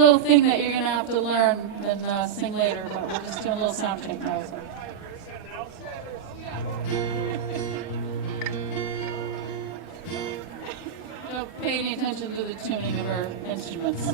little thing that you're going to have to learn and sing later, but we're just doing a little sound check now. So. Don't pay any attention to the tuning of our instruments.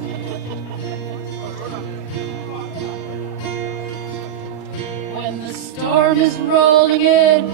When the storm is rolling in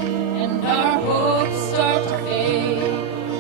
and our hopes start to fade,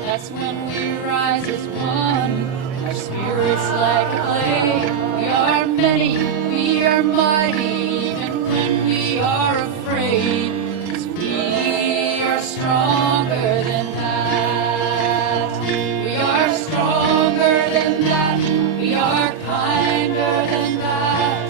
that's when we rise as one, our spirits like a flame. We are many, we are mighty, even when we are afraid, 'cause we are stronger than that. We are stronger than that. We are kinder than that.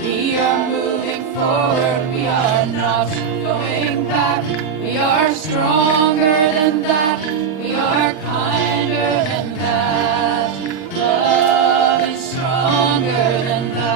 We are moving forward. We are not going back. We are stronger than that. We are kinder than that. Love is stronger than that.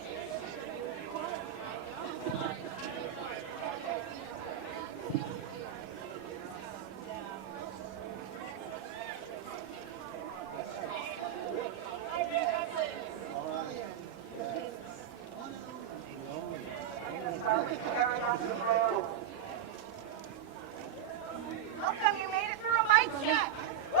Welcome, you made it through a mic check. Woo!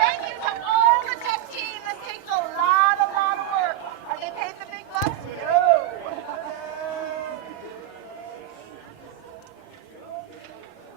Thank you to all the tech team. This takes a lot of work. Are they paid the big bucks? No.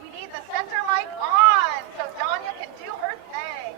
We need the center mic on so Danya can do her thing.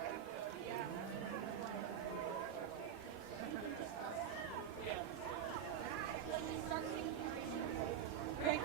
Great.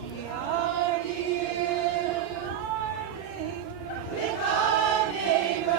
We are here with our neighbors.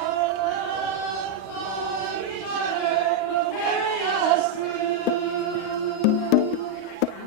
Our love for each other will carry us through.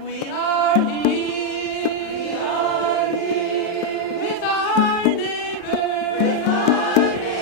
We are here with our neighbors.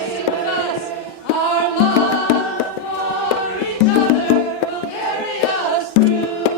Sing with us. Our love for each other will carry us through.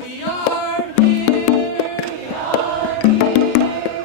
We are here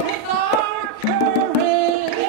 with our courage.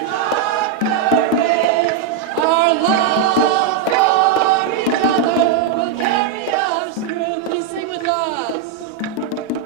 Our love for each other will carry us through. Please sing with us.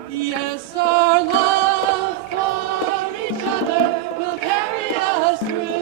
Yes, our love for each other will carry us through.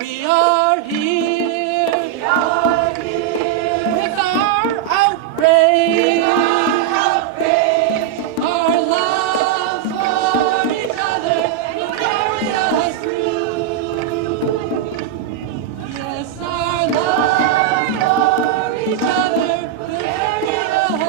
We are here with our outrage. Our love for each other will carry us through. Yes, our love for each other will carry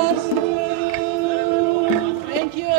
us through. Thank you.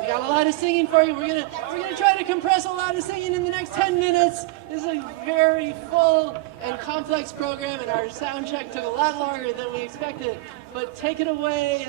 We got a lot of singing for you. We're gonna try to compress a lot of singing in the next 10 minutes. This is a very full and complex program, and our sound check took a lot longer than we expected. But take it away,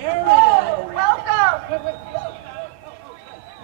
Aaron. Welcome.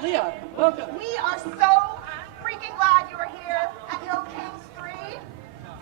Leah, welcome. We are so freaking glad you are here at Hill Kings 3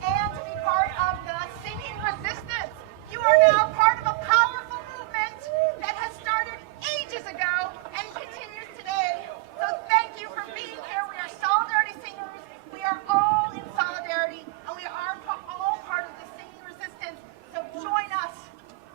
and to be part of the Singing Resistance. You are now part of a powerful movement that has started ages ago and continues today. So thank you for being here. We are solidarity singers. We are all in solidarity, and we are all part of the Singing Resistance. So join us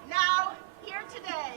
now, here today.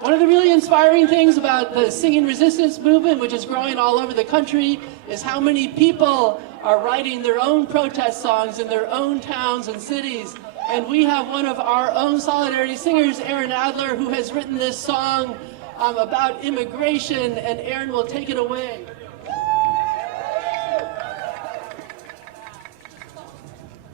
One of the really inspiring things about the Singing Resistance movement, which is growing all over the country, is how many people are writing their own protest songs in their own towns and cities. And we have one of our own solidarity singers, Aaron Adler, who has written this song about immigration, and Aaron will take it away.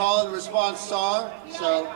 call and response song. So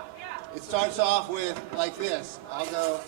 it starts off with like this. I'll go,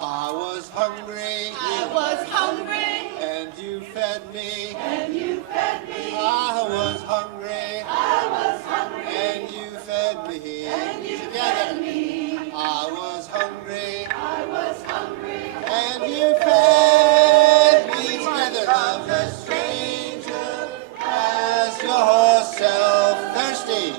I was hungry. I was hungry. And you fed me. And you fed me. I was hungry. I was hungry. And you fed me. And you Together. fed me. I was hungry. I was hungry. And you fed me. Together. Love the stranger as yourself. Thirsty.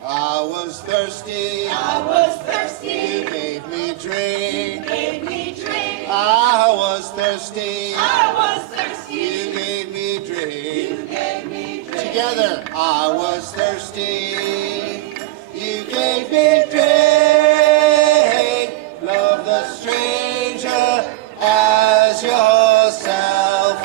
I was thirsty. I was thirsty. You gave me drink. You gave me drink. I was thirsty. I was thirsty. You gave me drink. You gave me drink. Together. I was thirsty. You gave me drink. Love the stranger as yourself.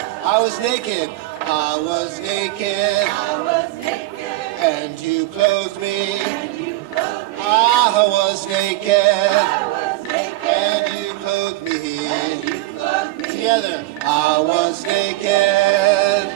I was naked. I was naked. I was naked. And you clothed me. And you clothed me. I was naked. I was naked. And you clothed me. And you clothed me. Together. I was naked.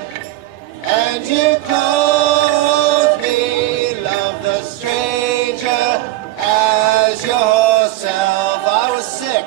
And you clothed me. Love the stranger as yourself. I was sick.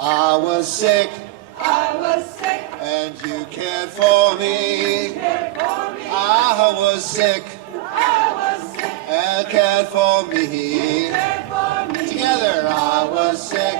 I was sick. I was sick. And you cared for me. You cared for me. I was sick. I was sick. And cared for me. You cared for me. Together. I was sick.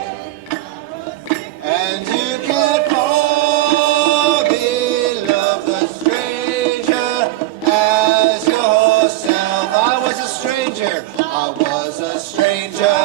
And you cared for me. Love the stranger as yourself. I was a stranger. I was a stranger.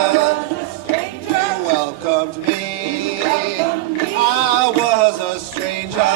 You welcomed me. I was a stranger.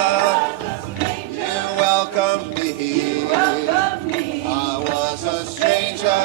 You welcomed me. I was a stranger.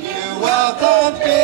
You welcomed me.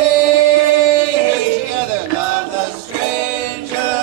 Together, love the stranger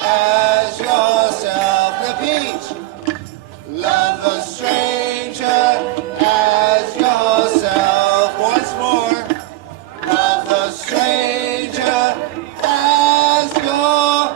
as yourself. Repeat. Love the stranger as yourself. Once more. Love the stranger as yourself.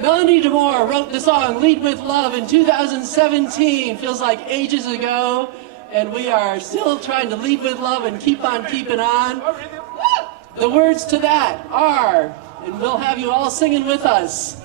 Melanie DeMore wrote the song Lead With Love in 2017. Feels like ages ago, and we are still trying to lead with love and keep on keeping on. The words to that are, and we'll have you all singing with us,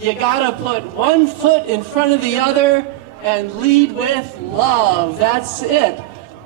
you gotta put one foot in front of the other and lead with love. That's it.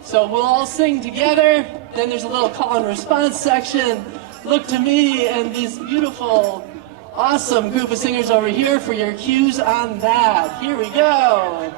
So we'll all sing together. Then there's a little call and response section. Look to me and this beautiful, awesome group of singers over here for your cues on that. Here we go.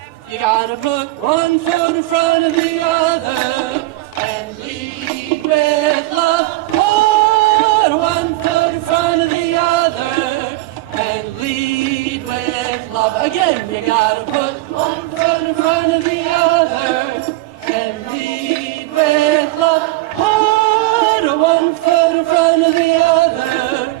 You gotta put one foot in front of the other and lead with love. Put one foot in front of the other and lead with love. Again, you gotta put one foot in front of the other and lead with love. Put one foot in front of the other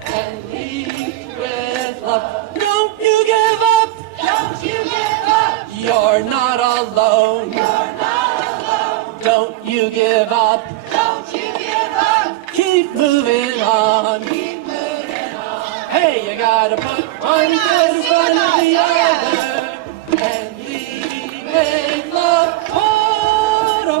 and lead with love. Don't you give up. Don't you give up. You're not alone. You're not alone. Don't you give up. Don't you give up. Keep moving on. Keep moving on. Hey, you gotta put one foot in front of the other and lead with love. Put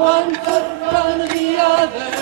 one foot in front of the other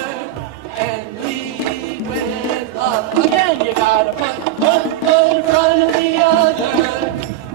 and lead with love. Again, you gotta put one foot in front of the other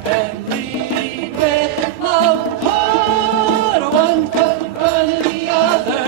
and lead with love. Put one foot in front of the other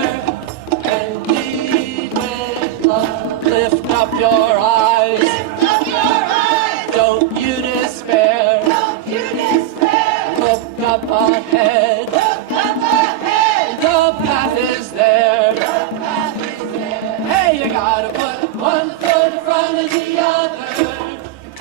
and lead with love. Lift up your eyes. Lift up your eyes. Don't you despair. Don't you despair. Look up ahead. Look up ahead. The path is there. The path is there. Hey, you gotta put one foot in front of the other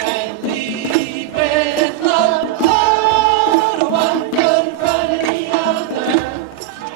and lead with love. Put one foot in front of the other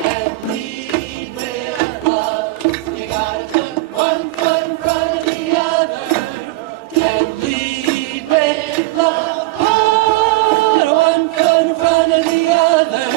and lead with love. You gotta put one foot in front of the other and lead with love. Put one foot in front of the other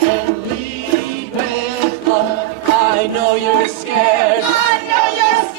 and lead with love. I know you're scared. I know you're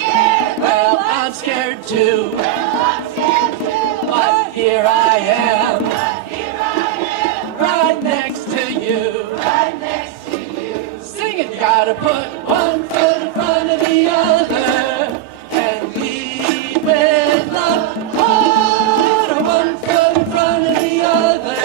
gotta put one foot in front of the other and lead with love. Put one foot in front of the other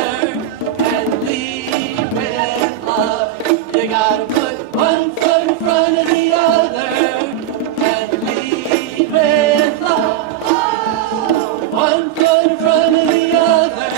and lead with love. You gotta put one foot in front of the other and lead with love. One foot in front of the other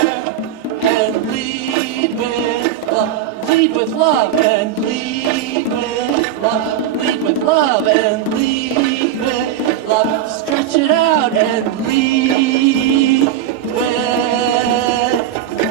and lead with love. Lead with love and lead with love. Lead with love and lead with love. Stretch it out and lead with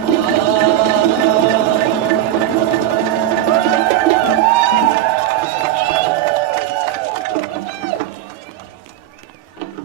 love.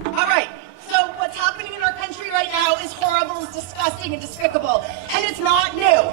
All right, so what's happening in our country right now is horrible, it's disgusting and despicable, and it's not new.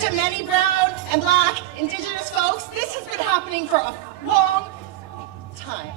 To many brown and black indigenous folks, this has been happening for a long time.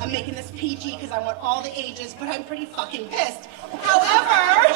I'm making this PG because I want all the ages, but I'm pretty fucking pissed. However,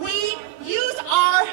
we use our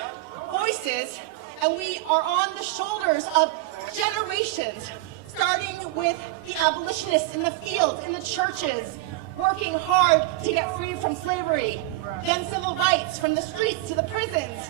voices and we are on the shoulders of generations, starting with the abolitionists in the fields, in the churches, working hard to get free from slavery, then civil rights, from the streets to the prisons,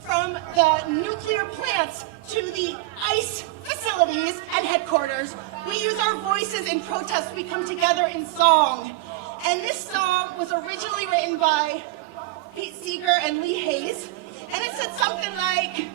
from the nuclear plants to the ICE facilities and headquarters. We use our voices in protest. We come together in song. And this song was originally written by Pete Seeger and Lee Hayes. And it said something like,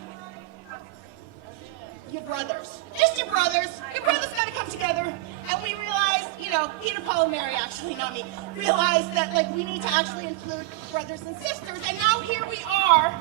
your brothers, just your brothers gotta come together. And we realized, you know, Peter, Paul, and Mary, actually, not me, realized that, like, we need to actually include brothers and sisters. And now here we are,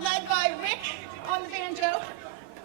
led by Rick on the banjo,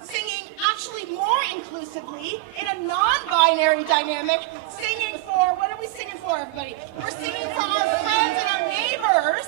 singing actually more inclusively in a non-binary dynamic, singing for, what are we singing for, everybody? We're singing for our friends and our neighbors.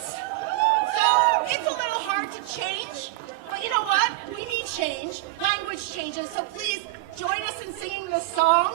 So it's a little hard to change, but you know what? We need change. Language changes, so please join us in singing this song,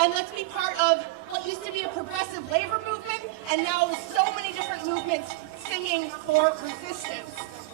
and let's be part of what used to be a progressive labor movement, and now is so many different movements singing for resistance.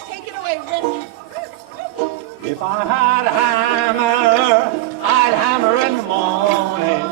Take it away, Rick. If I had a hammer, I'd hammer in the morning,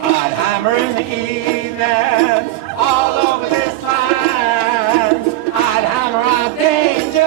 I'd hammer in the evening, all over this land. I'd hammer out danger,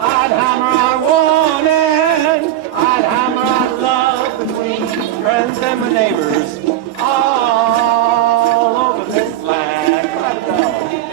I'd hammer out warning, I'd hammer out love between friends and my neighbors, all over this land.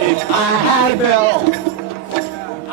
If I had a bell,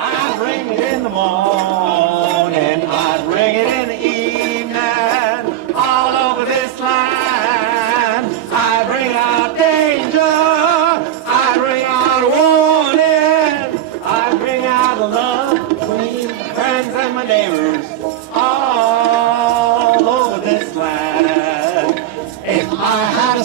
I'd ring it in the morning, I'd ring it in the evening, all over this land. I'd ring out danger, I'd ring out warning, I'd ring out love between friends and my neighbors, all over this land. If I had a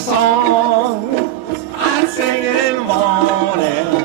song, I'd sing it in the morning,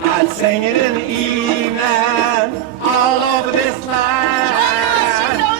I'd sing it in the evening, all over this land.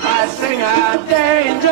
I'd sing out danger,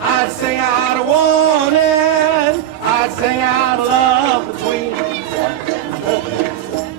I'd sing out a warning, I'd sing out love between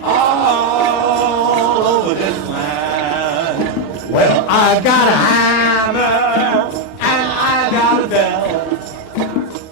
all over this land. Well, I got a hammer and I got a bell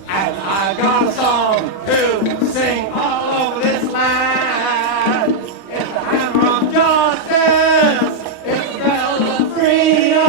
and I got a song to sing all over this land. It's the hammer of justice, it's the bell of freedom,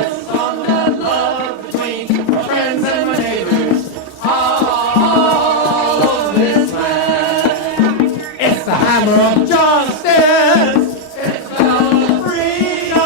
it's the song of love between my friends and my neighbors, all over this land. It's the hammer of justice, it's the bell of freedom,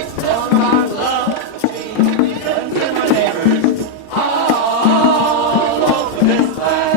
it's the song of love between friends and my neighbors, all over this land.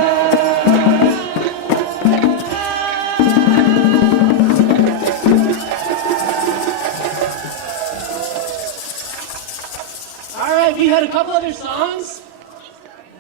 All right, we had a couple other songs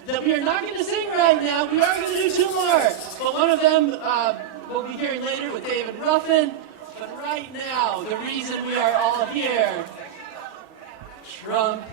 that we are not going to sing right now. We are going to do two more, but one of them we'll be hearing later with David Ruffin. But right now, the reason we are all here, Trump,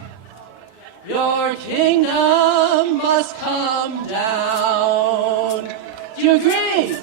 your kingdom must come down. Do you agree?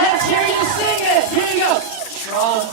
Let's hear you sing it. Here you go. Trump,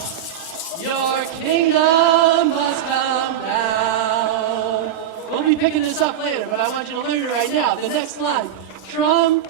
Your kingdom must come down. We'll be picking this up later, but I want you to learn it right now. The next line. Trump,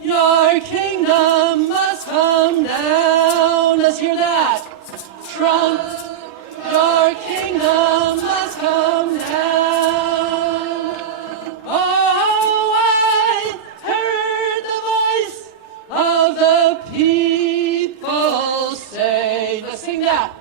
your kingdom must come down. Let's hear that. Trump, your kingdom must come down. Oh, I heard the voice of the people say. Let's sing that.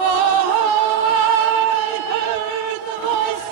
Oh, I heard the voice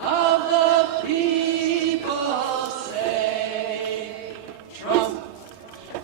of the people say, Trump,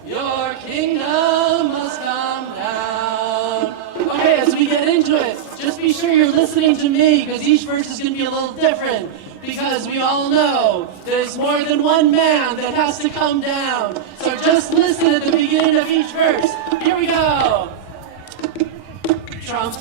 your kingdom must come down. Okay, as we get into it, just be sure you're listening to me, because each verse is going to be a little different, because we all know there's more than one man that has to come down. So just listen at the beginning of each verse. Here we go. Trump,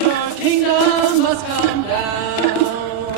your kingdom must come down.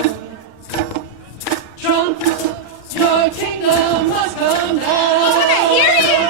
Trump, your kingdom must come down. I want to hear you.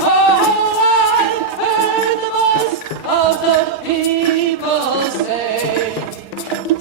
Oh, I heard the voice of the people say,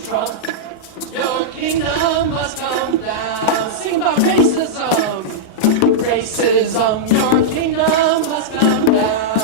Trump, your kingdom must come down. Sing about racism. Racism, your kingdom must come down.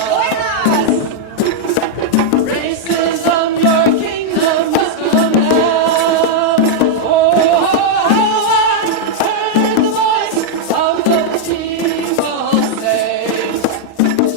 Racism, your kingdom must come down. Oh, I heard the voice of the people say,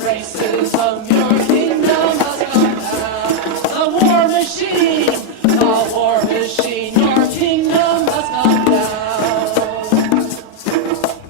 racism, your kingdom must come down. The war machine, your kingdom must come down.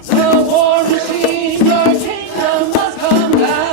The war machine, your kingdom must come down.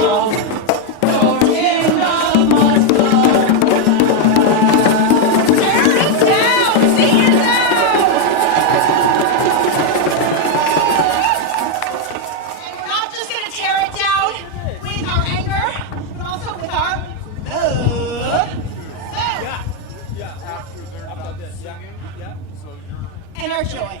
our joy.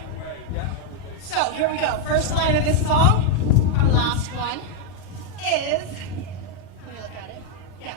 So here we go. First line of this song, our last one, is, let me look at it. Yeah.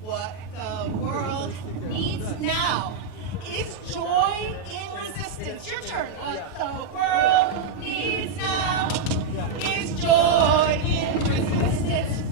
What the world needs now is joy in resistance. Your turn. What the world needs now is joy in resistance.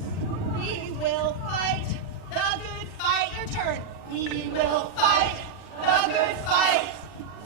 We will fight the good fight. Your turn. We will fight the good fight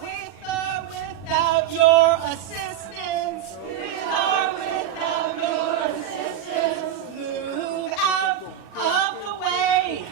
with or without your assistance. With or without your assistance. Move out of the way.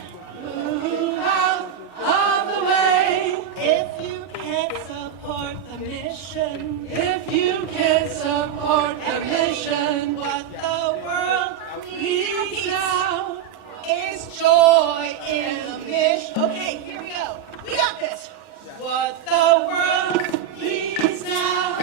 Move out of the way. If you can't support the mission. If you can't support the mission, What the world needs now is joy in the mission. Okay, here we go. We got this. What the world needs now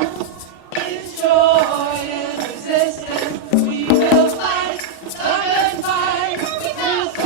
is joy and resistance. We will fight the good fight with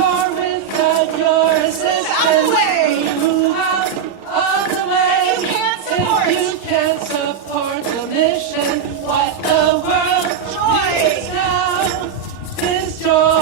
or without your assistance. Out of the way. Move out of the way. You can't support. If you can't support the mission, what the world needs now is joy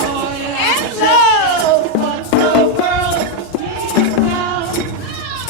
and love. What the world needs now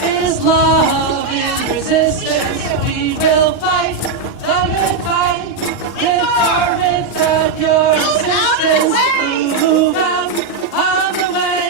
is love and resistance. We will fight the good fight with or without your assistance. Move out of the way.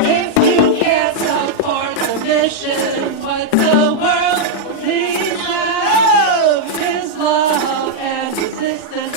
If you can't support the mission, what the world needs now is love and resistance.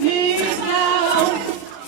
Needs now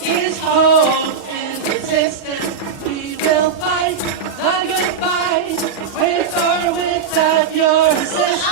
is hope and resistance. We will fight the good fight with or without your assistance.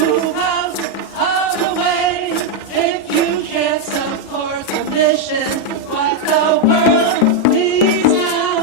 Move out of the way. If you can't support the mission, what the world needs now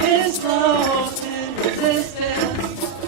is hope and resistance.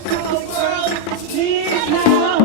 The world needs now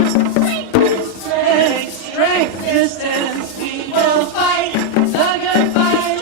strength, distance. We will fight the good fight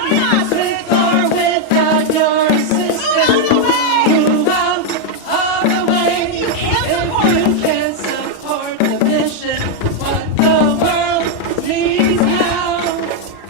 with or without your assistance. Move out of the way. If you can't support the mission, what the world needs now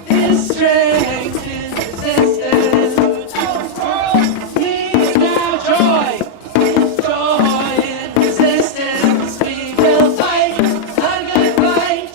is strength and resistance. The world needs now joy and resistance. We will fight the good fight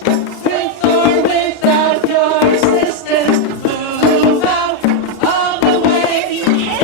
with or without your assistance. Move out of the way.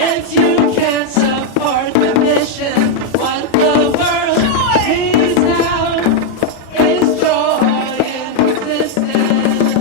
If you can't support the mission, what the world needs now is joy and resistance.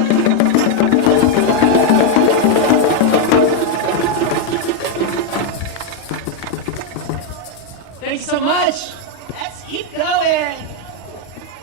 Thanks so much. Let's keep going.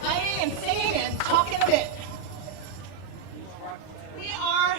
I am singing and talking a bit. We are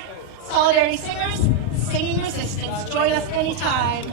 Solidarity Singers, singing resistance. Join us anytime.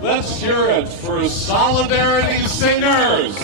Let's hear it for Solidarity Singers.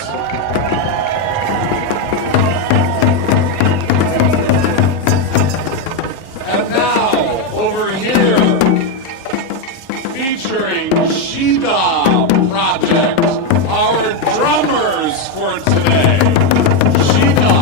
And now, over here, featuring Shidaa Projects, our drummers for today. Shidaa.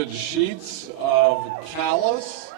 David Sheets of Calais,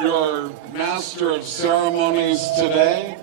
your Master of Ceremonies today.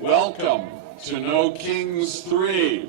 Welcome to No Kings 3.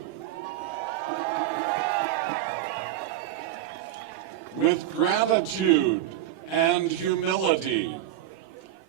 With gratitude and humility,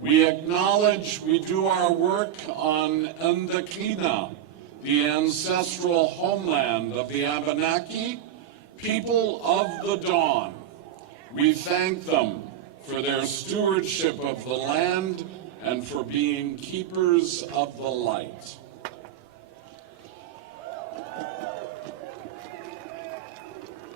we acknowledge we do our work on Ndakina, the ancestral homeland of the Abenaki, people of the dawn. We thank them for their stewardship of the land and for being keepers of the light.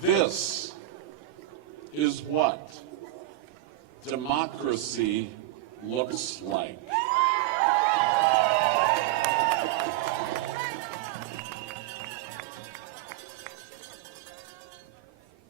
This is what democracy looks like.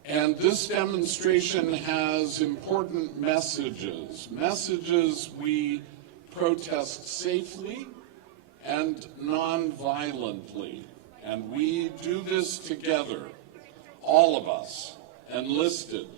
And this demonstration has important messages. Messages we protest safely and non-violently. And we do this together, all of us, enlisted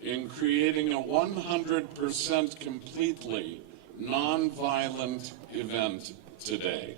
in creating a 100% completely non-violent event today.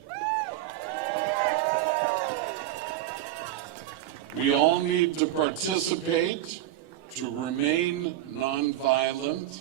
We all need to participate to remain nonviolent.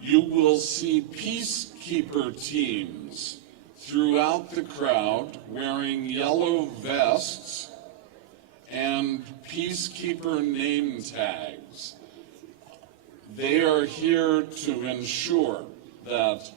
You will see peacekeeper teams throughout the crowd wearing yellow vests and peacekeeper name tags. They are here to ensure that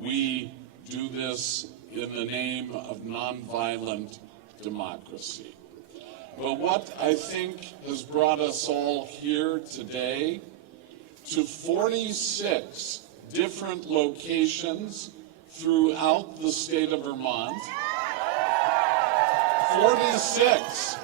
we do this in the name of nonviolent democracy. But what I think has brought us all here today to 46 different locations throughout the state of Vermont, 46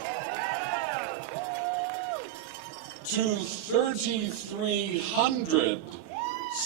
to 3,300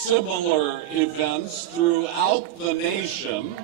similar events throughout the nation.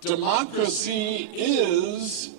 Democracy is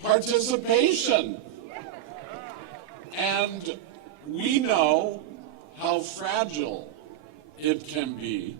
participation. And we know how fragile it can be.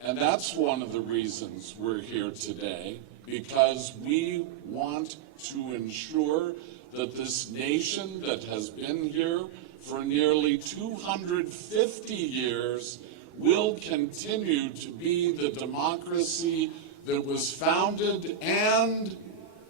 And that's one of the reasons we're here today, because we want to ensure that this nation that has been here for nearly 250 years will continue to be the democracy that was founded and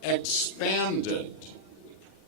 expanded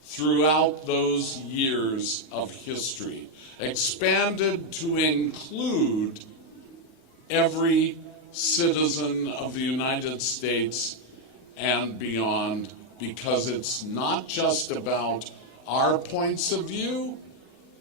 throughout those years of history. Expanded to include every citizen of the United States and beyond, because it's not just about our points of view,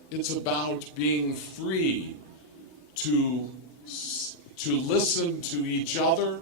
it's about being free to listen to each other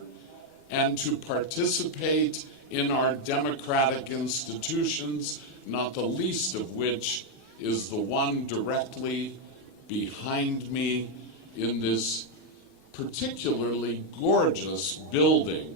and to participate in our democratic institutions, not the least of which is the one directly behind me in this particularly gorgeous building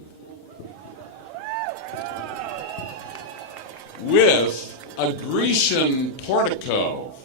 with a Grecian portico.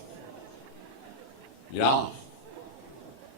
Yeah.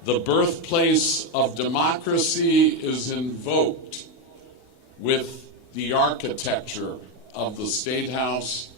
The birthplace of democracy is invoked with the architecture of the State House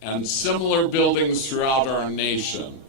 and similar buildings throughout our nation.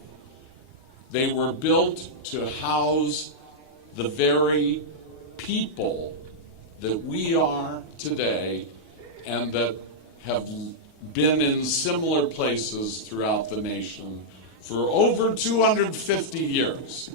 They were built to house the very people that we are today and that have been in similar places throughout the nation for over 250 years.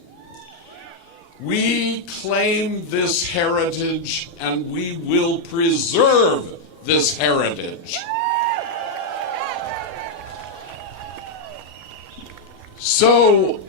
We claim this heritage and we will preserve this heritage. So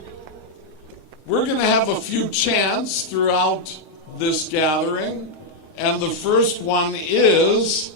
we're going to have a few chants throughout this gathering, and the first one is,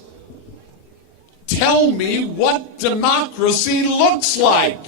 tell me what democracy looks like.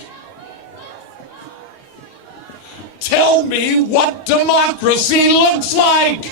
Tell me what democracy looks like.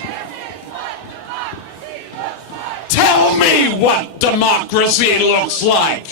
Tell me what democracy looks like.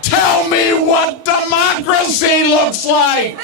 Tell me what democracy looks like.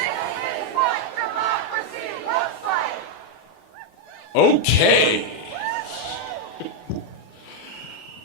Okay.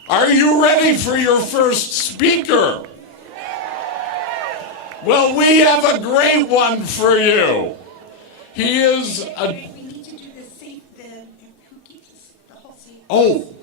Are you ready for your first speaker? Well, we have a great one for you. He is a... We need to do who keeps the whole scene. Oh.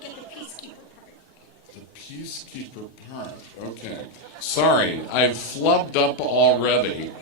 I forget the peacekeeper part. The peacekeeper part. Okay. Sorry, I've flubbed up already.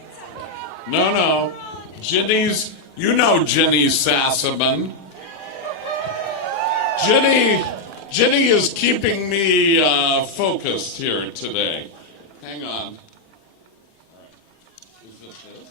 No. Ginny's... You know Ginny Sassaman. Ginny is keeping me focused here today. Hang on. Is it this?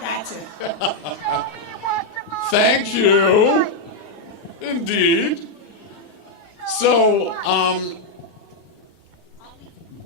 That's it. Thank you. Indeed. So,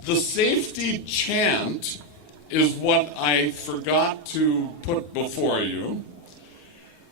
the safety chant is what I forgot to put before you.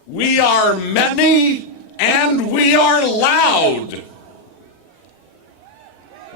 We are many and we are loud.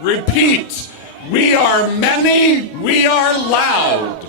Repeat. We are many, we are loud.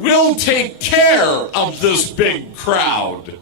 We'll take care of this big crowd.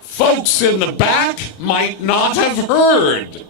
Folks in the back might not have heard.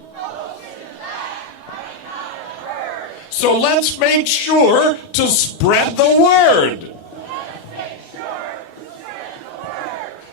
So let's make sure to spread the word.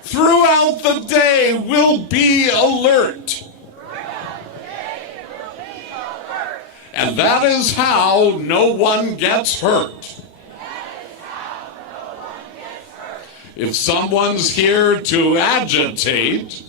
Throughout the day, we'll be alert. And that is how no one gets hurt. If someone's here to agitate,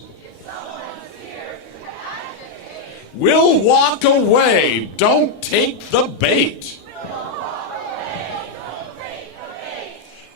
we'll walk away. Don't take the bait.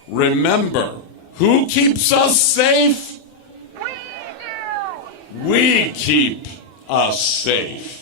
Remember, who keeps us safe? We keep us safe.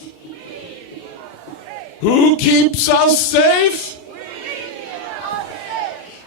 Who keeps us safe?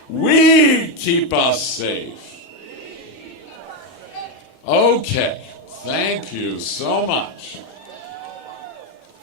We keep us safe. Okay, thank you so much.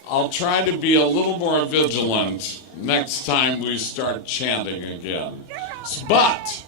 I'll try to be a little more vigilant next time we start chanting again. But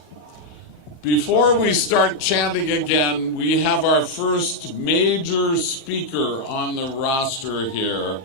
before we start chanting again, we have our first major speaker on the roster here.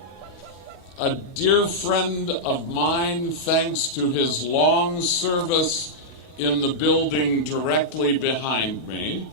A dear friend of mine, thanks to his long service in the building directly behind me,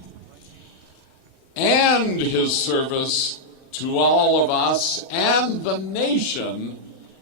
and his service to all of us and the nation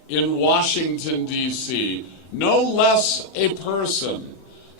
in Washington, D.C., no less a person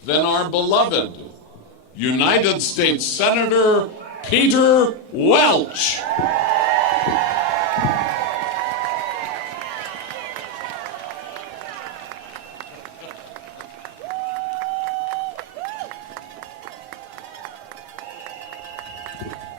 than our beloved United States Senator Peter Welch.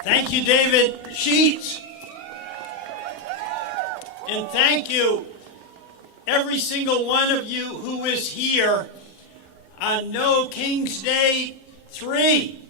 Thank you, David Sheets. And thank you, every single one of you who is here on No King's Day 3.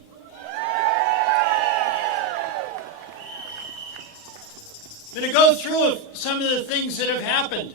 I'm going to go through some of the things that have happened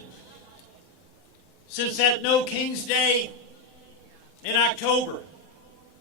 since that No King's Day in October,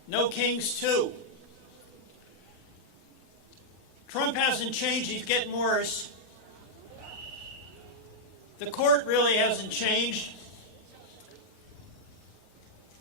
No Kings 2. Trump hasn't changed, he's getting worse. The court really hasn't changed.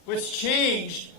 What's changed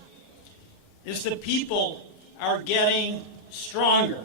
is the people are getting stronger.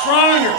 Stronger.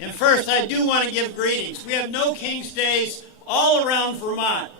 And first, I do want to give greetings. We have No King's Days all around Vermont.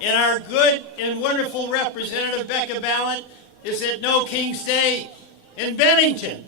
And our good and wonderful representative, Becca Ballant, is at No King's Day in Bennington.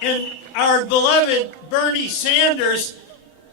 And our beloved Bernie Sanders,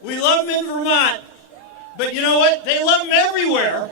we love him in Vermont, but you know what? They love him everywhere.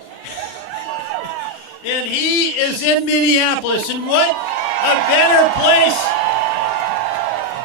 And he is in Minneapolis, and what a better place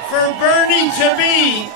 for Bernie to be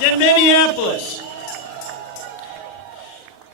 than Minneapolis.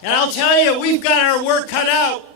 And I'll tell you, we've got our work cut out.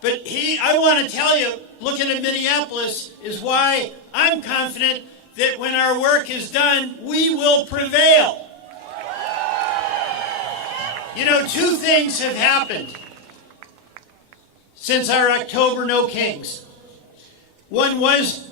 But I want to tell you, looking at Minneapolis is why I'm confident that when our work is done, we will prevail. You know, two things have happened since our October No Kings. One was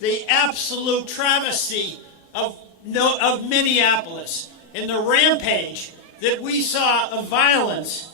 the absolute travesty of Minneapolis and the rampage that we saw of violence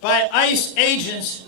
by ICE agents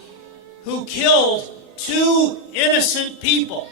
who killed 2 innocent people.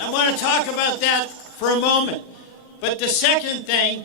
I want to talk about that for a moment. But the second thing,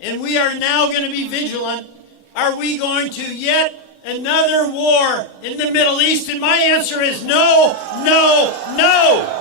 and we are now going to be vigilant, are we going to yet another war in the Middle East? And my answer is no, no, no.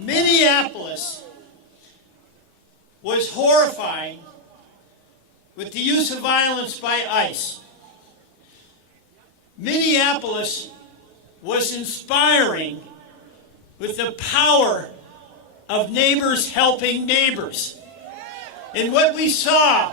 Minneapolis was horrifying with the use of violence by ICE. Minneapolis was inspiring with the power of neighbors helping neighbors. And what we saw,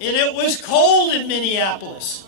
and it was cold in Minneapolis,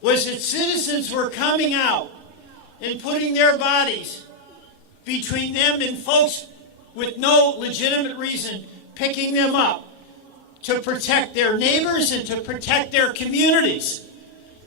was that citizens were coming out and putting their bodies between them and folks with no legitimate reason, picking them up to protect their neighbors and to protect their communities.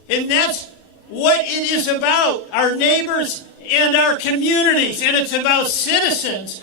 And that's what it is about, our neighbors and our communities. And it's about citizens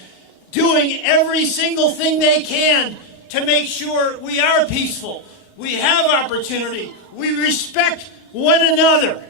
doing every single thing they can to make sure we are peaceful, we have opportunity, we respect one another.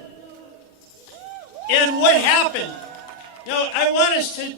And what happened? You know, I want us to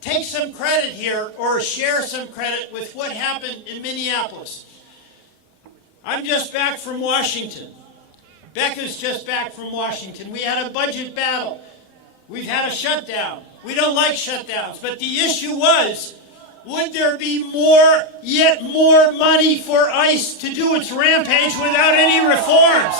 take some credit here, or share some credit with what happened in Minneapolis. I'm just back from Washington. Becca's just back from Washington. We had a budget battle. We've had a shutdown. We don't like shutdowns, but the issue was, would there be yet more money for ICE to do its rampage without any reforms?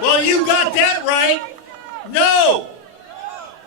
Well, you got that right. No.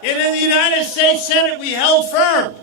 And in the United States Senate, we held firm.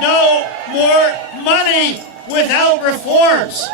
No more money without reforms.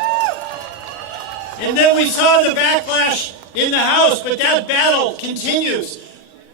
And then we saw the backlash in the House, but that battle continues.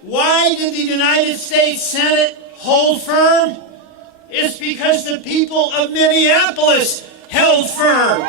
Why did the United States Senate hold firm? It's because the people of Minneapolis held firm.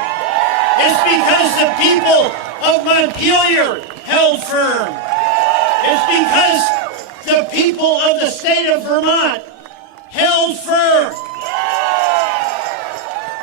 It's because the people of Montpelier held firm. It's because the people of the state of Vermont held firm.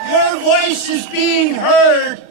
Your voice is being heard,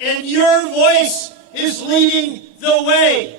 and your voice is leading the way.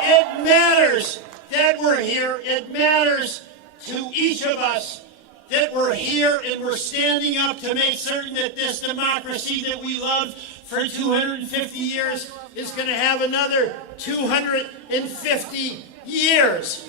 It matters that we're here. It matters to each of us that we're here and we're standing up to make certain that this democracy that we loved for 250 years is going to have another 250 years.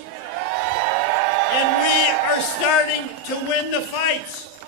And we are starting to win the fights.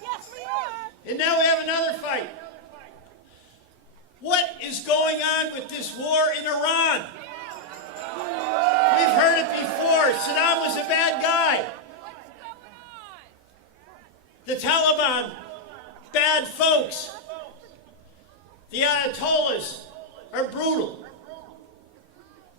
Yes, we are. And now we have another fight. What is going on with this war in Iran? We've heard it before. Saddam was a bad guy. The Taliban, bad folks. The Ayatollahs are brutal.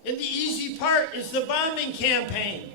And the easy part is the bombing campaign.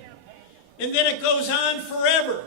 And then it goes on forever.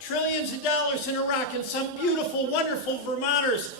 Trillions of dollars in Iraq, and some beautiful, wonderful Vermonters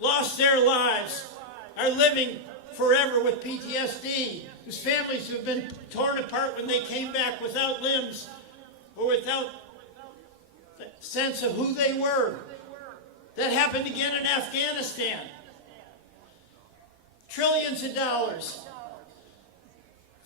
lost their lives, are living forever with PTSD, whose families have been torn apart when they came back without limbs or without the sense of who they were. That happened again in Afghanistan. Trillions of dollars.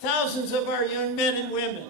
Thousands of our young men and women.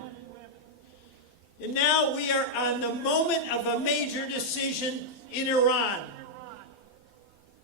And now we are on the moment of a major decision in Iran.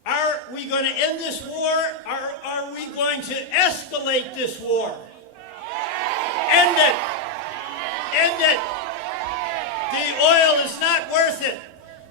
Are we going to end this war, or are we going to escalate this war? End it. End it. The oil is not worth it.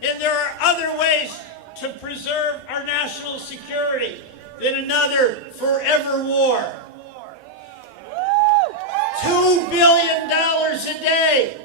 And there are other ways to preserve our national security than another forever war. $2 billion a day.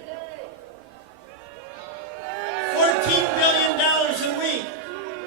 $14 billion a week.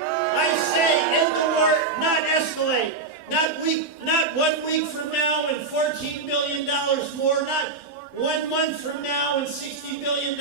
I say end the war, not escalate. Not 1 week from now and $14 billion more, not 1 month from now and $60 billion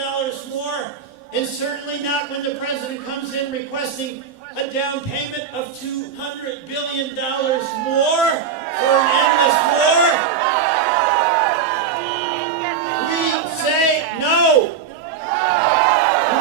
more, and certainly not when the president comes in requesting a down payment of $200 billion more for an endless war. We say no.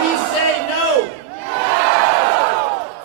We say no.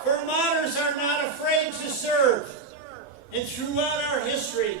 Vermonters are not afraid to serve. And throughout our history,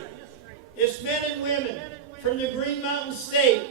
it's men and women from the Green Mountain State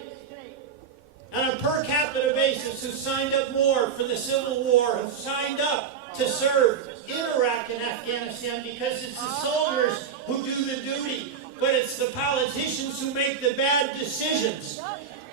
on a per capita basis who signed up more for the Civil War, who signed up to serve in Iraq and Afghanistan, because it's the soldiers who do the duty, but it's the politicians who make the bad decisions.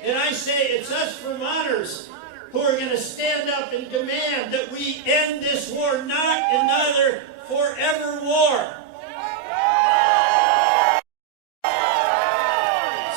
And I say it's us Vermonters who are going to stand up and demand that we end this war, not another forever war.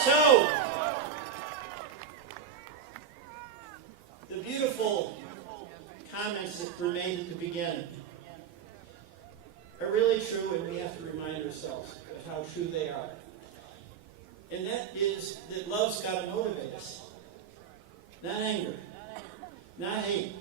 So, the beautiful comments that were made at the beginning are really true, and we have to remind ourselves of how true they are. And that is that love's got to motivate us. Not anger, not hate.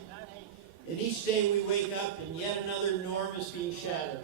And each day we wake up and yet another norm is being shattered.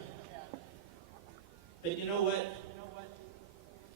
But you know what?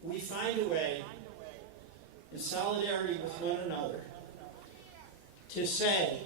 We find a way, in solidarity with one another, to say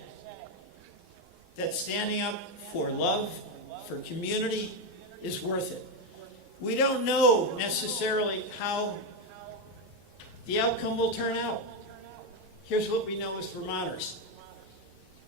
that standing up for love, for community, is worth it. We don't know necessarily how the outcome will turn out. Here's what we know as Vermonters.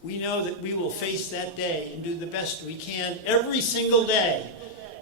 We know that we will face that day and do the best we can every single day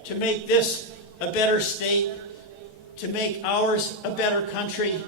to make this a better state, to make ours a better country,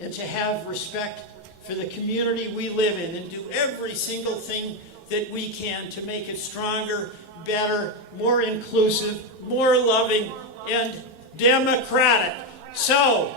and to have respect for the community we live in, and do every single thing that we can to make it stronger, better, more inclusive, more loving, and democratic. So,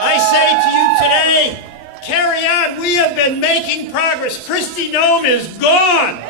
I say to you today, carry on. We have been making progress. Kristi Noem is gone.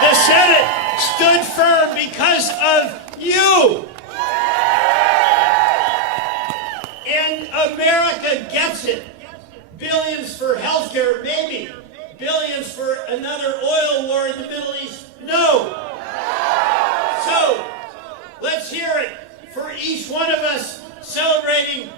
The Senate stood firm because of you. And America gets it. Billions for health care, maybe. Billions for another oil war in the Middle East, no. So, let's hear it for each one of us celebrating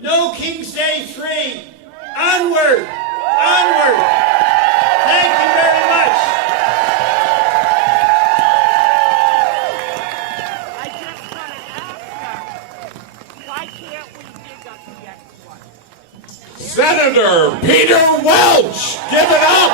No King's Day 3. Onward, onward. Thank you very much. I just want to ask them, why can't we dig up the next one? Senator Peter Welch, give it up.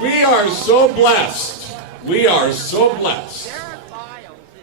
We are so blessed. We are so blessed.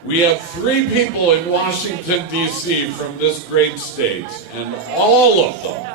We have 3 people in Washington, D.C. from this great state, and all of them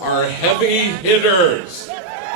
are heavy hitters.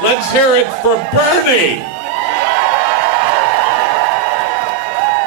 Let's hear it for Bernie.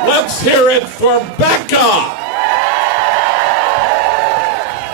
Let's hear it for Becca.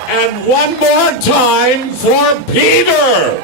And one more time for Peter.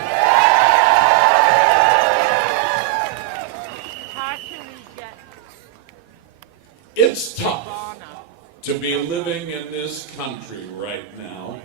It's tough to be living in this country right now.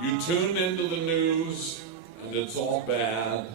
You tune into the news and it's all bad.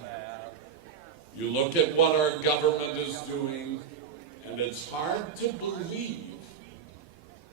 You look at what our government is doing and it's hard to believe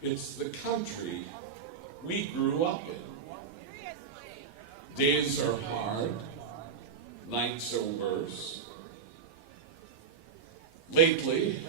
it's the country we grew up in. Days are hard, nights are worse. Lately,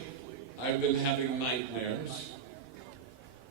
I've been having nightmares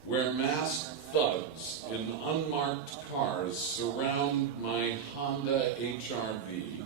where masked thugs in unmarked cars surround my Honda HR-V,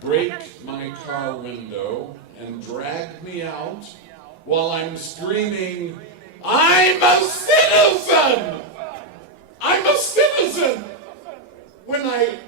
break my car window, and drag me out while I'm screaming, "I'm a citizen! I'm a citizen!" When I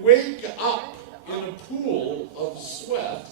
wake up in a pool of sweat,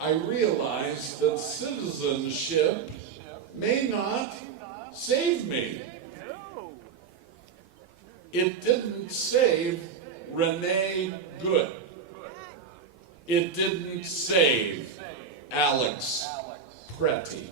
I realize that citizenship may not save me. It didn't save Renee Good. It didn't save Alex Pretty.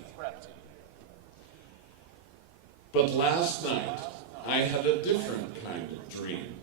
But last night, I had a different kind of dream.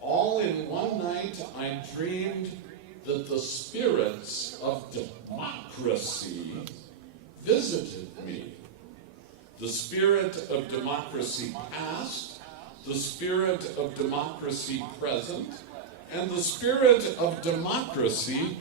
All in one night, I dreamed that the spirits of democracy visited me. The spirit of democracy past, the spirit of democracy present, and the spirit of democracy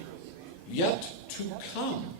yet to come.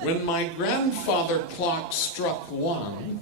When my grandfather clock struck 1,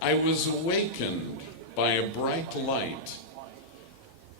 I was awakened by a bright light.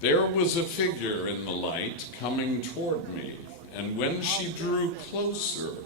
There was a figure in the light coming toward me, and when she drew closer,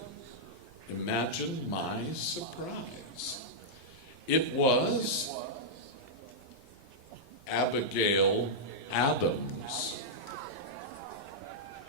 imagine my surprise. It was Abigail Adams,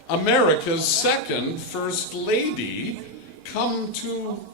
America's second First Lady, come to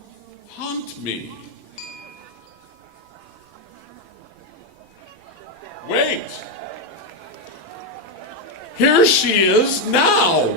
haunt me. Wait! Here she is now!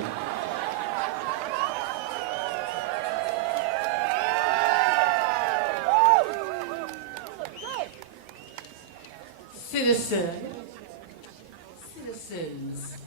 Citizens,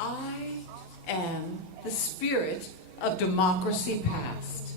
I am the spirit of democracy past.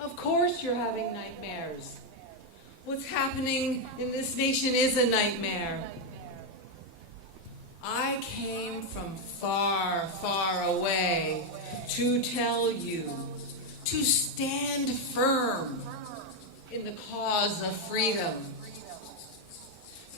Of course you're having nightmares. What's happening in this nation is a nightmare. I came from far, far away to tell you to stand firm in the cause of freedom.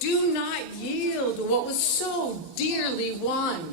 Do not yield to what was so dearly won.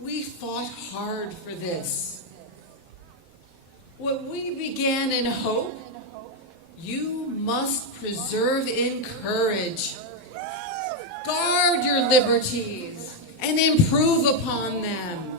We fought hard for this. What we began in hope, you must preserve in courage. Guard your liberties and improve upon them.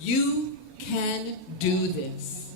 You can do this.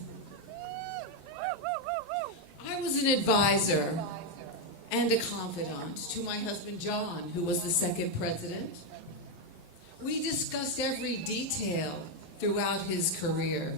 I was an advisor and a confidant to my husband John, who was the second president. We discussed every detail throughout his career.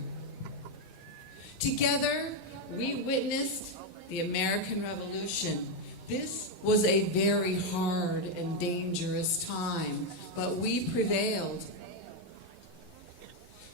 Together, we witnessed the American Revolution. This was a very hard and dangerous time, but we prevailed.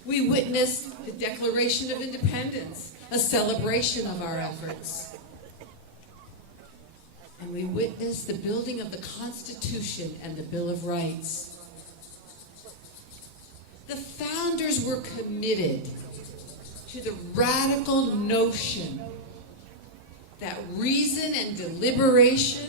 We witnessed the Declaration of Independence, a celebration of our efforts. And we witnessed the building of the Constitution and the Bill of Rights. The founders were committed to the radical notion that reason and deliberation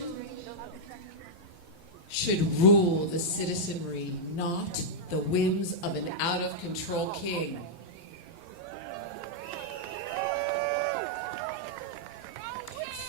should rule the citizenry, not the whims of an out-of-control king.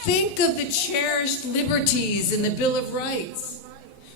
Think of the cherished liberties in the Bill of Rights.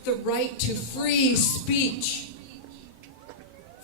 The right to free speech,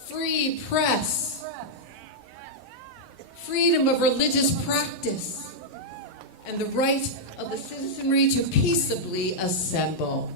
free press, freedom of religious practice, and the right of the citizenry to peaceably assemble.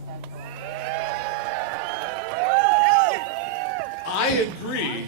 I agree.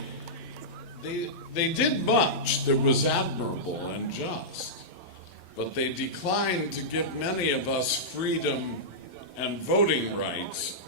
They did much that was admirable and just. But they declined to give many of us freedom and voting rights.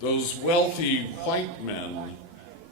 Those wealthy white men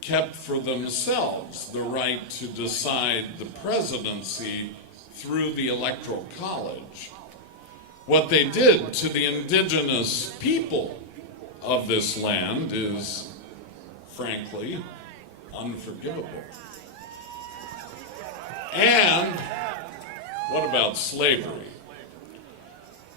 kept for themselves the right to decide the presidency through the Electoral College. What they did to the indigenous people of this land is, frankly, unforgivable. And what about slavery?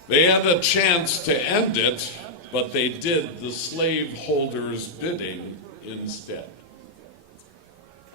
They had a chance to end it, but they did the slaveholders' bidding instead.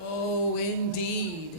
Oh, indeed.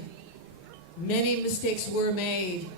Many mistakes were made.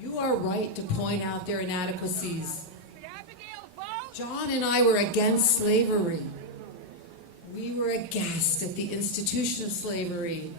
You are right to point out their inadequacies. John and I were against slavery. We were aghast at the institution of slavery,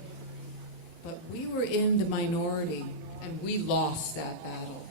but we were in the minority, and we lost that battle.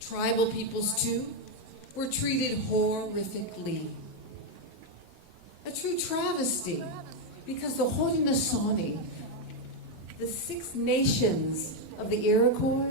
Tribal peoples, too, were treated horrifically. A true travesty, because the Haudenosaunee, the 6 nations of the Iroquois,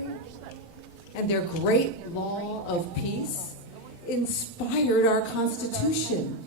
and their great law of peace inspired our Constitution.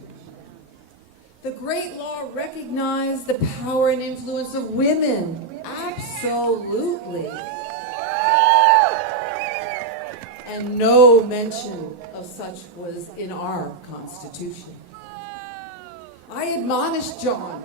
The great law recognized the power and influence of women, absolutely. And no mention of such was in our Constitution. I admonished John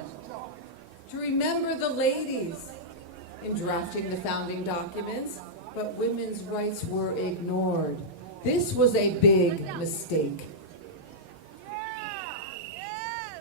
to remember the ladies in drafting the founding documents, but women's rights were ignored. This was a big mistake.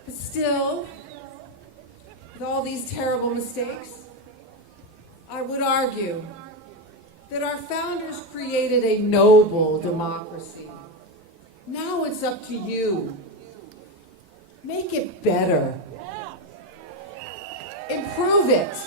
But still, with all these terrible mistakes, I would argue that our founders created a noble democracy. Now it's up to you. Make it better. Improve it.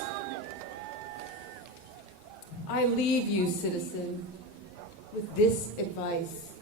I leave you, citizen, with this advice.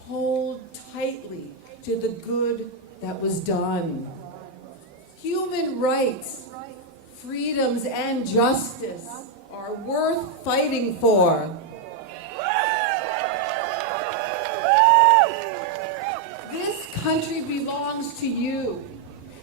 Hold tightly to the good that was done. Human rights, freedoms, and justice are worth fighting for. This country belongs to you,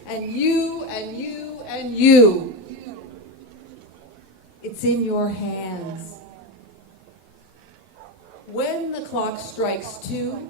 and you, and you, and you. It's in your hands. When the clock strikes 2,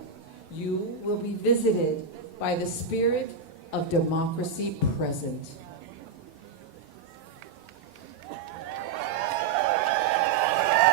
you will be visited by the spirit of democracy present.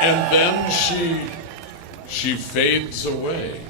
And then she fades away.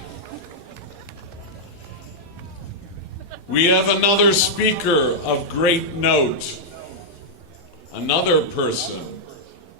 We have another speaker of great note, another person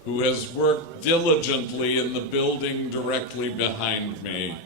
who has worked diligently in the building directly behind me.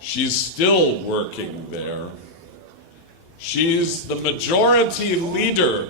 She's still working there. She's the majority leader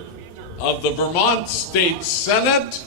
of the Vermont State Senate,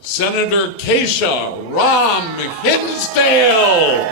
Senator Kesha Hinsdale.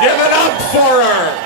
Give it up for her.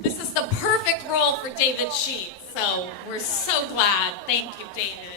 This is the perfect role for David Sheets, so we're so glad. Thank you, David.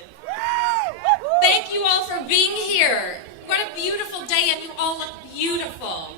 Thank you all for being here. What a beautiful day, and you all look beautiful.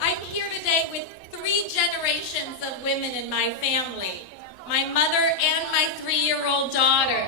I'm here today with 3 generations of women in my family. My mother and my 3-year-old daughter.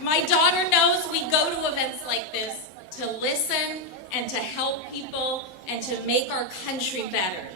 My daughter knows we go to events like this to listen and to help people and to make our country better.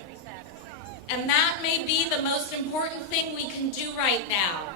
And that may be the most important thing we can do right now.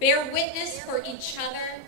Bear witness for each other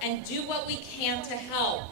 and do what we can to help.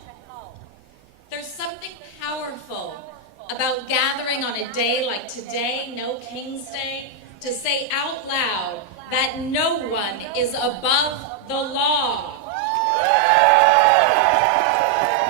There's something powerful about gathering on a day like today, No King's Day, to say out loud that no one is above the law.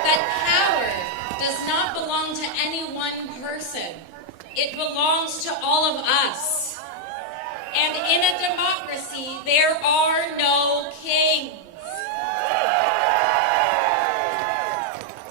That power does not belong to any one person. It belongs to all of us. And in a democracy, there are no kings.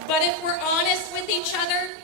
But if we're honest with each other,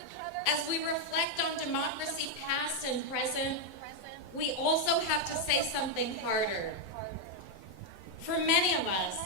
as we reflect on democracy past and present, we also have to say something harder. For many of us,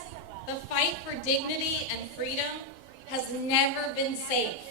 the fight for dignity and freedom has never been safe.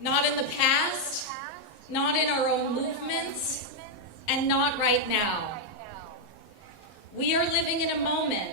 Not in the past, not in our own movements, and not right now. We are living in a moment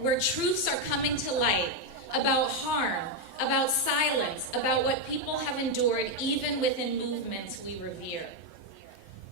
where truths are coming to light about harm, about silence, about what people have endured even within movements we revere.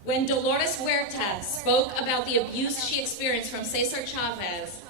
When Dolores Huerta spoke about the abuse she experienced from Cesar Chavez,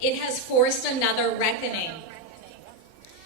it has forced another reckoning.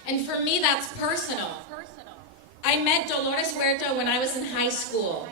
And for me, that's personal. I met Dolores Huerta when I was in high school.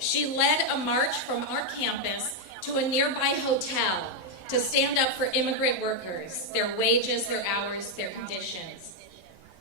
She led a march from our campus to a nearby hotel, to stand up for immigrant workers, their wages, their hours, their conditions.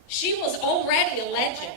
She was already a legend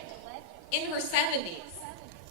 in her 70s.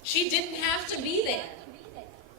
She didn't have to be there,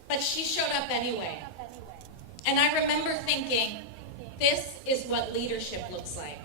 but she showed up anyway. And I remember thinking, this is what leadership looks like.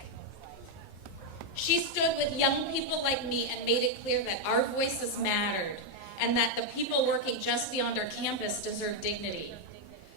She stood with young people like me and made it clear that our voices mattered and that the people working just beyond our campus deserve dignity.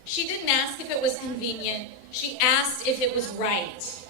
She didn't ask if it was convenient, she asked if it was right.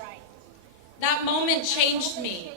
That moment changed me.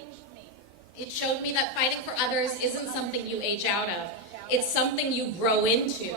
It showed me that fighting for others isn't something you age out of. It's something you grow into.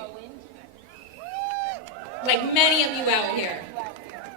Like many of you out here.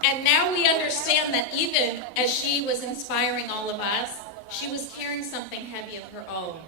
And now we understand that even as she was inspiring all of us, she was carrying something heavy of her own.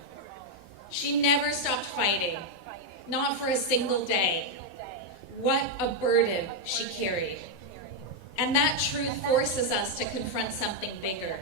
She never stopped fighting, not for a single day. What a burden she carried. And that truth forces us to confront something bigger.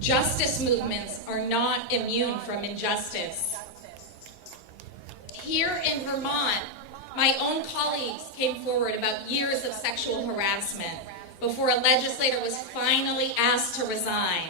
Justice movements are not immune from injustice. Here in Vermont, my own colleagues came forward about years of sexual harassment before a legislator was finally asked to resign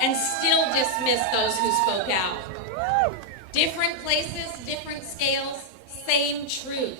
and still dismissed those who spoke out. Different places, different scales, same truth.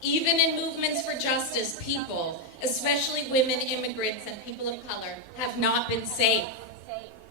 Even in movements for justice, people, especially women, immigrants, and people of color, have not been safe.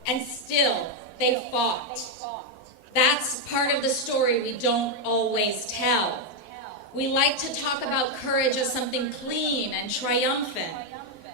And still, they fought. That's part of the story we don't always tell. We like to talk about courage as something clean and triumphant,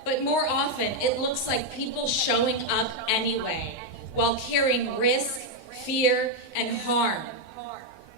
but more often it looks like people showing up anyway, while carrying risk, fear, and harm.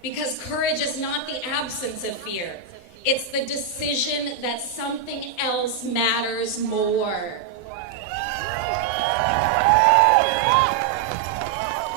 Because courage is not the absence of fear. It's the decision that something else matters more.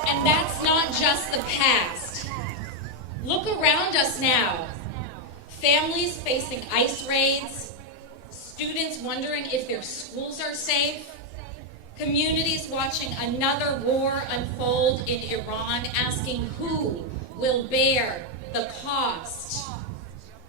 And that's not just the past. Look around us now. Families facing ICE raids, students wondering if their schools are safe, communities watching another war unfold in Iran, asking who will bear the cost.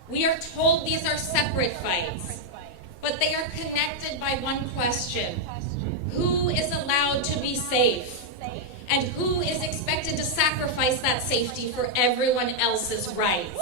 We are told these are separate fights, but they are connected by one question. Who is allowed to be safe? And who is expected to sacrifice that safety for everyone else's rights?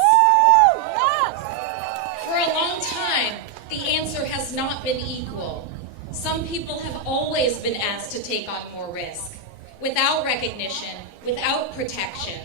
For a long time, the answer has not been equal. Some people have always been asked to take on more risk, without recognition, without protection.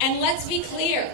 And let's be clear,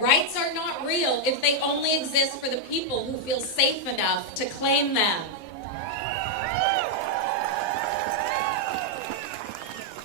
rights are not real if they only exist for the people who feel safe enough to claim them.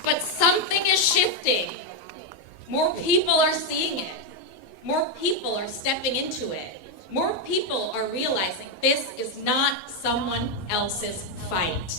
But something is shifting. More people are seeing it. More people are stepping into it. More people are realizing this is not someone else's fight.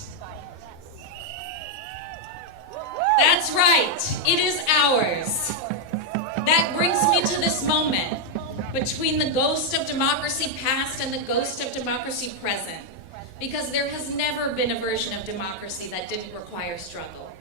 That's right, it is ours. That brings me to this moment between the ghost of democracy past and the ghost of democracy present. Because there has never been a version of democracy that didn't require struggle.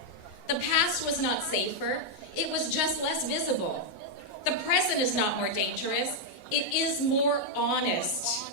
The past was not safer, it was just less visible. The present is not more dangerous, it is more honest.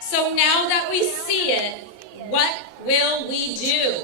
So now that we see it, what will we do?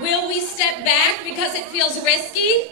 Will we step back because it feels risky?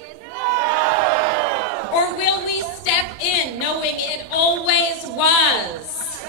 Or will we step in knowing it always was?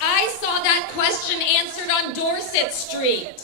I saw that question answered on Dorset Street.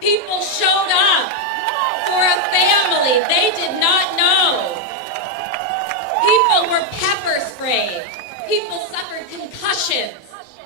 People showed up for a family they did not know. People were pepper sprayed. People suffered concussions.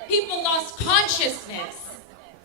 People lost consciousness.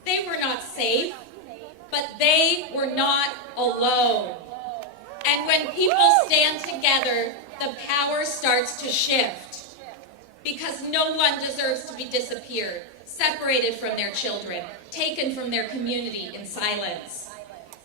They were not safe, but they were not alone. And when people stand together, the power starts to shift. Because no one deserves to be disappeared, separated from their children, taken from their community in silence.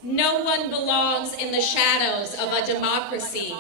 No one belongs in the shadows of a democracy.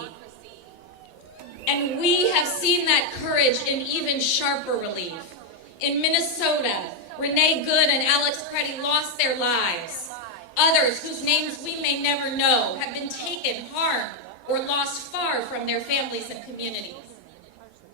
And we have seen that courage in even sharper relief. In Minnesota, Renee Good and Alex Preddy lost their lives. Others, whose names we may never know, have been taken, harmed, or lost far from their families and communities.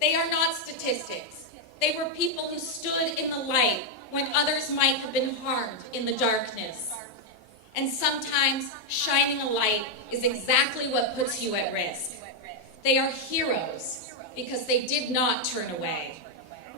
They are not statistics. They were people who stood in the light when others might have been harmed in the darkness. And sometimes shining a light is exactly what puts you at risk. They are heroes because they did not turn away.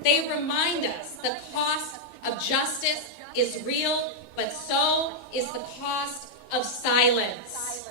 They remind us the cost of justice is real, but so is the cost of silence.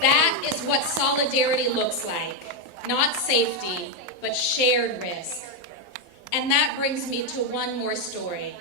That is what solidarity looks like. Not safety, but shared risk. And that brings me to one more story.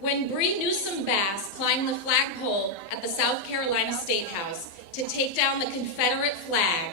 When Bree Newsom Bass climbed the flagpole at the South Carolina State House to take down the Confederate flag,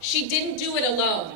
she didn't do it alone.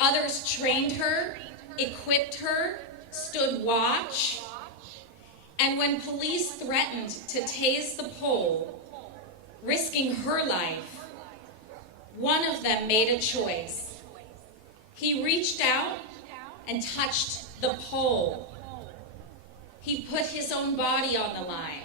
Others trained her, equipped her, stood watch, and when police threatened to tase the pole, risking her life, one of them made a choice. He reached out and touched the pole. He put his own body on the line.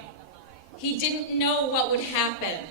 He didn't know what would happen.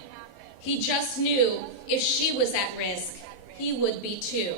He just knew if she was at risk, he would be too.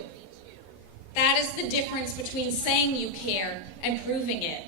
That is the difference between saying you care and proving it.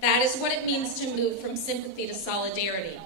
That is what it means to move from sympathy to solidarity.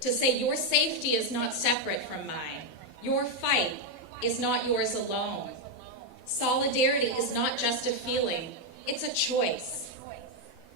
To say your safety is not separate from mine. Your fight is not yours alone. Solidarity is not just a feeling, it's a choice.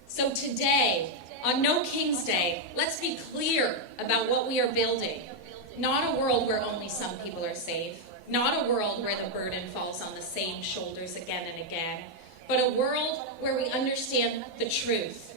So today, on No King's Day, let's be clear about what we are building. Not a world where only some people are safe. Not a world where the burden falls on the same shoulders again and again. But a world where we understand the truth.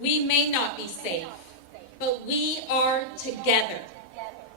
We may not be safe, but we are together.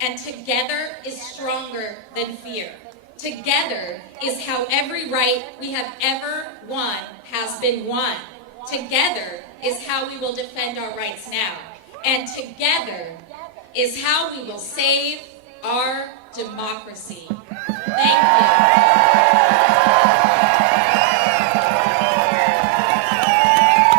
And together is stronger than fear. Together is how every right we have ever won has been won. Together is how we will defend our rights now. And together is how we will save our democracy. Thank you.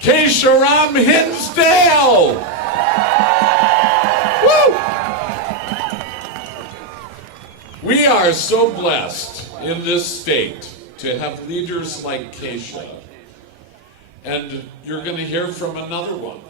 Kesha from Hinsdale! Woo! We are so blessed in this state to have leaders like Kesha. And you're going to hear from another one.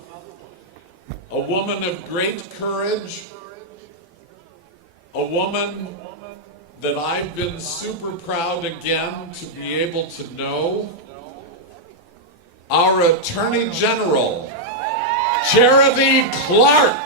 A woman of great courage, a woman that I've been super proud again to be able to know, our Attorney General, Charity Clark.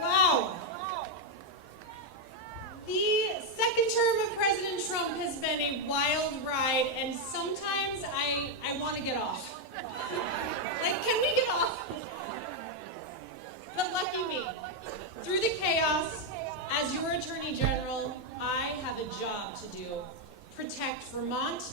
Wow. The second term of President Trump has been a wild ride, and sometimes I want to get off. Like, can we get off? But lucky me. Through the chaos, as your Attorney General, I have a job to do. Protect Vermont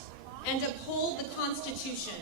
and uphold the Constitution.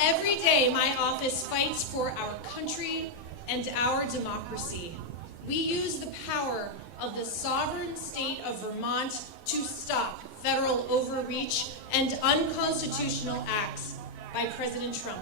Every day, my office fights for our country and our democracy. We use the power of the sovereign state of Vermont to stop federal overreach and unconstitutional acts by President Trump.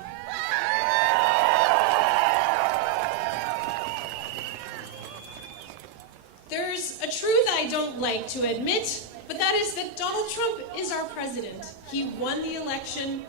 There's a truth I don't like to admit, but that is that Donald Trump is our president. He won the election,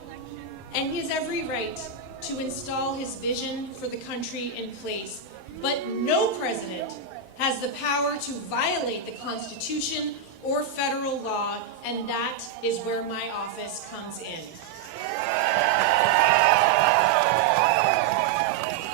and he has every right to install his vision for the country in place. But no president has the power to violate the Constitution or federal law, and that is where my office comes in.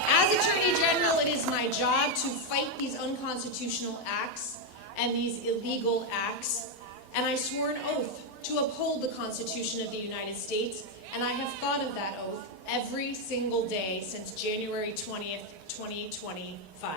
As Attorney General, it is my job to fight these unconstitutional acts and these illegal acts, and I swore an oath to uphold the Constitution of the United States, and I have thought of that oath every single day since January 20th, 2025.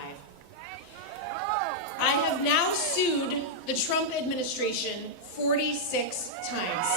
I have now sued the Trump administration 46 times.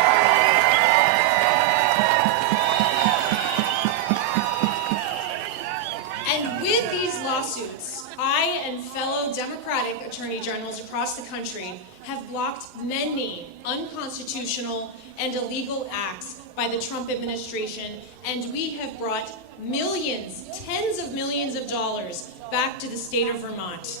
country have blocked many unconstitutional and illegal acts by the Trump administration, and we have brought millions, tens of millions of dollars back to the state of Vermont.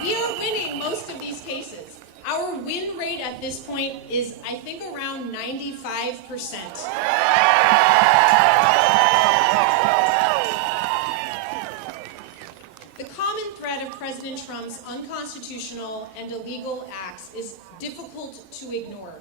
We are winning most of these cases. Our win rate at this point is, I think, around 95%. The common thread of President Trump's unconstitutional and illegal acts is difficult to ignore.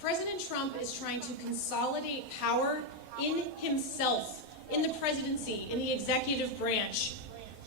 President Trump is trying to consolidate power in himself, in the presidency, in the executive branch.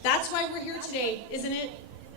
That's why we're here today, isn't it?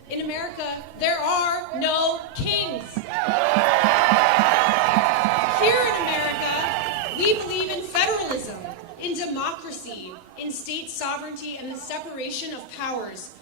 In America, there are no kings. Here in America, we believe in federalism, in democracy, in state sovereignty, and the separation of powers.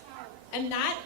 And that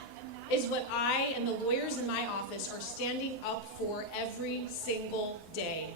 is what I and the lawyers in my office are standing up for every single day.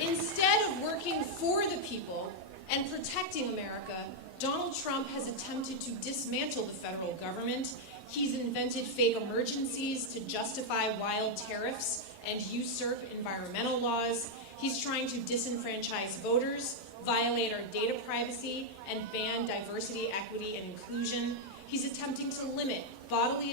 Instead of working for the people and protecting America, Donald Trump has attempted to dismantle the federal government. He's invented fake emergencies to justify wild tariffs and usurp environmental laws. He's trying to disenfranchise voters, violate our data privacy, and ban diversity, equity, and inclusion. He's attempting to limit bodily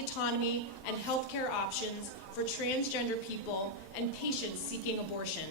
autonomy and healthcare options for transgender people and patients seeking abortion.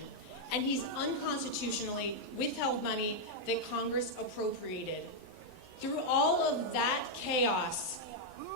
And he's unconstitutionally withheld money that Congress appropriated. Through all of that chaos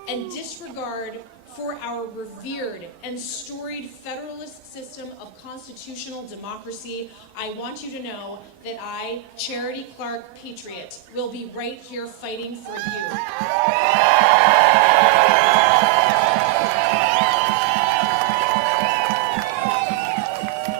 and disregard for our revered and storied federalist system of constitutional democracy, I want you to know that I, Charity Clark, Patriot, will be right here fighting for you.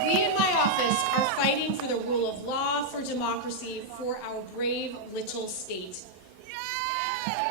We in my office are fighting for the rule of law, for democracy, for our brave little state.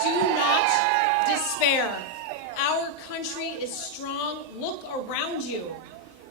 Do not despair. Our country is strong. Look around you.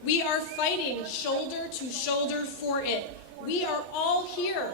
We are fighting shoulder to shoulder for it. We are all here.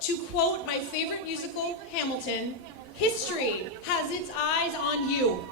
To quote my favorite musical, Hamilton, history has its eyes on you.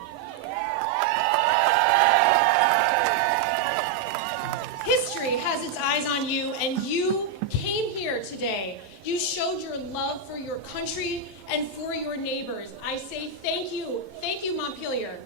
History has its eyes on you, and you came here today. You showed your love for your country and for your neighbors. I say thank you. Thank you, Montpelier.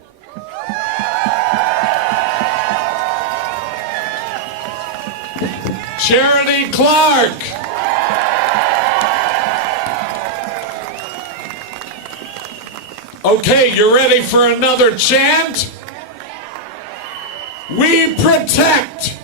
Charity Clark. Okay, you ready for another chant? We protect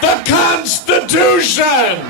the Constitution.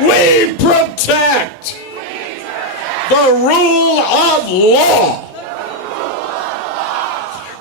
We protect the rule of law.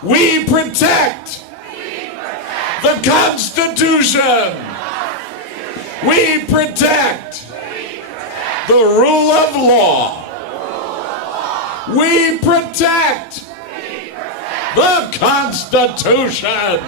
We protect the Constitution. We protect the rule of law. We protect the Constitution.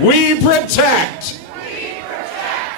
We protect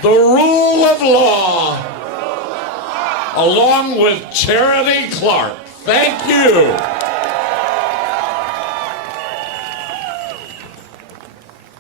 the rule of law, along with Charity Clark. Thank you.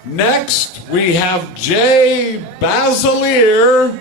Next, we have Jae Basiliere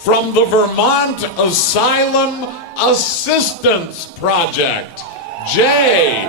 from the Vermont Asylum Assistance Project. Jae.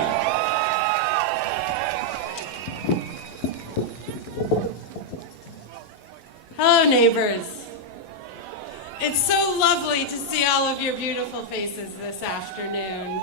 Hello, neighbors. It's so lovely to see all of your beautiful faces this afternoon.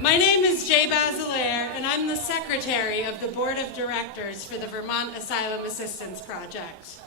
My name is Jae Basiliere, and I'm the secretary of the board of directors for the Vermont Asylum Assistance Project.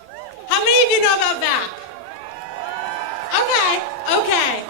How many of you know about VAAP? Okay.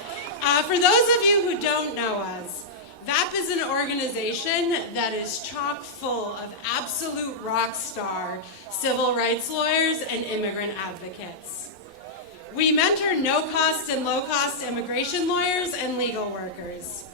For those of you who don't know us, VAAP is an organization that is chock full of absolute rock star civil rights lawyers and immigrant advocates. We mentor no-cost and low-cost immigration lawyers and legal workers.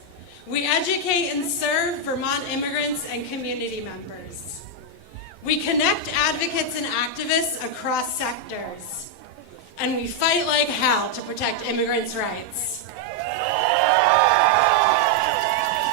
We educate and serve Vermont immigrants and community members. We connect advocates and activists across sectors. and we fight like hell to protect immigrants' rights.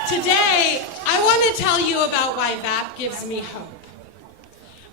Today, I want to tell you about why VAAP gives me hope.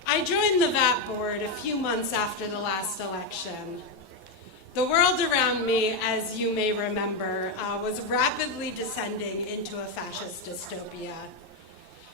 I joined the VAAP board a few months after the last election. The world around me, as you may remember, was rapidly descending into a fascist dystopia.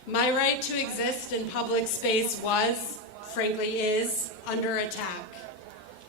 My right to exist in public space was, frankly is, under attack.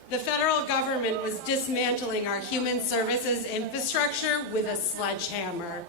The federal government was dismantling our human services infrastructure with a sledgehammer.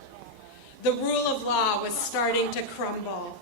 The rule of law was starting to crumble.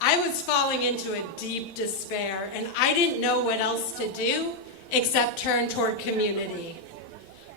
I was falling into a deep despair, and I didn't know what else to do except turn toward community.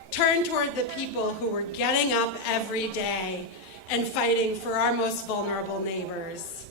Turn toward the people who were getting up every day and fighting for our most vulnerable neighbors.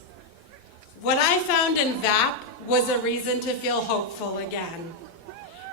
What I found in VAAP was a reason to feel hopeful again.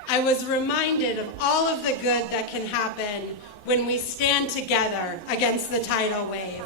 I was reminded of all of the good that can happen when we stand together against the tidal wave.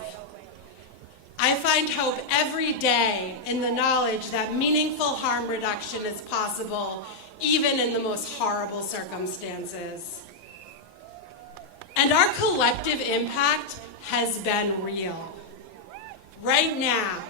I find hope every day in the knowledge that meaningful harm reduction is possible, even in the most horrible circumstances. And our collective impact has been real. Right now,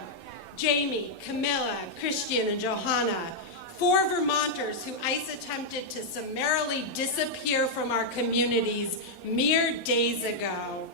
Jamie, Camilla, Christian, and Johanna, 4 Vermonters who ICE attempted to summarily disappear from our communities mere days ago,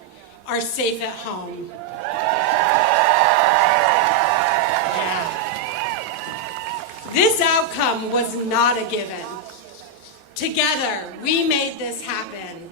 are safe at home. This outcome was not a given. Together, we made this happen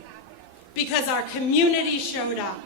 because our community showed up,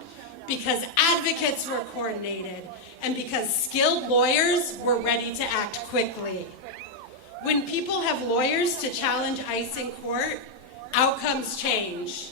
because advocates were coordinated, and because skilled lawyers were ready to act quickly. When people have lawyers to challenge ICE in court, outcomes change.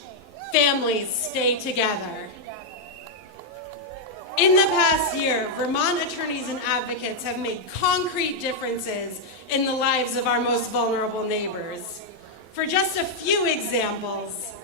Families stay together. In the past year, Vermont attorneys and advocates have made concrete differences in the lives of our most vulnerable neighbors. For just a few examples,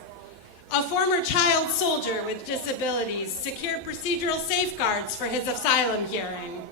a former child soldier with disabilities secured procedural safeguards for his asylum hearing.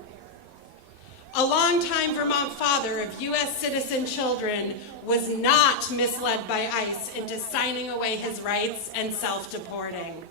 A longtime Vermont father of U.S. citizen children was not misled by ICE into signing away his rights and self-deporting.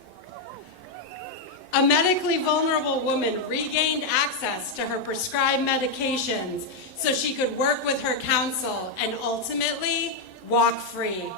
A medically vulnerable woman regained access to her prescribed medications so she could work with her counsel and ultimately walk free.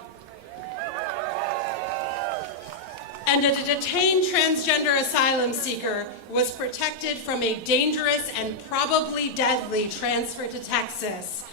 And a detained transgender asylum seeker was protected from a dangerous and probably deadly transfer to Texas,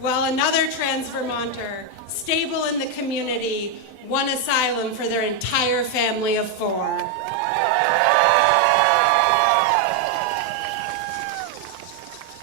while another trans Vermonter, stable in the community, won asylum for their entire family of 4.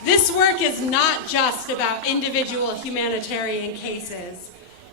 This work is not just about individual humanitarian cases.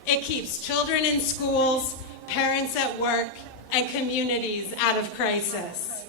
It keeps children in schools, parents at work, and communities out of crisis.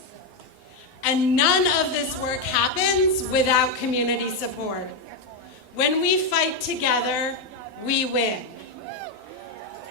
And none of this work happens without community support. When we fight together, we win.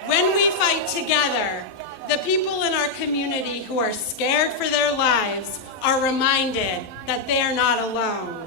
When we fight together, the people in our community who are scared for their lives are reminded that they are not alone.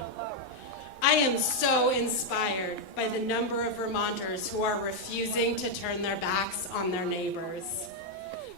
I am so inspired by the number of Vermonters who are refusing to turn their backs on their neighbors.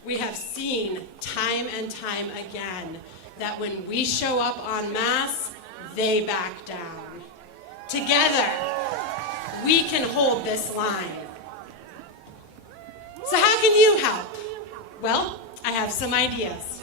We have seen time and time again that when we show up en masse, they back down. Together, we can hold this line. So how can you help? Well, I have some ideas.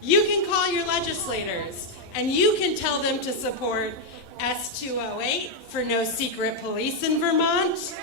You can call your legislators and you can tell them to support S208 for no secret police in Vermont,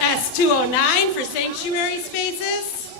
S209 for sanctuary spaces,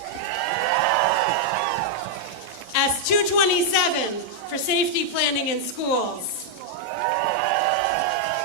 S227 for safety planning in schools,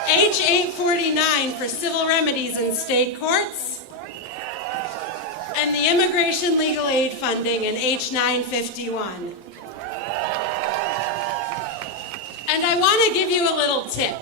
H849 for civil remedies in state courts, and the immigration legal aid funding in H951. And I want to give you a little tip.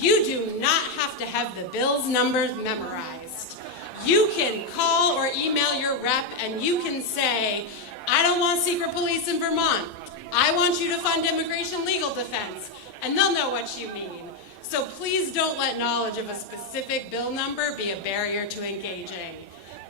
You do not have to have the bill's numbers memorized. You can call or email your rep and you can say, I don't want secret police in Vermont. I want you to fund immigration legal defense. And they'll know what you mean. So please don't let knowledge of a specific bill number be a barrier to engaging.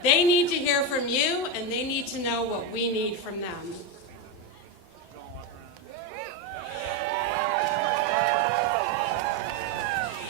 They need to hear from you, and they need to know what we need from them.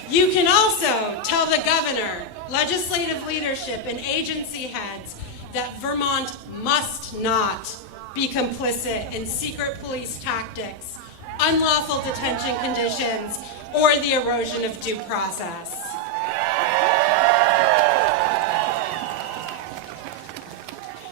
You can also tell the governor, legislative leadership, and agency heads that Vermont must not be complicit in secret police tactics, unlawful detention conditions, or the erosion of due process.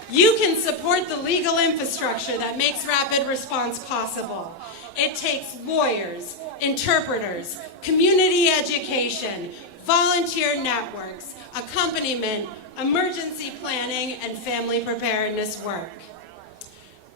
You can support the legal infrastructure that makes rapid response possible. It takes lawyers, interpreters, community education, volunteer networks, accompaniment, emergency planning, and family preparedness work.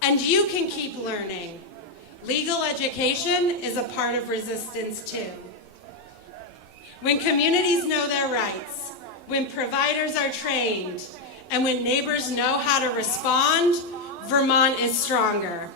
And you can keep learning. Legal education is a part of resistance too. When communities know their rights, when providers are trained, and when neighbors know how to respond, Vermont is stronger.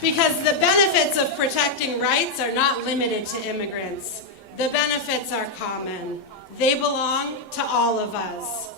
Because the benefits of protecting rights are not limited to immigrants. The benefits are common. They belong to all of us.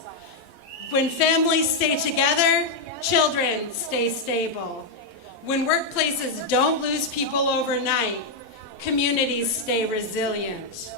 When families stay together, children stay stable. When workplaces don't lose people overnight, communities stay resilient.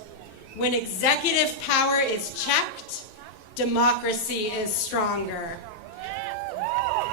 When executive power is checked, democracy is stronger.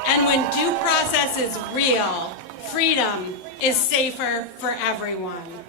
And when due process is real, freedom is safer for everyone.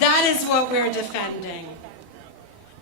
That is what we're defending.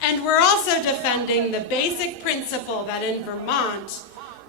And we're also defending the basic principle that in Vermont,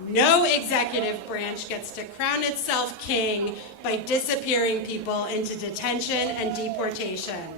no executive branch gets to crown itself king by disappearing people into detention and deportation.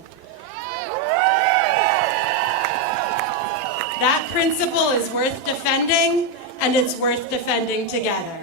That principle is worth defending, and it's worth defending together.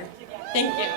Thank you.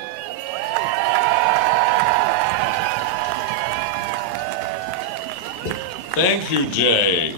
Thank you, Jae.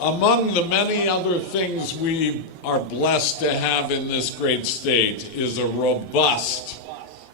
Among the many other things we are blessed to have in this great state is a robust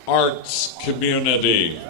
arts community.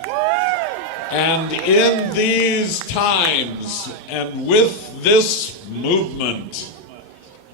And in these times, and with this movement,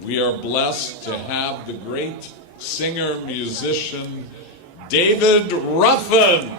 we are blessed to have the great singer-musician David Ruffin.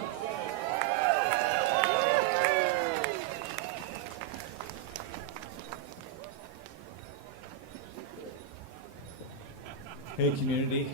Hey community,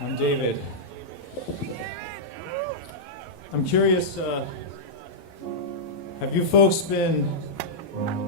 I'm David. I'm curious, have you folks been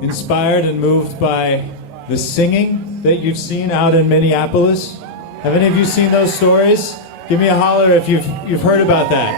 inspired and moved by the singing that you've seen out in Minneapolis? Have any of you seen those stories? Give me a holler if you've heard about that.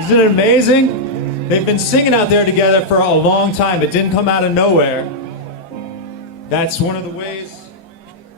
Isn't it amazing? They've been singing out there together for a long time. It didn't come out of nowhere. That's one of the ways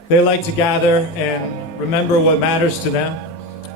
they like to gather and remember what matters to them.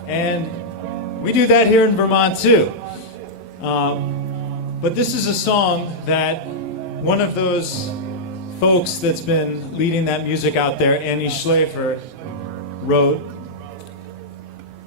And we do that here in Vermont too. But this is a song that one of those folks that's been leading that music out there, Annie Schläfer, wrote.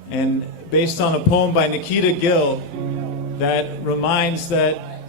And based on a poem by Nikita Gill that reminds that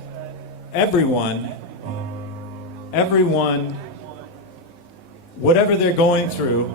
everyone, whatever they're going through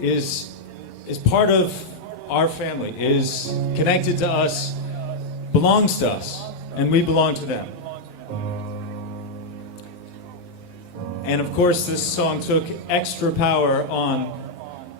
is part of our family, is connected to us, belongs to us, and we belong to them. And of course, this song took extra power on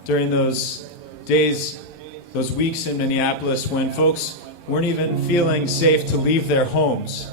during those days, those weeks in Minneapolis when folks weren't even feeling safe to leave their homes.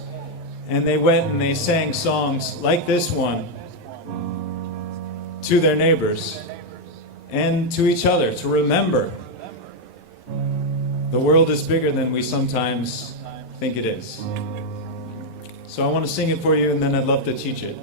And they went and they sang songs like this one to their neighbors and to each other, to remember the world is bigger than we sometimes think it is. So I want to sing it for you, and then I'd love to teach it.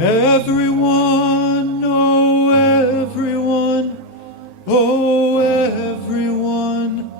Everyone, oh everyone, oh everyone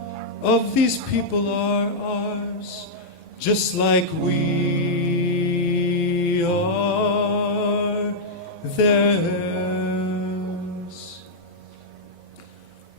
of these people are ours, just like we theirs.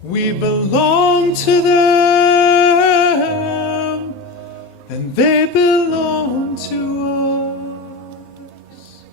We belong to them, and they belong to us.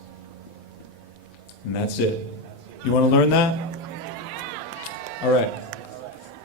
And that's it. You want to learn that? All right.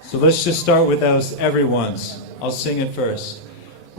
So let's just start with those everyone's. I'll sing it first.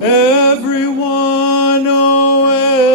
Everyone, oh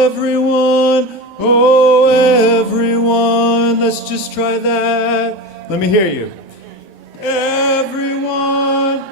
everyone, oh everyone. Let's just try that. Let me hear you. Everyone.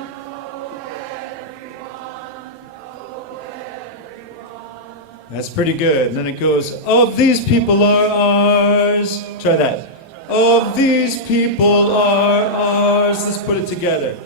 That's pretty good. And then it goes, of these people are ours. Try that. Of these people are ours. Let's put it together.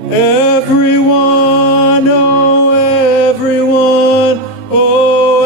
Everyone, oh everyone, oh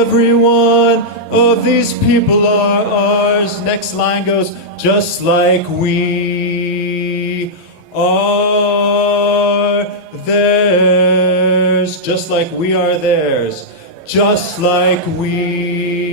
everyone, of these people are ours. Next line goes, just like we are theirs. Just like we are theirs. Just like we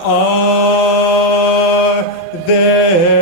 are theirs.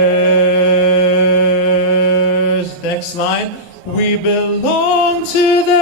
Next line. We belong to them.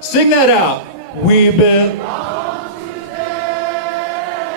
Sing that out. We belong to them.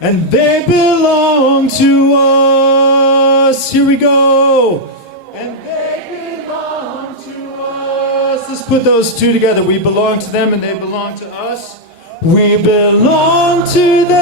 And they belong to us. Here we go. And they belong to us. Let's put those two together. We belong to them and they belong to us. We belong to them,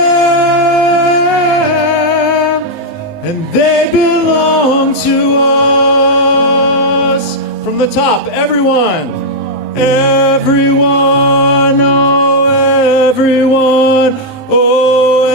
and they belong to us. From the top, everyone. Everyone, oh everyone, oh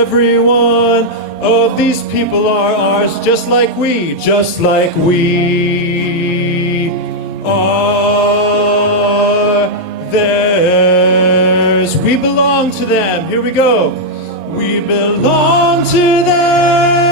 everyone. Of these people are ours, just like we are theirs. We belong to them. Here we go. We belong to them,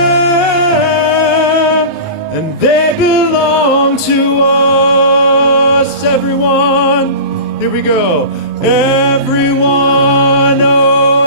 and they belong to us. Everyone. Here we go. Everyone, oh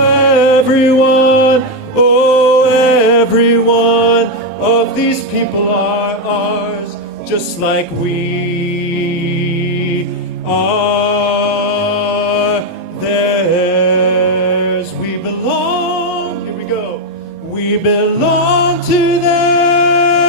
everyone, oh everyone. Of these people are ours, just like we are theirs. We belong, here we go. We belong to them,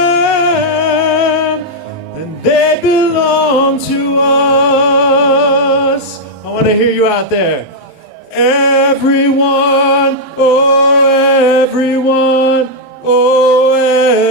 and they belong to us. I want to hear you out there. Everyone, oh everyone, oh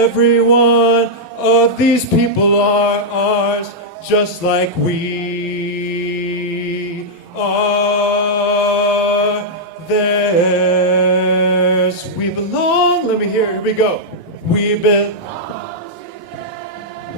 everyone. Of these people are ours, just like we are theirs. We belong. Let me hear it. Here we go. We belong to them.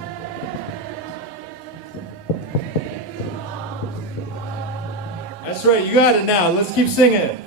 That's right. You got it now. Let's keep singing.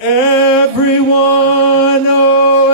Everyone, oh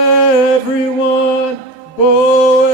everyone, oh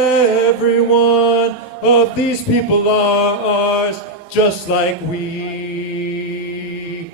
everyone. Of these people are ours, just like we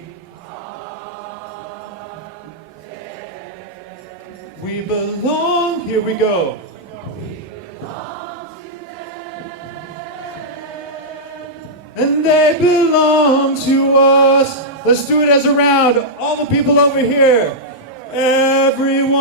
are theirs. We belong. Here we go. We belong to them, and they belong to us. Let's do it as a round. All the people over here. Everyone,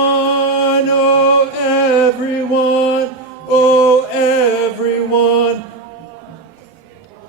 oh everyone, oh everyone.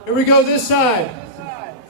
Here we go this side.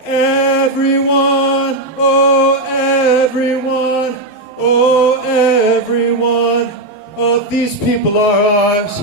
Everyone, oh everyone, oh everyone. Of these people are ours,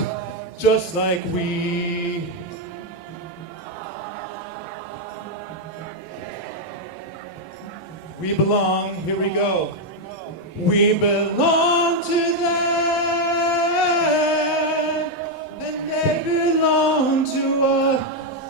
just like we. We belong, here we go. We belong to them, and they belong to us.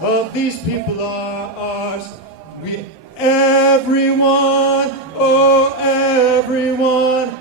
Of these people are ours. We, everyone, oh everyone.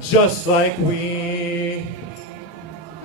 Just like we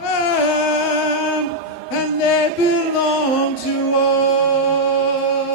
am, and they belong to us.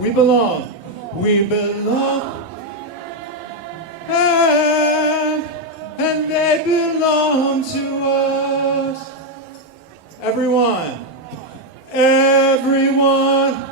We belong. We belong. And they belong to us. Everyone. Everyone.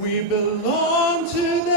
We belong to them,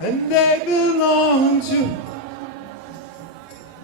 and they belong to.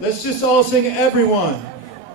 Let's just all sing everyone.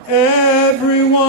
Everyone,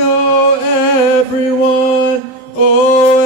oh everyone, oh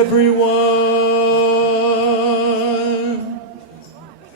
everyone.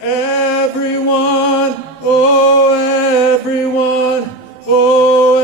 Everyone, oh everyone, oh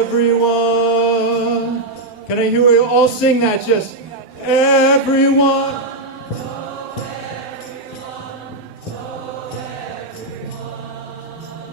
everyone. Can I hear you all sing that? Just everyone.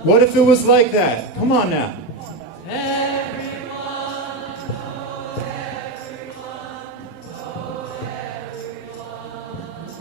What if it was like that? Come on now.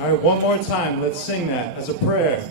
All right, one more time. Let's sing that as a prayer.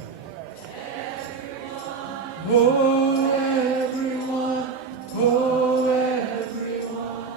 Oh, everyone. Oh, everyone.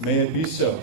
May it be so.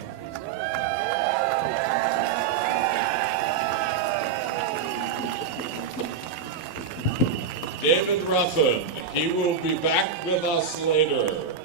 David Ruffin, he will be back with us later.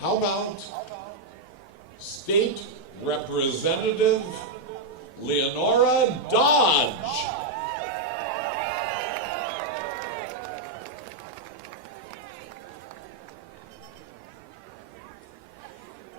How about State Representative Leonora Dodge?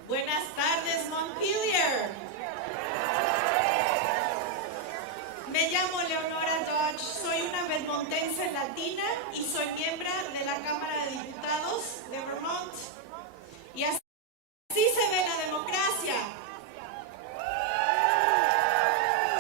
Buenas tardes, Montpelier. Me llamo Leonora Dodge, soy una vermontense latina y soy miembro de la Cámara de Diputados de Vermont. Y así se ve la democracia.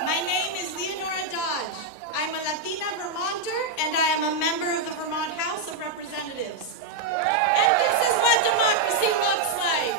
My name is Leonora Dodge. I'm a Latina Vermonter and I am a member of the Vermont House of Representatives. And this is what democracy looks like.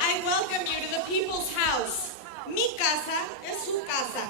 I welcome you to the People's House. Mi casa es su casa.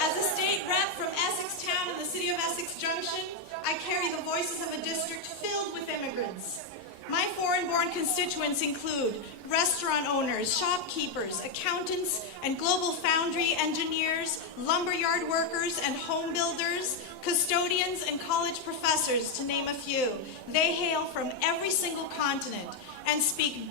As a state rep from Essex Town in the city of Essex Junction, I carry the voices of a district filled with immigrants. My foreign-born constituents include restaurant owners, shopkeepers, accountants, and global foundry engineers, lumberyard workers and home builders, custodians and college professors, to name a few. They hail from every single continent and speak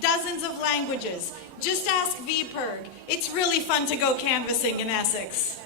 dozens of languages. Just ask VPIRG. It's really fun to go canvassing in Essex.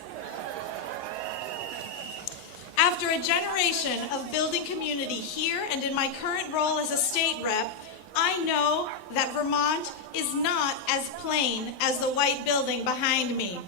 After a generation of building community here and in my current role as a state rep, I know that Vermont is not as plain as the white building behind me.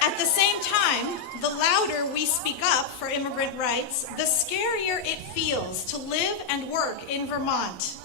At the same time, the louder we speak up for immigrant rights, the scarier it feels to live and work in Vermont.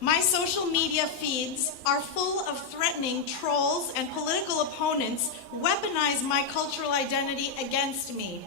My social media feeds are full of threatening trolls, and political opponents weaponize my cultural identity against me.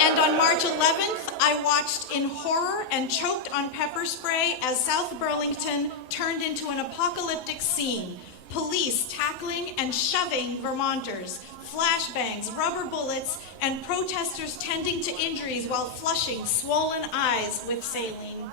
And on March 11th, I watched in horror and choked on pepper spray as South Burlington turned into an apocalyptic scene. Police tackling and shoving Vermonters, flashbangs, rubber bullets, and protesters tending to injuries while flushing swollen eyes with saline.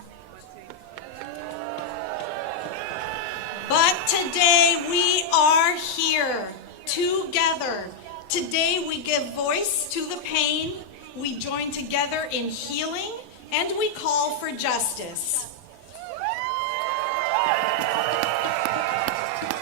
But today we are here, together. Today we give voice to the pain, we join together in healing, and we call for justice.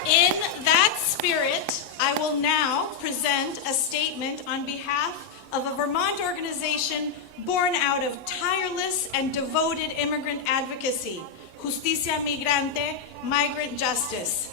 In that spirit, I will now present a statement on behalf of a Vermont organization born out of tireless and devoted immigrant advocacy, Justicia Migrante, Migrant Justice.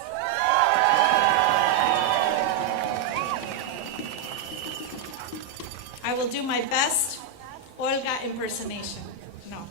I will do my best Olga impersonation. No.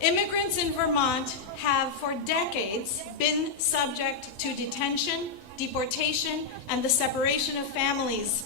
Immigrants in Vermont have for decades been subject to detention, deportation, and the separation of families.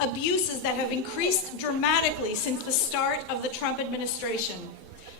abuses that have increased dramatically since the start of the Trump administration.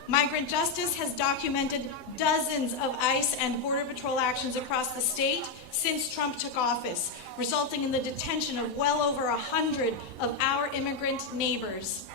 Migrant Justice has documented dozens of ICE and Border Patrol actions across the state since Trump took office, resulting in the detention of well over 100 of our immigrant neighbors.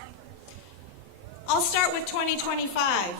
I'll start with 2025.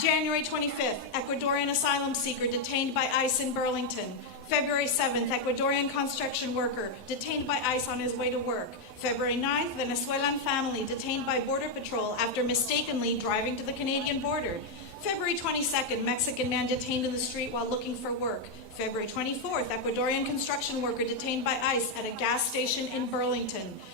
January 25th, Ecuadorian asylum seeker detained by ICE in Burlington. February 7th, Ecuadorian construction worker detained by ICE on his way to work. February 9th, Venezuelan family detained by Border Patrol after mistakenly driving to the Canadian border. February 22nd, Mexican man detained in the street while looking for work. February 24th, Ecuadorian construction worker detained by ICE at a gas station in Burlington.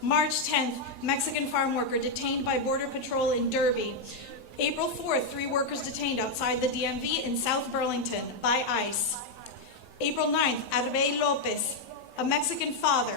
March 10th, Mexican farm worker detained by Border Patrol in Derby. April 4th, 3 workers detained outside the DMV in South Burlington by ICE. April 9th, Arbey Lopez, a Mexican father,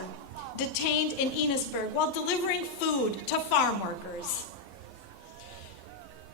detained in Enosburg while delivering food to farm workers.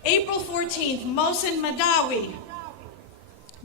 April 14th, Mohsen Madawi,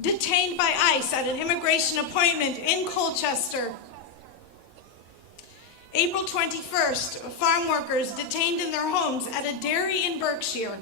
detained by ICE at an immigration appointment in Colchester. April 21st, farm workers detained in their homes at a dairy in Berkshire.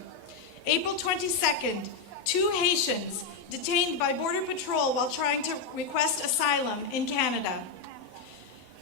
April 22nd, 2 Haitians detained by Border Patrol while trying to request asylum in Canada.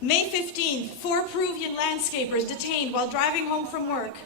May 15th, 4 Peruvian landscapers detained while driving home from work.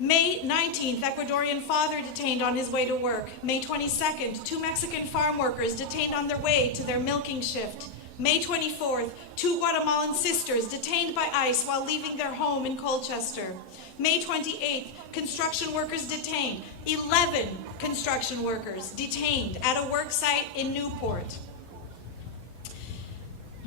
May 19th, Ecuadorian father detained on his way to work. May 22nd, 2 Mexican farm workers detained on their way to their milking shift. May 24th, 2 Guatemalan sisters detained by ICE while leaving their home in Colchester. May 28th, construction workers detained. 11 construction workers detained at a work site in Newport.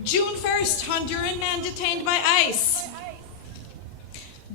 June 1st, Honduran man detained by ICE.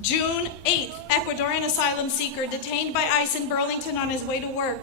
June 8th, Ecuadorian asylum seeker detained by ICE in Burlington on his way to work.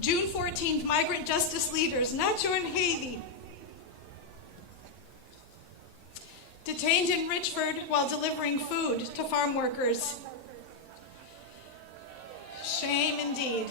June 14th, migrant justice leaders Nacho and Heidi detained in Richford while delivering food to farm workers. Shame indeed.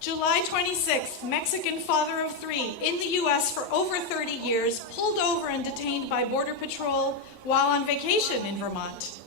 July 26th, Mexican father of 3 in the U.S. for over 30 years, pulled over and detained by Border Patrol while on vacation in Vermont.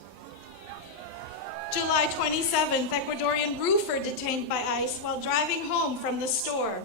July 27th, Ecuadorian roofer detained by ICE while driving home from the store.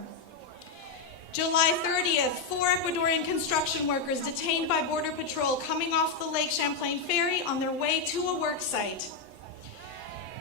July 30th, 4 Ecuadorian construction workers detained by Border Patrol coming off the Lake Champlain ferry on their way to a work site.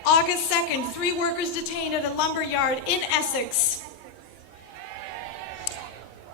August 2nd, 3 workers detained at a lumber yard in Essex.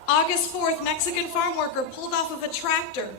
August 4th, Mexican farm worker pulled off of a tractor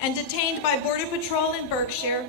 and detained by Border Patrol in Berkshire.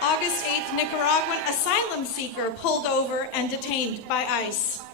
August 8th, Nicaraguan asylum seeker pulled over and detained by ICE.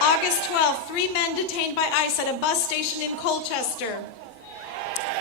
August 12th, 3 men detained by ICE at a bus station in Colchester.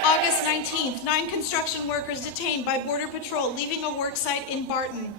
August 19th, 9 construction workers detained by Border Patrol leaving a work site in Barton.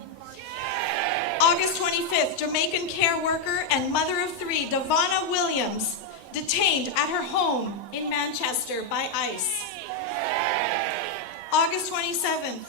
August 25th, Jamaican care worker and mother of 3, Davonna Williams, detained at her home in Manchester by ICE. August 27th,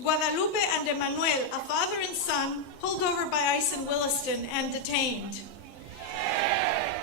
Guadalupe and Emmanuel, a father and son, pulled over by ICE in Williston and detained.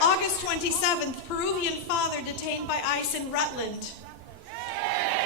August 27th, Peruvian father detained by ICE in Rutland.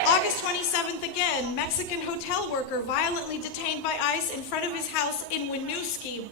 August 27th again, Mexican hotel worker violently detained by ICE in front of his house in Winooski.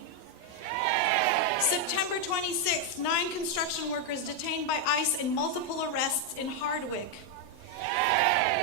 September 26th, 9 construction workers detained by ICE in multiple arrests in Hardwick.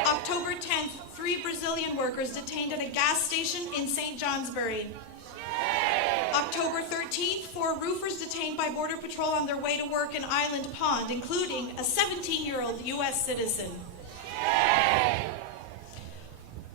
October 10th, 3 Brazilian workers detained at a gas station in St. Johnsbury. October 13th, 4 roofers detained by Border Patrol on their way to work in Island Pond, including a 17-year-old U.S. citizen.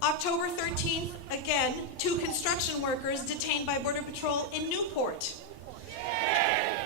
October 13th, again, 2 construction workers detained by Border Patrol in Newport.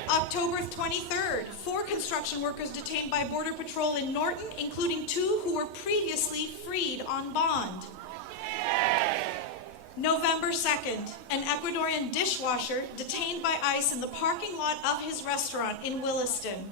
October 23rd, 4 construction workers detained by Border Patrol in Norton, including 2 who were previously freed on bond. November 2nd, an Ecuadorian dishwasher detained by ICE in the parking lot of his restaurant in Williston.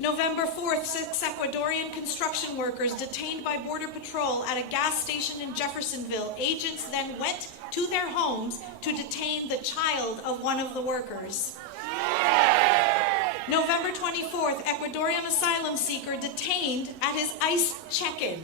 November 4th, 6 Ecuadorian construction workers detained by Border Patrol at a gas station in Jeffersonville. Agents then went to their homes to detain the child of one of the workers. November 24th, Ecuadorian asylum seeker detained at his ICE check-in.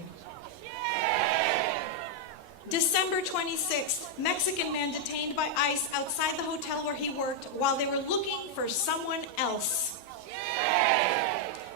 December 26th, Mexican man detained by ICE outside the hotel where he worked while they were looking for someone else.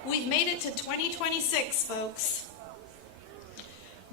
We've made it to 2026, folks.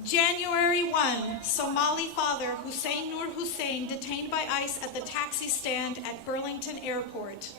January 1, Somali father Hussein Nur Hussein detained by ICE at the taxi stand at Burlington Airport.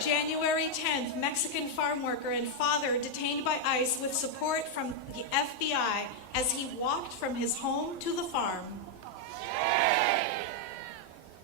January 10th, Mexican farm worker and father detained by ICE with support from the FBI as he walked from his home to the farm.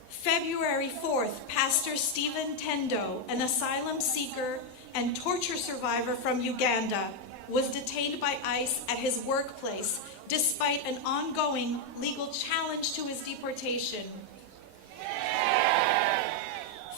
February 4th, Pastor Stephen Tendo, an asylum seeker and torture survivor from Uganda, was detained by ICE at his workplace despite an ongoing legal challenge to his deportation.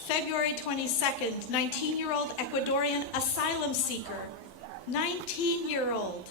February 22nd, 19-year-old Ecuadorian asylum seeker, 19-year-old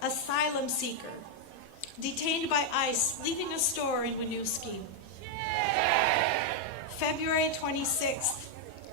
asylum seeker, detained by ICE leaving a store in Winooski. February 26th,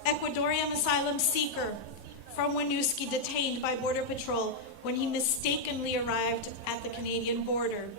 Ecuadorian asylum seeker from Winooski detained by Border Patrol when he mistakenly arrived at the Canadian border.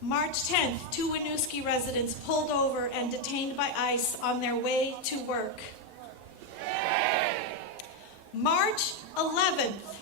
March 10th, 2 Winooski residents pulled over and detained by ICE on their way to work. March 11th,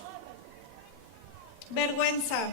Vergüenza.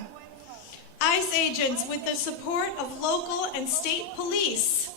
ICE agents with the support of local and state police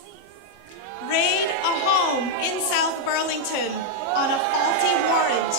raid a home in South Burlington on a faulty warrant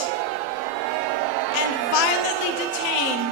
and violently detain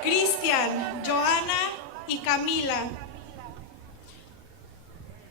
Christian, Joanna, y Camila.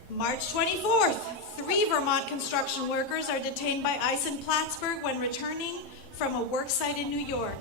March 24th, 3 Vermont construction workers are detained by ICE in Plattsburgh when returning from a work site in New York.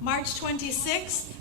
March 26th,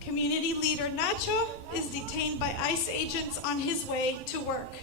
community leader Nacho is detained by ICE agents on his way to work.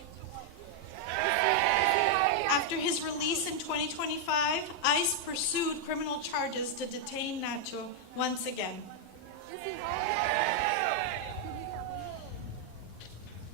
After his release in 2025, ICE pursued criminal charges to detain Nacho once again.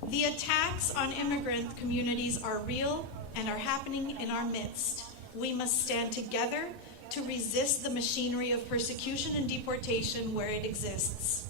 The attacks on immigrant communities are real and are happening in our midst. We must stand together to resist the machinery of persecution and deportation where it exists.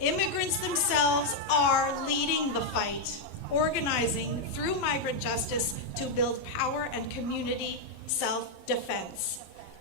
Immigrants themselves are leading the fight, organizing through migrant justice to build power and community self-defense.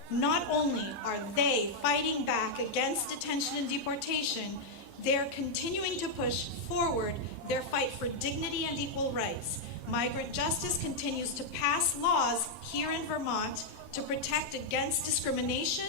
Not only are they fighting back against detention and deportation, they're continuing to push forward their fight for dignity and equal rights. Migrant justice continues to pass laws here in Vermont to protect against discrimination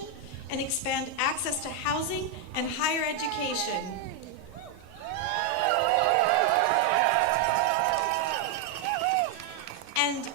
and expand access to housing and higher education. And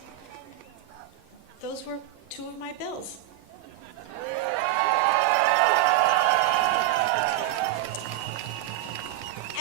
those were 2 of my bills.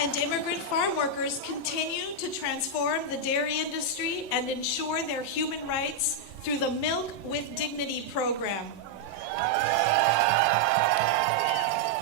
And immigrant farm workers continue to transform the dairy industry and ensure their human rights through the Milk with Dignity program.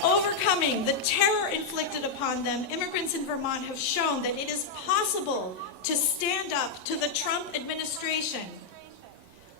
Overcoming the terror inflicted upon them, immigrants in Vermont have shown that it is possible to stand up to the Trump administration.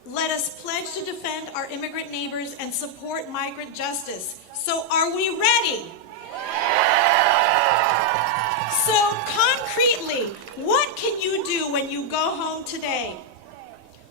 Let us pledge to defend our immigrant neighbors and support migrant justice. So are we ready? So concretely, what can you do when you go home today?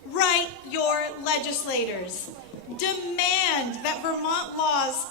Write your legislators. Demand that Vermont laws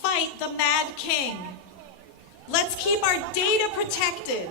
fight the Mad King. Let's keep our data protected.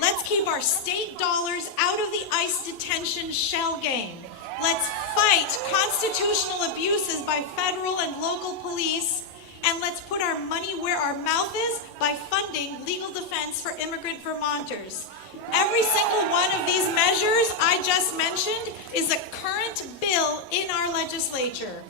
Let's keep our state dollars out of the ICE detention shell game. Let's fight constitutional abuses by federal and local police. And let's put our money where our mouth is by funding legal defense for immigrant Vermonters. Every single one of these measures I just mentioned is a current bill in our legislature.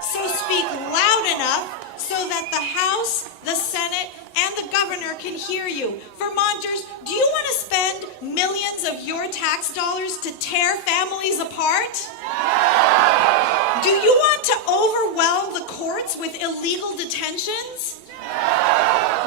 So speak loud enough so that the House, the Senate, and the governor can hear you. Vermonters, do you want to spend millions of your tax dollars to tear families apart? Do you want to overwhelm the courts with illegal detentions?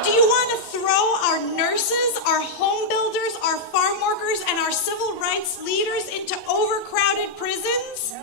Do you want to throw our nurses, our home builders, our farm workers, and our civil rights leaders into overcrowded prisons?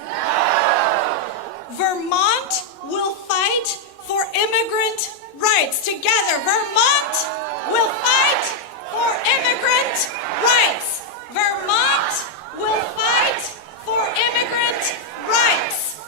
Vermont will fight for immigrant rights. Together, Vermont will fight for immigrant rights. Vermont will fight for immigrant rights.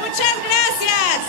Muchas gracias.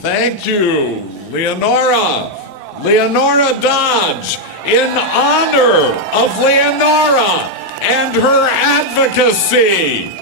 Thank you, Leonora. Leonora Dodge, in honor of Leonora and her advocacy.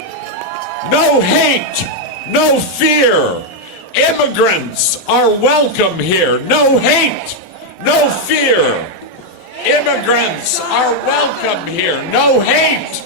No hate, no fear. Immigrants are welcome here. No hate, no fear. Immigrants are welcome here. No hate,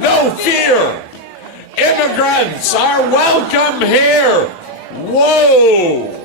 no fear. Immigrants are welcome here. Whoa!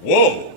Whoa!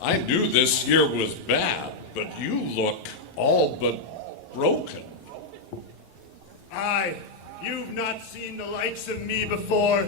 I knew this year was bad, but you look all but broken. You've not seen the likes of me before.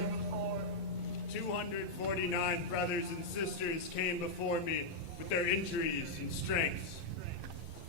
249 brothers and sisters came before me with their injuries and strengths,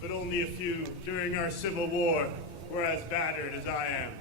but only a few during our Civil War were as battered as I am.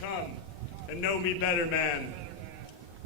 Come and know me better, man.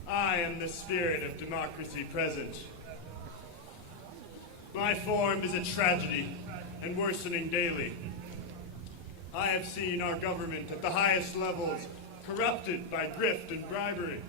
I am the spirit of democracy present. My form is a tragedy and worsening daily. I have seen our government at the highest levels corrupted by grift and bribery.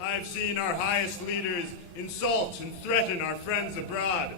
I have seen our highest leaders insult and threaten our friends abroad.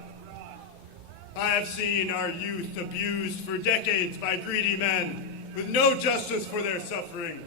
I have seen our youth abused for decades by greedy men with no justice for their suffering.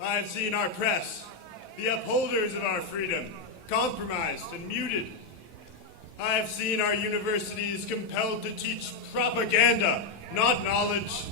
I have seen our press, the upholders of our freedom, compromised and muted. I have seen our universities compelled to teach propaganda, not knowledge.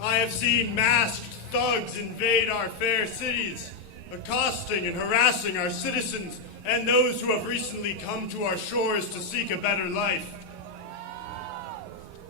I have seen masked thugs invade our fair cities, accosting and harassing our citizens and those who have recently come to our shores to seek a better life.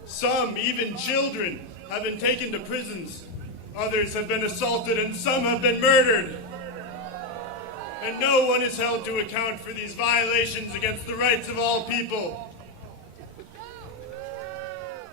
Some, even children, have been taken to prisons. Others have been assaulted and some have been murdered. And no one is held to account for these violations against the rights of all people.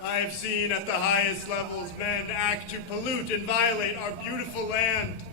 I have seen at the highest levels men act to pollute and violate our beautiful land,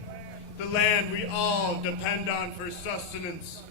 the land we all depend on for sustenance.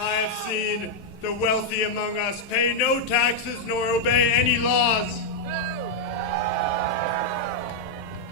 I have seen the wealthy among us pay no taxes nor obey any laws.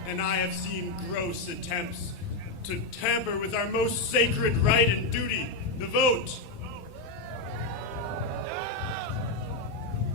And I have seen gross attempts to tamper with our most sacred right and duty, the vote.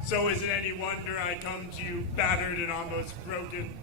So is it any wonder I come to you battered and almost broken?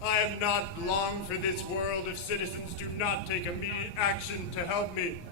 I am not long for this world if citizens do not take immediate action to help me.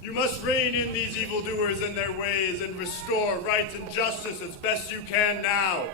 You must rein in these evildoers and their ways and restore rights and justice as best you can now.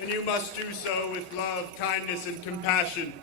And you must do so with love, kindness, and compassion.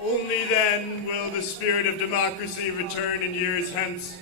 Only then will the spirit of democracy return in years hence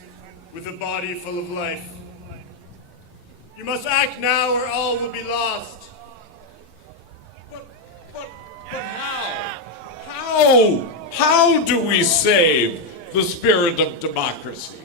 with a body full of life. You must act now or all will be lost. But how? How do we save the spirit of democracy?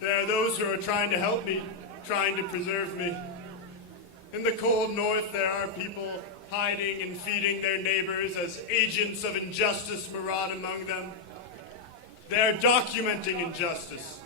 There are those who are trying to help me, trying to preserve me. In the cold north, there are people hiding and feeding their neighbors as agents of injustice maraud among them. They are documenting injustice.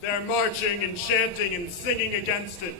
They are marching and chanting and singing against it.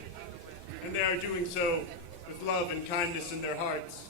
And they are doing so with love and kindness in their hearts.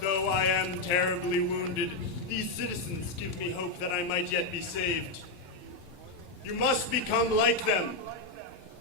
Though I am terribly wounded, these citizens give me hope that I might yet be saved. You must become like them.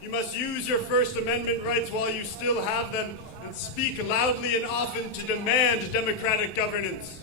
You must use your First Amendment rights while you still have them and speak loudly and often to demand democratic governance.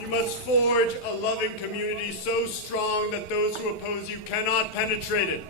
You must forge a loving community so strong that those who oppose you cannot penetrate it.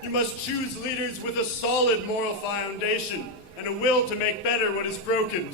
You must choose leaders with a solid moral foundation and a will to make better what is broken.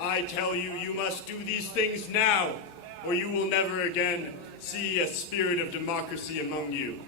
I tell you, you must do these things now, or you will never again see a spirit of democracy among you.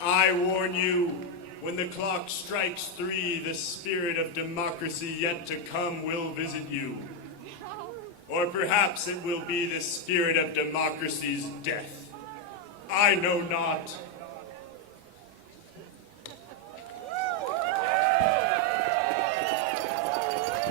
I warn you, when the clock strikes 3, the spirit of democracy yet to come will visit you. Or perhaps it will be the spirit of democracy's death. I know not.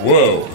Whoa.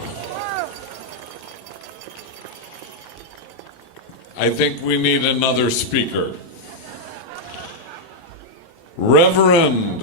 I think we need another speaker. Reverend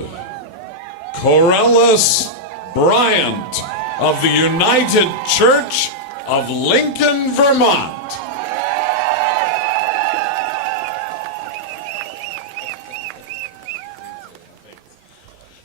Corellis Bryant of the United Church of Lincoln, Vermont.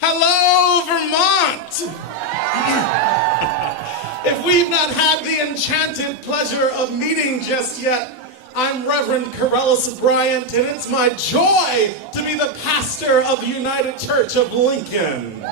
Hello, Vermont! If we've not had the enchanted pleasure of meeting just yet, I'm Reverend Corellis Bryant, and it's my joy to be the pastor of the United Church of Lincoln.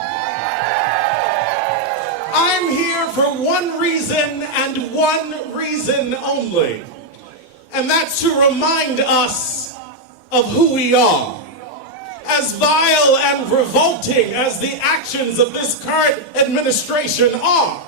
I'm here for one reason and one reason only, and that's to remind us of who we are. As vile and revolting as the actions of this current administration are,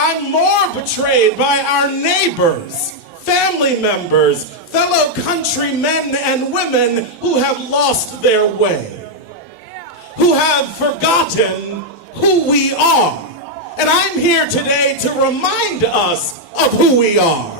I'm more betrayed by our neighbors, family members, fellow countrymen and women who have lost their way, who have forgotten who we are. And I'm here today to remind us of who we are.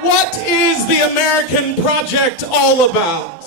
What is the American project all about?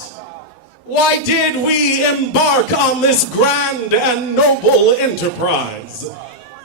Why did we embark on this grand and noble enterprise?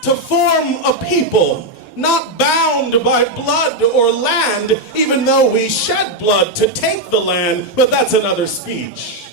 To form a people not bound by blood or land, even though we shed blood to take the land, but that's another speech.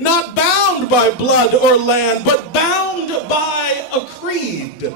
Not bound by blood or land, but bound by a creed,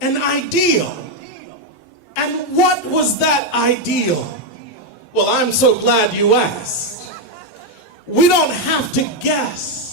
an ideal. And what was that ideal? Well, I'm so glad you asked. We don't have to guess.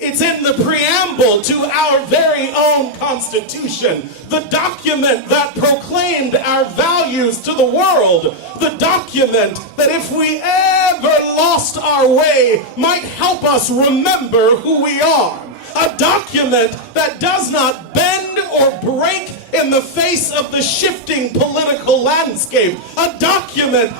It's in the preamble to our very own Constitution, the document that proclaimed our values to the world, the document that if we ever lost our way might help us remember who we are, a document that does not bend or break in the face of the shifting political landscape, a document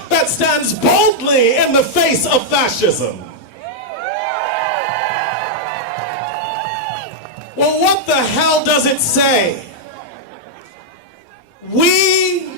that stands boldly in the face of fascism. Well, what the hell does it say? We,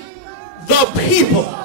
the people.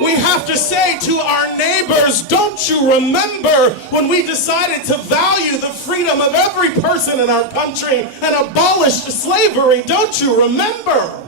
We have to say to our neighbors, don't you remember when we decided to value the freedom of every person in our country and abolished slavery? Don't you remember?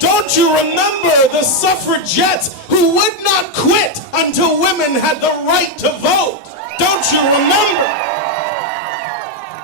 Don't you remember the suffragettes who would not quit until women had the right to vote? Don't you remember?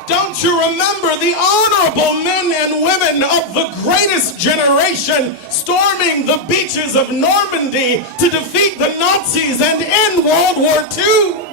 Don't you remember the honorable men and women of the greatest generation storming the beaches of Normandy to defeat the Nazis and end World War II?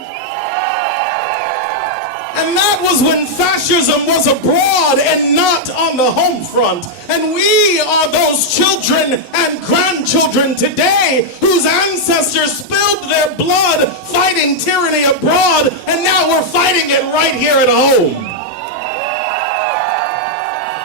And that was when fascism was abroad and not on the home front. And we are those children and grandchildren today whose ancestors spilled their blood fighting tyranny abroad, and now we're fighting it right here at home.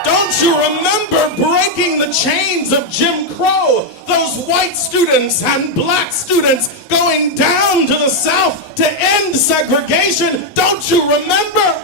Don't you remember breaking the chains of Jim Crow? Those white students and black students going down to the South to end segregation? Don't you remember?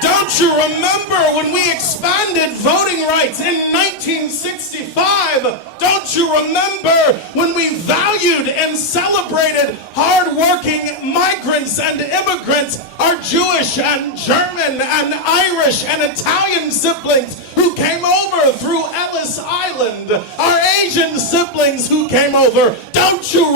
Don't you remember when we expanded voting rights in 1965? Don't you remember when we valued and celebrated hard-working migrants migrants and immigrants, our Jewish and German and Irish and Italian siblings who came over through Ellis Island, our Asian siblings who came over. Don't you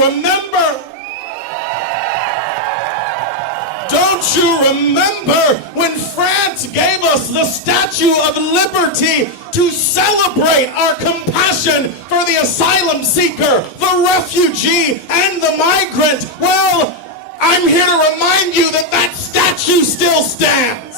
remember? Don't you remember when France gave us the Statue of Liberty to celebrate our compassion for the asylum seeker, the refugee, and the migrant? Well, I'm here to remind you that that statue still stands.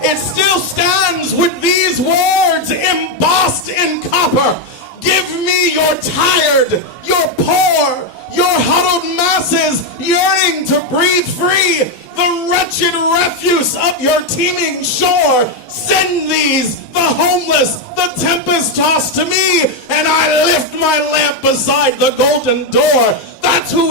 It still stands with these words embossed in copper. Give me your tired, your poor, your huddled masses yearning to breathe free, the wretched refuse of your teeming shore. Send these, the homeless, the tempest-tossed to me, and I lift my lamp beside the golden door. That's who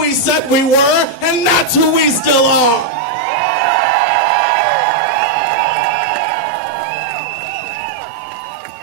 we said we were, and that's who we still are.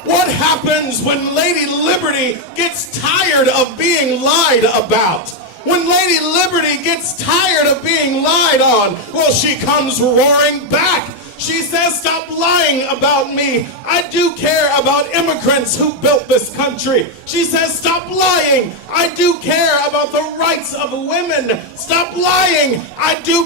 What happens when Lady Liberty gets tired of being lied about? When Lady Liberty gets tired of being lied on, well, she comes roaring back. She says, stop lying about me. I do care about immigrants who built this country. She says, stop lying. I do care about the rights of women. Stop lying. I do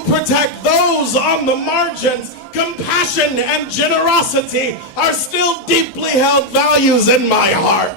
protect those on the margins. Compassion and generosity are still deeply held values in my heart.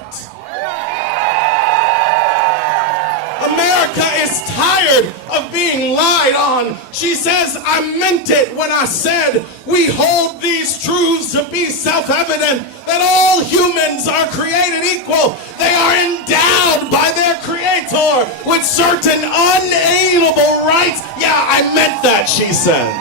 America is tired of being lied on. She says, I meant it when I said we hold these truths to be self-evident, that all humans are created equal. They are endowed by their creator with certain unalienable rights. Yeah, I meant that, she says.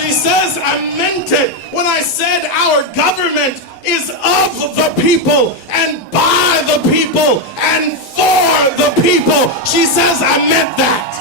She says, I meant it when I said our government is of the people and by the people and for the people. She says, I meant that.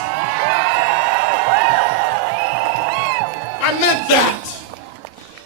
I meant that.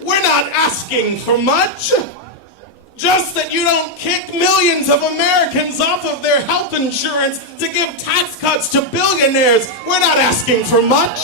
We're not asking for much. Just that you don't kick millions of Americans off of their health insurance to give tax cuts to billionaires. We're not asking for much.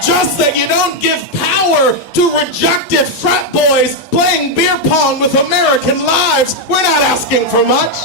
Just that you don't give power to rejected frat boys playing beer pong with American lives. We're not asking for much.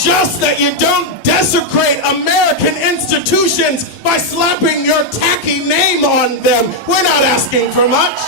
Just that you don't desecrate American institutions by slapping your tacky name on them. We're not asking for much.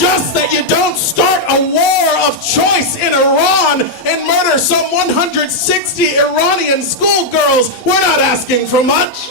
Just that you don't start a war of choice in Iran and murder some 160 Iranian schoolgirls. We're not asking for much.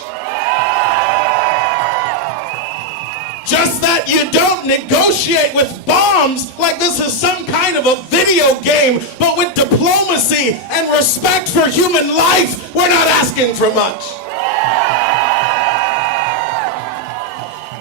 Just that you don't negotiate with bombs like this is some kind of a video game, but with diplomacy and respect for human life. We're not asking for much.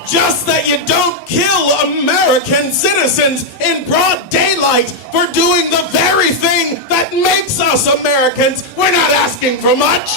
Just that you don't kill American citizens in broad daylight for doing the very thing that makes us Americans. We're not asking for much.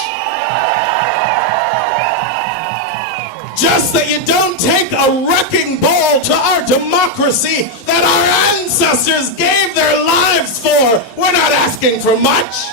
Just that you don't take a wrecking ball to our democracy that our ancestors gave their lives for. We're not asking for much.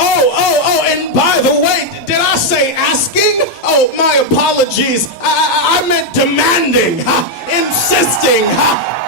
Oh, and by the way, did I say asking? Oh, my apologies. I meant demanding, insisting,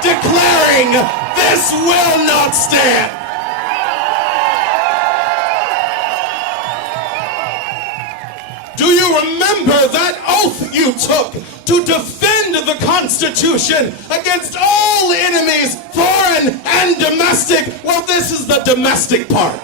declaring, this will not stand. Do you remember that oath you took to defend the Constitution against all enemies, foreign and domestic? Well, this is the domestic part.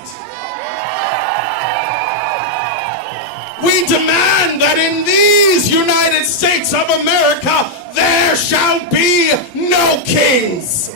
We demand that in these United States of America, there shall be no kings.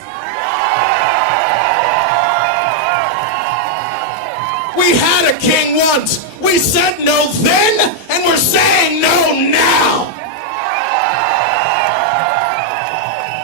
We had a king once. We said no then, and we're saying no now.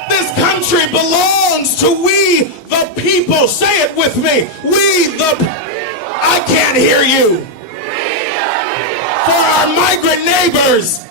This country belongs to we the people. Say it with me. We the... I can't hear you. For our migrant neighbors,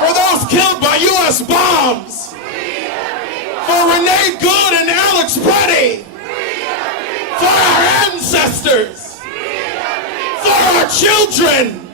For those killed by U.S. bombs. For Renee Good and Alex Petty. For our ancestors. For our children.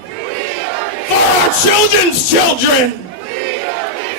For our children's children.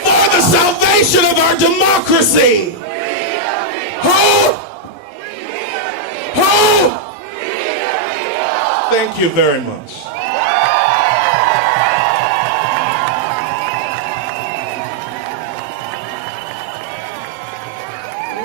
For the salvation of our democracy. Who? Thank you very much.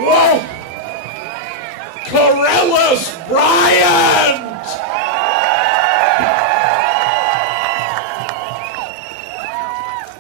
Whoa! Corellis Bryant!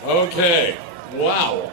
Okay, wow.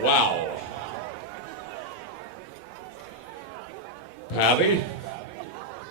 Wow. Patti,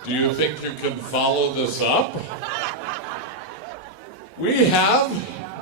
do you think you can follow this up? We have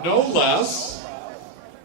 no less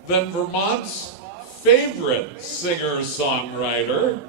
than Vermont's favorite singer-songwriter,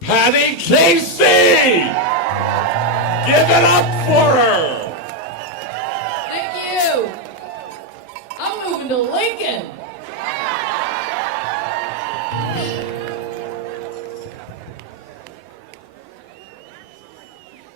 Patti Casey! Give it up for her! Thank you. I'm moving to Lincoln.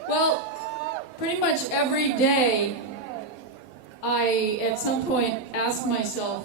Well, pretty much every day, I, at some point, ask myself,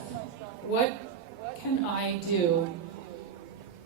what can I do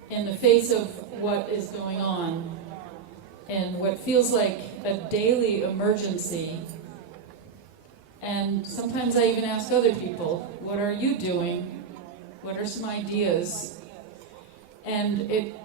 in the face of what is going on and what feels like a daily emergency? And sometimes I even ask other people, what are you doing? What are some ideas? And it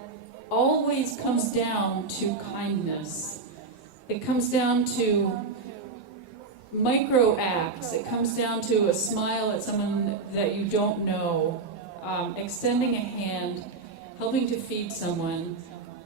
always comes down to kindness. It comes down to micro acts. It comes down to a smile at someone that you don't know, extending a hand, helping to feed someone.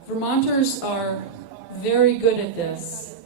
Vermonters are very good at this.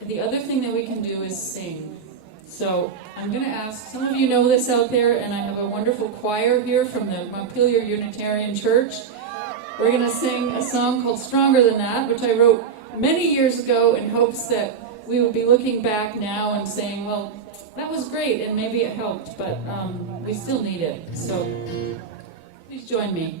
The other thing that we can do is sing. So I'm going to ask, some of you know this out there, and I have a wonderful choir here from the Montpelier Unitarian Church. We're going to sing a song called Stronger Than That, which I wrote many years ago in hopes that we would be looking back now and saying, well, that was great, and maybe it helped, but we still need it. So please join me.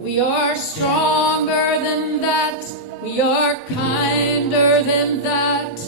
We are stronger than that. We are kinder than that.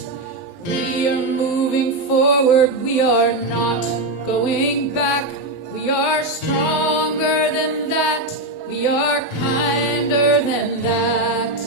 We are moving forward. We are not going back. We are stronger than that. We are kinder than that.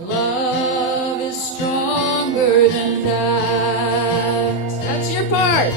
Love is stronger than that. That's your part.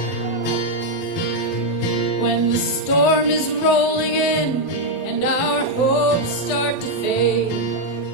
When the storm is rolling in and our hopes start to fade,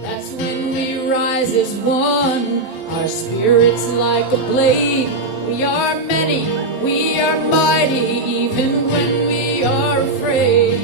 that's when we rise as one, our spirits like a blade. We are many, we are mighty, even when we are afraid,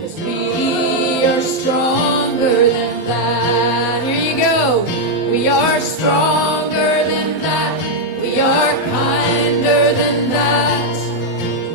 'cause we are stronger than that. Here you go. We are stronger than that. We are kinder than that.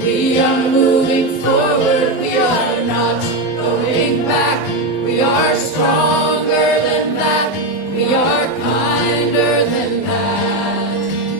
We are moving forward. We are not going back. We are stronger than that. We are kinder than that.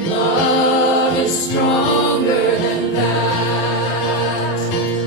Love is stronger than that.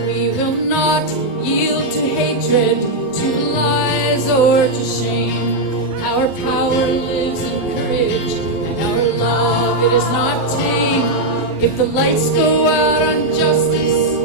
We will not yield to hatred, to lies or to shame. Our power lives in courage, and our love, it is not tame. If the lights go out on justice,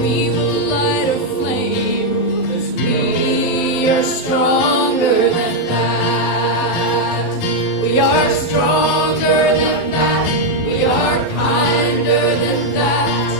we will light a flame, 'cause we are stronger than that. We are stronger than that. We are kinder than that.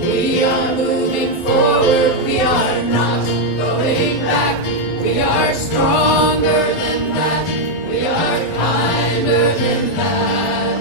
We are moving forward. We are not going back. We are stronger than that. We are kinder than that.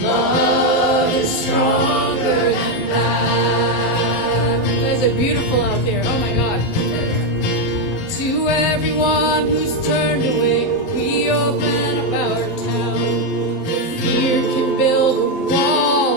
Love is stronger than that. You guys are beautiful out there. Oh my God. To everyone who's turned away, we open up our town. If fear can build a wall,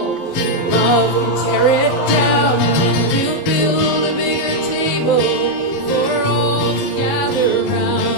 love can tear it down. And we'll build a bigger table for all to gather around.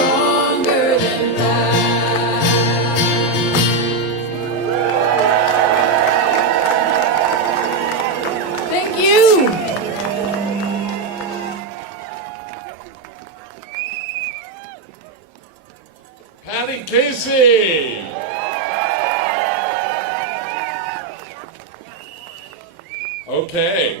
Okay.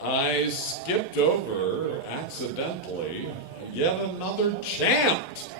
I skipped over, accidentally, yet another chant.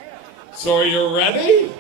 So are you ready?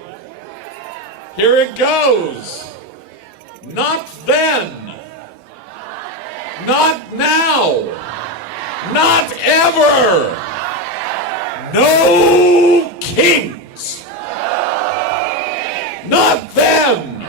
Here it goes. Not then. Not now. Not ever. No kings. Not then.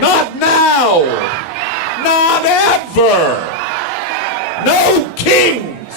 Not now. Not ever. No kings.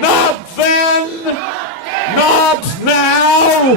Not then. Not now.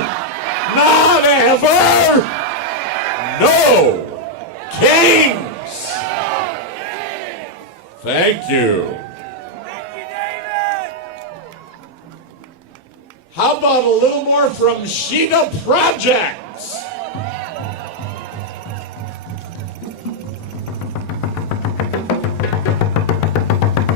Not ever. No kings. Thank you. How about a little more from Shidaa Projects?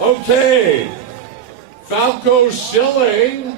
Okay, Falko Schilling,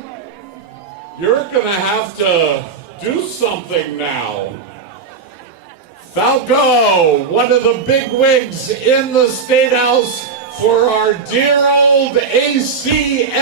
you're gonna have to do something now. Falko, one of the big wigs in the State House for our dear old ACLU.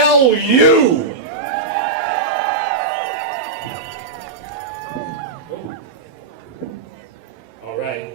All right.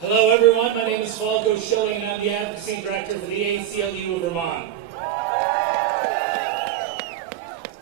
Hello, everyone. My name is Falko Schilling, and I'm the Advocacy Director for the ACLU of Vermont.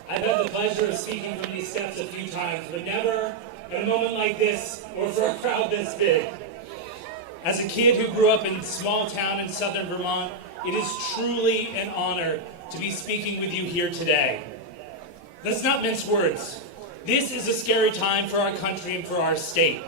I've had the pleasure of speaking from these steps a few times, but never at a moment like this or for a crowd this big. As a kid who grew up in a small town in southern Vermont, it is truly an honor to be speaking with you here today. Let's not mince words. This is a scary time for our country and for our state.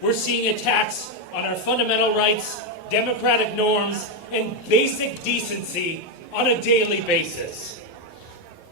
We're seeing attacks on our fundamental rights, democratic norms, and basic decency on a daily basis.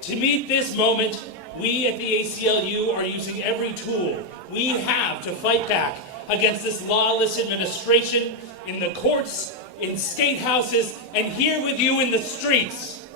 To meet this moment, we at the ACLU are using every tool we have to fight back against this lawless administration in the courts, in state houses, and here with you in the streets.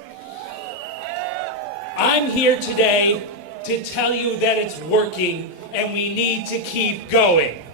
I'm here today to tell you that it's working and we need to keep going.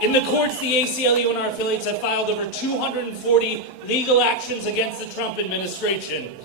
In the courts, the ACLU and our affiliates have filed over 240 legal actions against the Trump administration.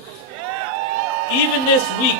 Even this week,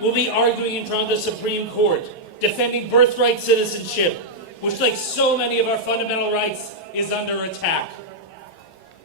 we'll be arguing in front of the Supreme Court, defending birthright citizenship, which, like so many of our fundamental rights, is under attack.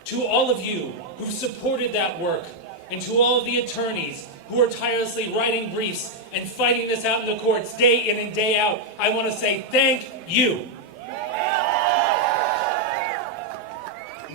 To all of you who supported that work, and to all of the attorneys who are tirelessly writing briefs and fighting this out in the courts day in and day out, I want to say thank you.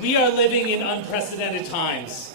We are living in unprecedented times,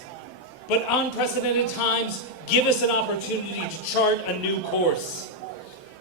but unprecedented times give us an opportunity to chart a new course.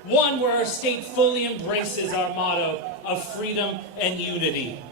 One where our state fully embraces our motto of freedom and unity.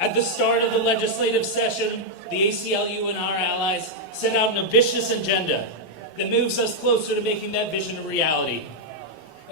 At the start of the legislative session, the ACLU and our allies set out an ambitious agenda that moves us closer to making that vision a reality.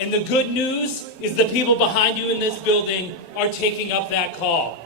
And the good news is the people behind you in this building are taking up that call.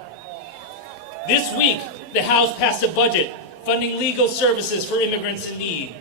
This week, the House passed a budget funding legal services for immigrants in need.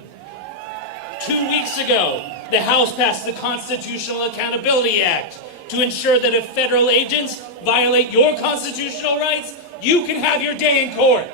2 weeks ago, the House passed the Constitutional Accountability Act to ensure that if federal agents violate your constitutional rights, you can have your day in court.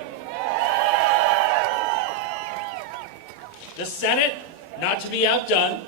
The Senate, not to be outdone,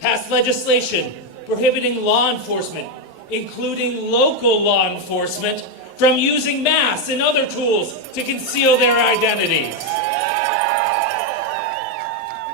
passed legislation prohibiting law enforcement, including local law enforcement, from using masks and other tools to conceal their identities.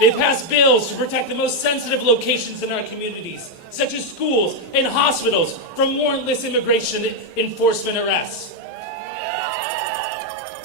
They passed bills to protect the most sensitive locations in our communities, such as schools and hospitals, from warrantless immigration enforcement arrests.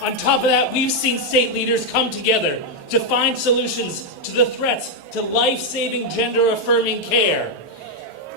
On top of that, we've seen state leaders come together to find solutions to the threats to life-saving, gender-affirming care.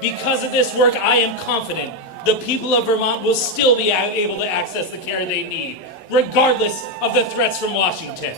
Because of this work, I am confident the people of Vermont will still be able to access the care they need, regardless of the threats from Washington.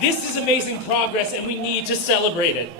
This is amazing progress, and we need to celebrate it.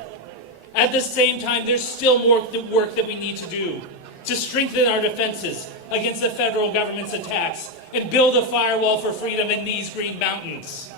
At the same time, there's still more work that we need to do to strengthen our defenses against the federal government's attacks and build a firewall for freedom in these Green Mountains.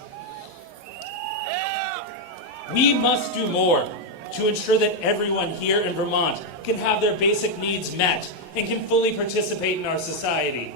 We must do more to ensure that everyone here in Vermont can have their basic needs met and can fully participate in our society.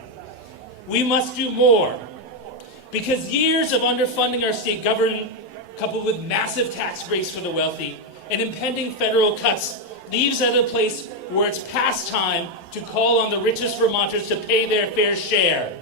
We must do more because years of underfunding our state government, coupled with massive tax breaks for the wealthy and impending federal cuts, leaves us at a place where it's past time to call on the richest Vermonters to pay their fair share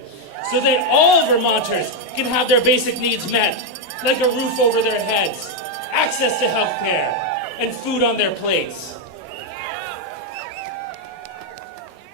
so that all Vermonters can have their basic needs met, like a roof over their heads, access to health care, and food on their plates.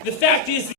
The fact is,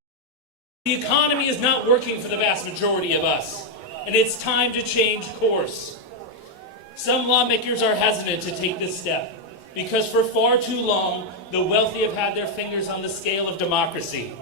the economy is not working for the vast majority of us, and it's time to change course. Some lawmakers are hesitant to take this step because for far too long, the wealthy have had their fingers on the scale of democracy.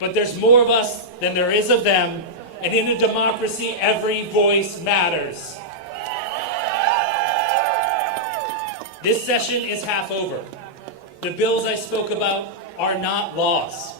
But there's more of us than there is of them, and in a democracy, every voice matters. This session is half over. The bills I spoke about are not laws.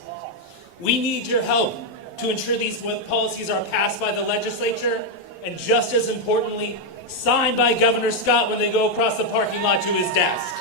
We need your help to ensure these policies are passed by the legislature, and just as importantly, signed by Governor Scott when they go across the parking lot to his desk.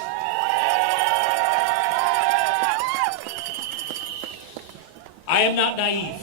I am not naive.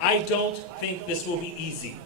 I don't think this will be easy.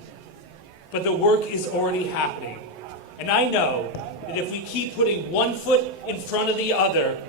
But the work is already happening. And I know that if we keep putting one foot in front of the other,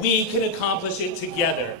we can accomplish it together.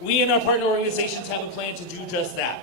We and our partner organizations have a plan to do just that.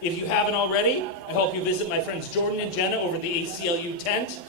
If you haven't already, I hope you visit my friends Jordan and Jenna over the ACLU tent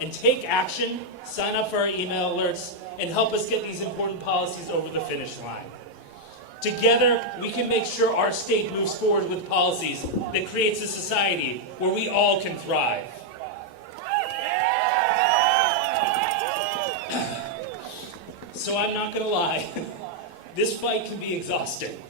and take action, sign up for our email alerts, and help us get these important policies over the finish line. Together, we can make sure our state moves forward with policies that creates a society where we all can thrive. So I'm not gonna lie, this fight can be exhausting.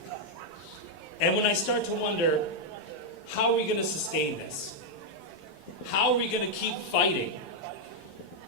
And when I start to wonder, how are we gonna sustain this? How are we gonna keep fighting?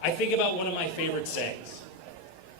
I think about one of my favorite sayings,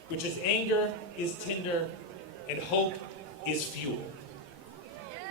which is anger is tinder and hope is fuel.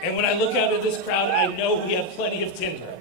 And when I look out at this crowd, I know we have plenty of tinder.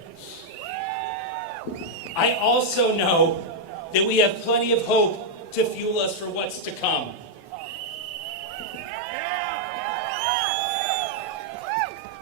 I also know that we have plenty of hope to fuel us for what's to come.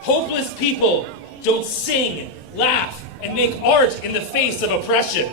Hopeless people don't sing, laugh, and make art in the face of oppression.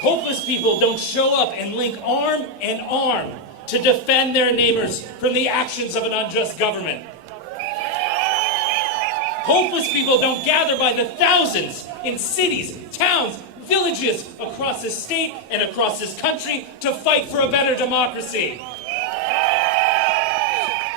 Hopeless people don't show up and link arm in arm to defend their neighbors from the actions of an unjust government. Hopeless people don't gather by the thousands in cities, towns, villages across this state and across this country to fight for a better democracy.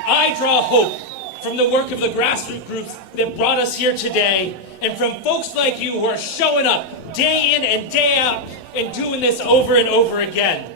I draw hope from the work of the grassroots groups that brought us here today, and from folks like you who are showing up day in and day out and doing this over and over again.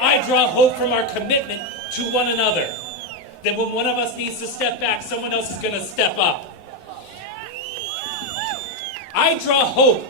I draw hope from our commitment to one another, that when one of us needs to step back, someone else is going to step up. I draw hope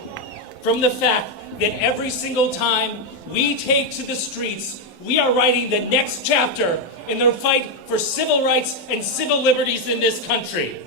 from the fact that every single time we take to the streets, we are writing the next chapter in the fight for civil rights and civil liberties in this country.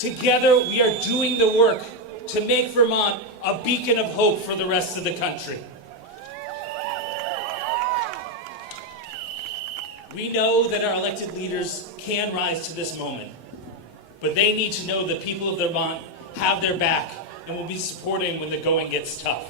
Together, we are doing the work to make Vermont a beacon of hope for the rest of the country. We know that our elected leaders can rise to this moment, but they need to know the people of Vermont have their back and will be supporting when the going gets tough.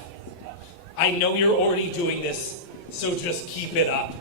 I know you're already doing this, so just keep it up.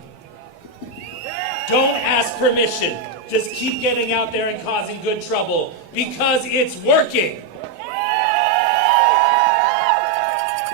Don't ask permission. Just keep getting out there and causing good trouble, because it's working.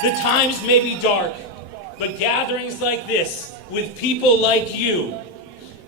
The times may be dark, but gatherings like this, with people like you,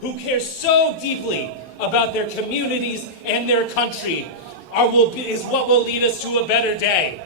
who care so deeply about their communities and their country, is what will lead us to a better day.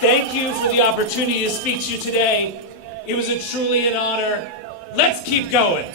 Thank you for the opportunity to speak to you today. It was truly an honor. Let's keep going.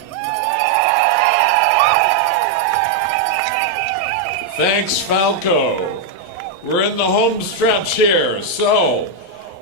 Thanks, Falko. We're in the home stretch here, so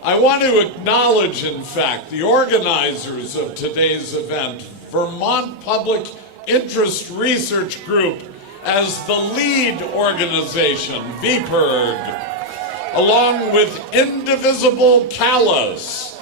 I want to acknowledge, in fact, the organizers of today's event, Vermont Public Interest Research Group, as the lead organization, VPIRG, along with Indivisible Calais,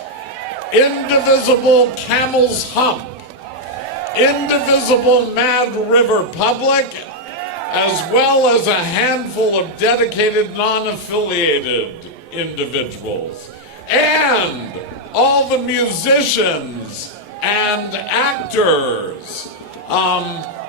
Indivisible Camel's Hump, Indivisible Mad River Public, as well as a handful of dedicated non-affiliated individuals, and all the musicians and actors.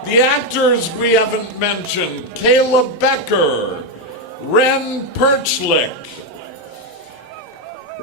The actors we haven't mentioned: Kayla Becker, Ren Perchlick,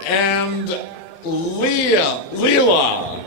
and Leela,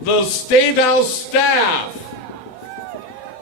the State House staff,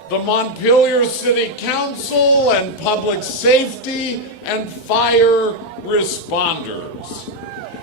the Montpelier City Council, and public safety and fire responders.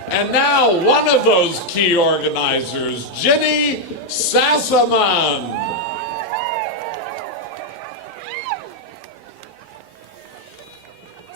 And now, one of those key organizers, Ginny Sassaman.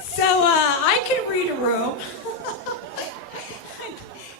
So I can read a room.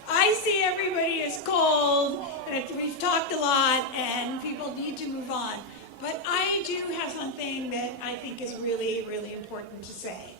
I see everybody is cold that we've talked a lot and people need to move on. But I do have something that I think is really, really important to say.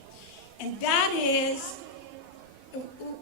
And that is,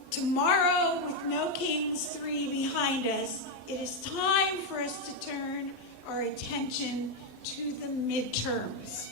tomorrow, with No Kings 3 behind us, it is time for us to turn our attention to the midterms.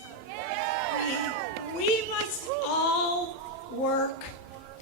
We must all work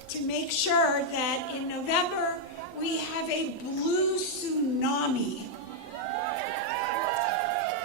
to make sure that in November we have a blue tsunami.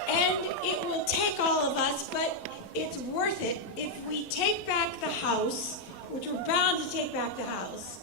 And it will take all of us, but it's worth it if we take back the House, which we're bound to take back the House.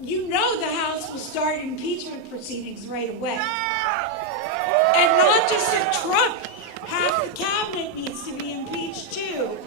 You know the House will start impeachment proceedings right away. And not just of Trump. Half the cabinet needs to be impeached too.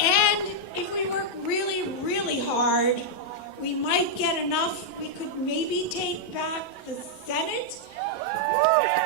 And if we work really, really hard, we might get enough. We could maybe take back the Senate.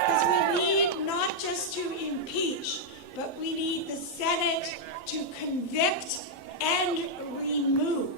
Because we need not just to impeach, but we need the Senate to convict and remove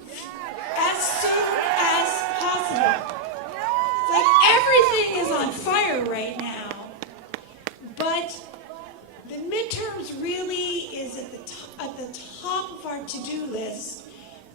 as soon as possible. It's like everything is on fire right now. But the midterms really is at the top of our to-do list,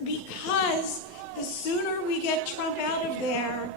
because the sooner we get Trump out of there,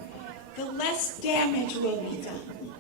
the less damage will be done.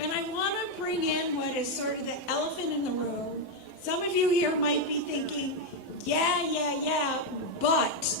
And I want to bring in what is sort of the elephant in the room. Some of you here might be thinking, yeah, but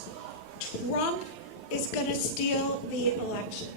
Trump is going to steal the election.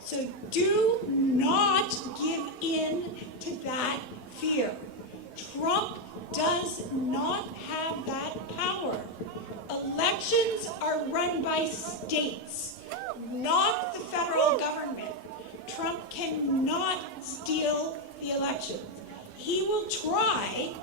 So do not give in to that fear. Trump does not have that power. Elections are run by states, not the federal government. Trump cannot steal the elections. He will try.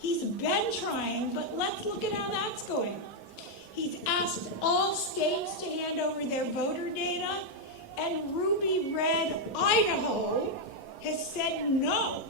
He's been trying, but let's look at how that's going. He's asked all states to hand over their voter data, and Ruby Red Idaho has said no.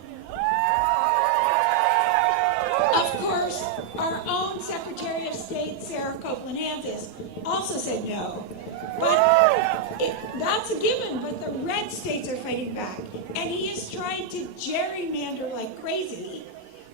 Of course, our own Secretary of State, Sarah Copeland-Hanses, also said no. But that's a given, but the red states are fighting back. And he has tried to gerrymander like crazy,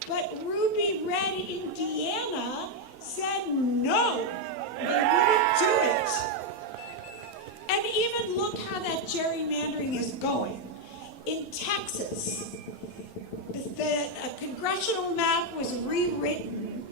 but Ruby Red Indiana said no, they wouldn't do it. And even look how that gerrymandering is going. In Texas, the congressional map was rewritten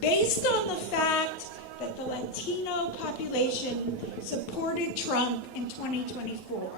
based on the fact that the Latino population supported Trump in 2024.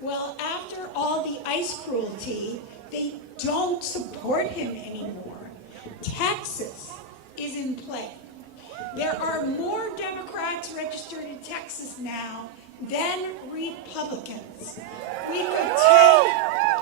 Well, after all the ICE cruelty, they don't support him anymore. Texas is in play. There are more Democrats registered in Texas now than Republicans. We could take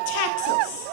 Texas.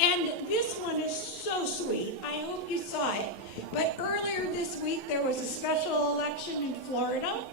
And this one is so sweet. I hope you saw it. But earlier this week, there was a special election in Florida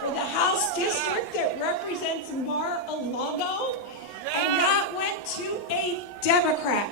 for the House district that represents Mar-a-Lago, and that went to a Democrat.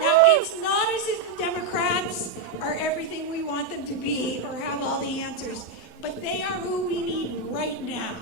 Now, it's not as if the Democrats are everything we want them to be or have all the answers, but they are who we need right now.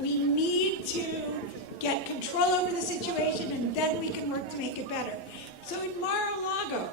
We need to get control over the situation, and then we can work to make it better. So in Mar-a-Lago,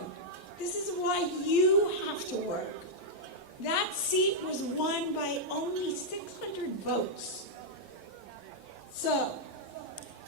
this is why you have to work. That seat was won by only 600 votes. So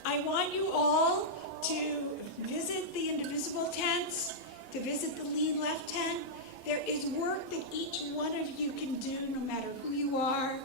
I want you all to visit the Indivisible tents, to visit the Lean Left tent. There is work that each one of you can do, no matter who you are.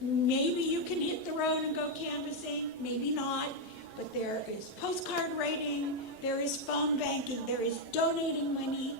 Maybe you can hit the road and go canvassing, maybe not, but there is postcard writing, there is phone banking, there is donating money.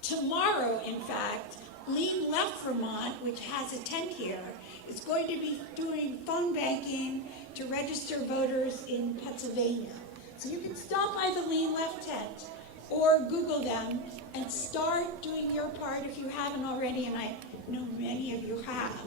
Tomorrow, in fact, Lean Left Vermont, which has a tent here, is going to be doing phone banking to register voters in Pennsylvania. So you can stop by the Lean Left tent or Google them and start doing your part if you haven't already, and I know many of you have.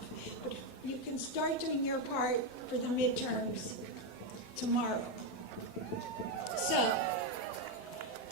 But you can start doing your part for the midterms tomorrow. So,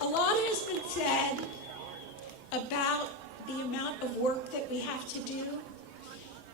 a lot has been said about the amount of work that we have to do.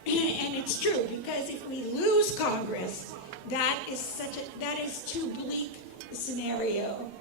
And it's true, because if we lose Congress, that is too bleak a scenario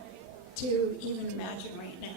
to even imagine right now.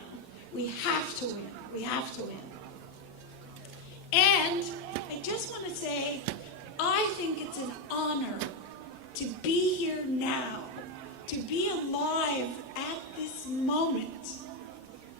We have to win. We have to win. And I just want to say, I think it's an honor to be here now, to be alive at this moment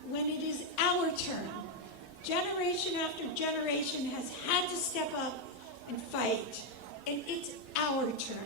when it is our turn. Generation after generation has had to step up and fight, and it's our turn.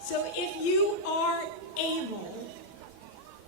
So if you are able,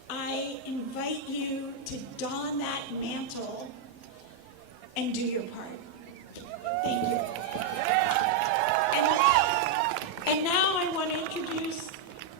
I invite you to don that mantle and do your part. Thank you. And now I want to introduce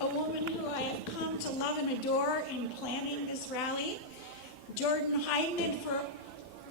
a woman who I have come to love and adore in planning this rally, Jordan Heiden. And for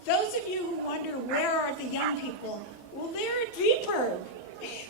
those of you who wonder, where are the young people? Well, they're at VPIRG.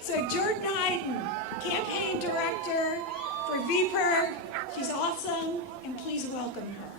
So Jordan Heiden, campaign director for VPIRG. She's awesome, and please welcome her.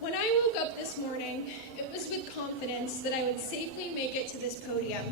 When I woke up this morning, it was with confidence that I would safely make it to this podium,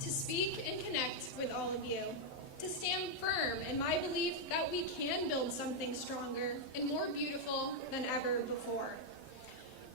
to speak and connect with all of you, to stand firm in my belief that we can build something stronger and more beautiful than ever before.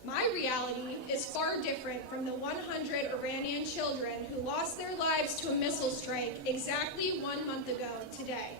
My reality is far different from the 100 Iranian children who lost their lives to a missile strike exactly 1 month ago today.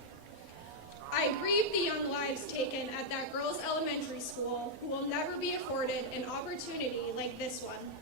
I grieve the young lives taken at that girls' elementary school who will never be afforded an opportunity like this one.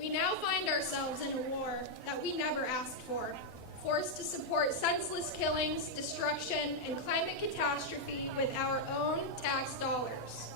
We now find ourselves in a war that we never asked for, forced to support senseless killings, destruction, and climate catastrophe with our own tax dollars.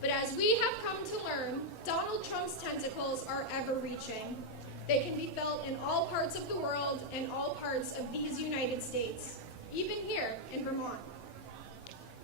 But as we have come to learn, Donald Trump's tentacles are ever-reaching. They can be felt in all parts of the world and all parts of these United States, even here in Vermont.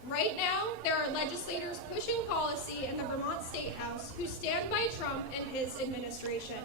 Right now, there are legislators pushing policy in the Vermont State House who stand by Trump and his administration.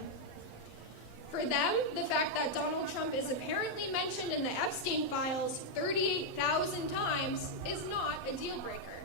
For them, the fact that Donald Trump is apparently mentioned in the Epstein files 38,000 times is not a deal breaker.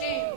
Shame.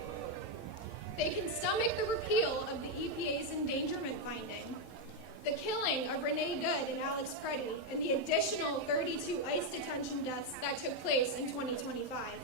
They can stomach the repeal of the EPA's endangerment finding, the killing of Renee Good and Alex Preddy, and the additional 32 ICE detention deaths that took place in 2025,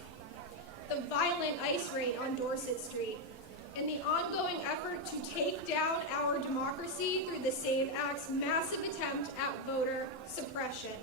the violent ICE raid on Dorset Street, and the ongoing effort to take down our democracy through the SAVE Act's massive attempt at voter suppression.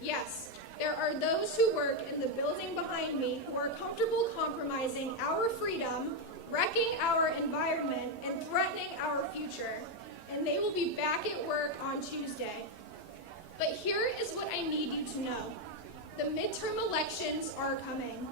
Yes, there are those who work in the building behind me who are comfortable compromising our freedom, wrecking our environment, and threatening our future. And they will be back at work on Tuesday. But here is what I need you to know. The midterm elections are coming.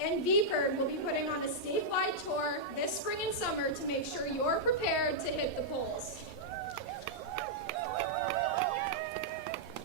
And VPIRG will be putting on a statewide tour this spring and summer to make sure you're prepared to hit the polls.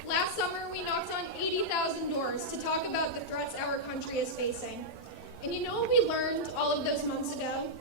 Last summer, we knocked on 80,000 doors to talk about the threats our country is facing. And you know what we learned all of those months ago?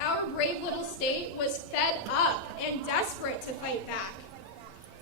Our brave little state was fed up and desperate to fight back.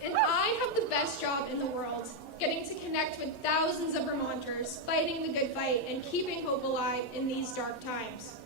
And I have the best job in the world, getting to connect with thousands of Vermonters, fighting the good fight and keeping hope alive in these dark times.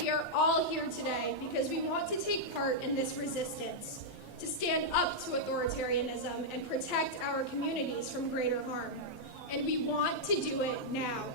We are all here today because we want to take part in this resistance, to stand up to authoritarianism and protect our communities from greater harm. And we want to do it now.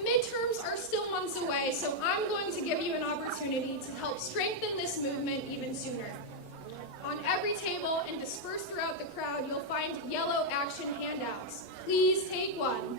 Midterms are still months away, so I'm going to give you an opportunity to help strengthen this movement even sooner. On every table and dispersed throughout the crowd, you'll find yellow action handouts. Please take one.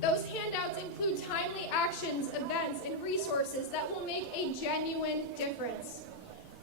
Those handouts include timely actions, events, and resources that will make a genuine difference.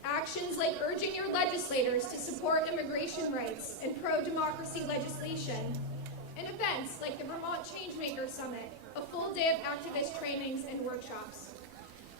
Actions like urging your legislators to support immigration rights and pro-democracy legislation, and events like the Vermont Changemaker Summit, a full day of activist trainings and workshops.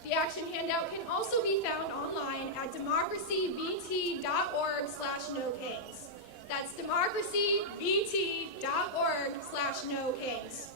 The action handout can also be found online at democracyvt.org/nokings. That's democracyvt.org/nokings.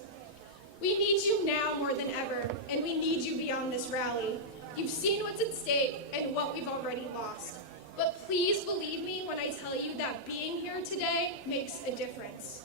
We need you now more than ever, and we need you beyond this rally. You've seen what's at stake and what we've already lost. But please believe me when I tell you that being here today makes a difference.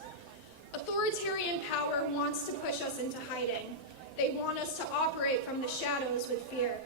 Authoritarian power wants to push us into hiding. They want us to operate from the shadows with fear.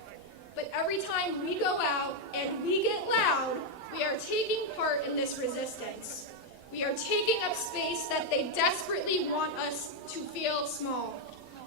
But every time we go out and we get loud, we are taking part in this resistance. We are taking up space that they desperately want us to feel small.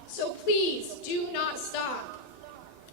So please do not stop.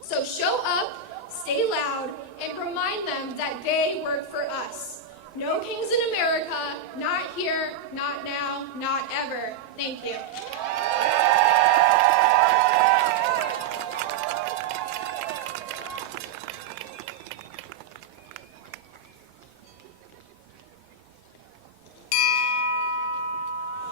So show up, stay loud, and remind them that they work for us. No kings in America, not here, not now, not ever. Thank you.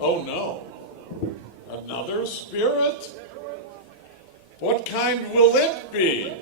Oh no, another spirit? What kind will it be?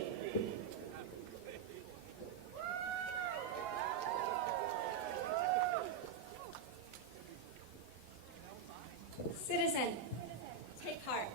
Citizen, take heart.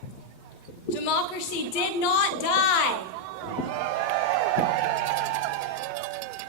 Democracy did not die.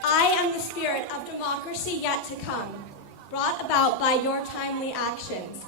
I am the spirit of democracy yet to come, brought about by your timely actions.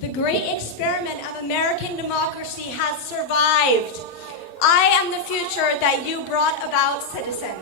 The great experiment of American democracy has survived. I am the future that you brought about, citizen.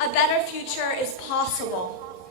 A better future is possible.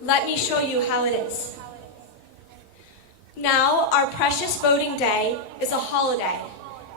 Let me show you how it is. Now, our precious voting day is a holiday,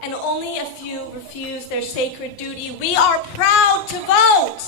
and only a few refuse their sacred duty. We are proud to vote.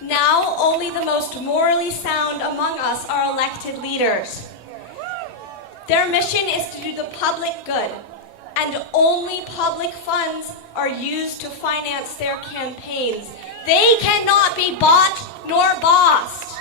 Now, only the most morally sound among us are elected leaders. Their mission is to do the public good, and only public funds are used to finance their campaigns. They cannot be bought nor bossed.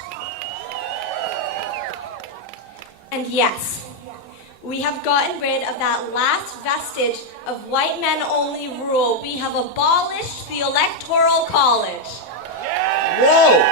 And yes, we have gotten rid of that last vestige of white men only rule. We have abolished the Electoral College. Whoa!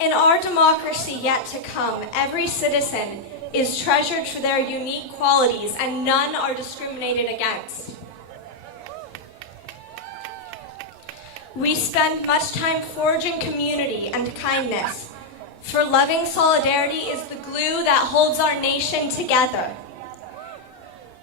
In our democracy yet to come, every citizen is treasured for their unique qualities, and none are discriminated against. We spend much time forging community and kindness, for loving solidarity is the glue that holds our nation together.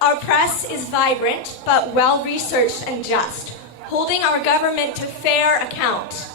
Our press is vibrant, but well-researched and just, holding our government to fair account.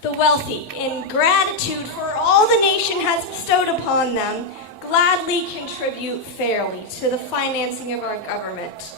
The wealthy, in gratitude for all the nation has bestowed upon them, gladly contribute fairly to the financing of our government.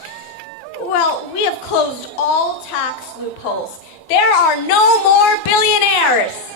Well, we have closed all tax loopholes. There are no more billionaires.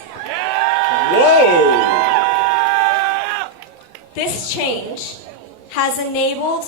Whoa! This change has enabled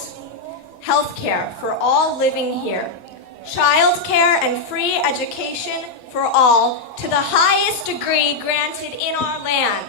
health care for all living here, child care and free education for all to the highest degree granted in our land.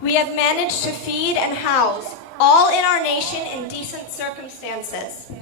We have managed to feed and house all in our nation in decent circumstances.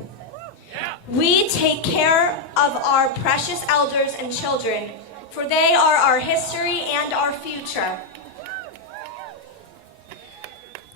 We take care of our precious elders and children, for they are our history and our future.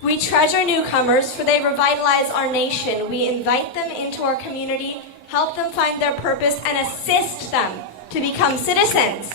We treasure newcomers, for they revitalize our nation. We invite them into our community, help them find their purpose, and assist them to become citizens.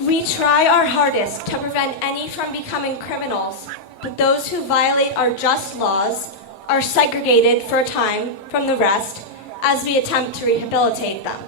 We try our hardest to prevent any from becoming criminals, but those who violate our just laws are segregated for a time from the rest as we attempt to rehabilitate them.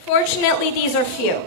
Fortunately, these are few.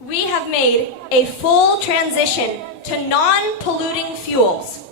We have made a full transition to non-polluting fuels,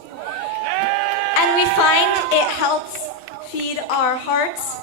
and we find it helps feed our hearts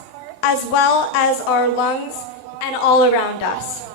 as well as our lungs and all around us.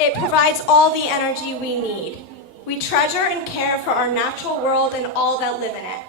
It provides all the energy we need. We treasure and care for our natural world and all that live in it.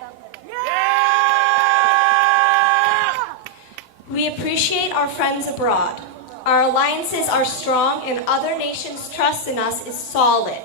We appreciate our friends abroad. Our alliances are strong and other nations' trust in us is solid.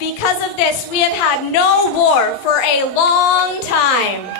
Because of this, we have had no war for a long time.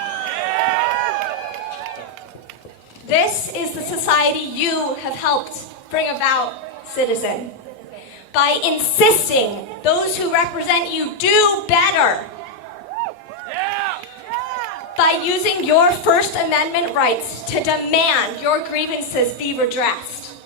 This is the society you have helped bring about, citizen. By insisting those who represent you do better. By using your First Amendment rights to demand your grievances be redressed.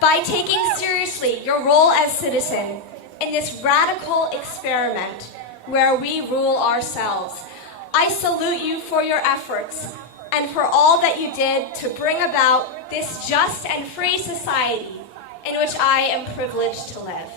By taking seriously your role as citizen in this radical experiment where we rule ourselves. I salute you for your efforts and for all that you did to bring about this just and free society in which I am privileged to live.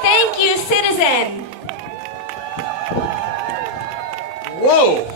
Thank you, citizen. Whoa!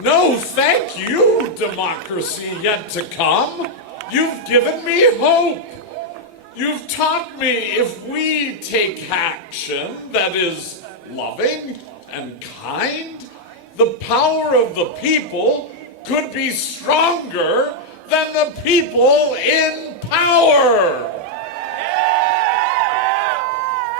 No, thank you, democracy yet to come. You've given me hope. You've taught me if we take action that is loving and kind, the power of the people could be stronger than the people in power.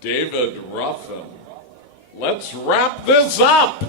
David Ruffin, let's wrap this up.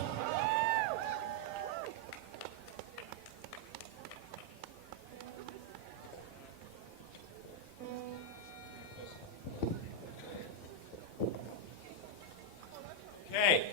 Okay,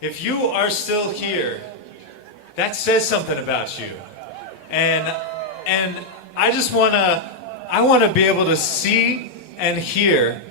if you are still here, that says something about you. And I just want to be able to see and hear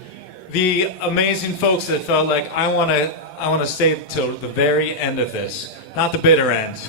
the amazing folks that felt like I want to stay till the very end of this, not the bitter end.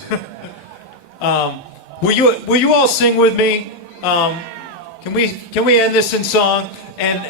Will you all sing with me? Can we end this in song? And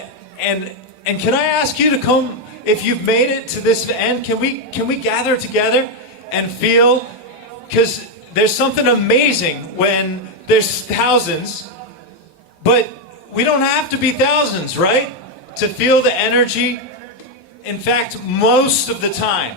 can I ask you to come, if you've made it to this end, can we gather together and feel? Because there's something amazing when there's thousands, but we don't have to be thousands, right? To feel the energy. In fact, most of the time,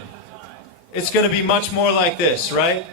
it's going to be much more like this, right?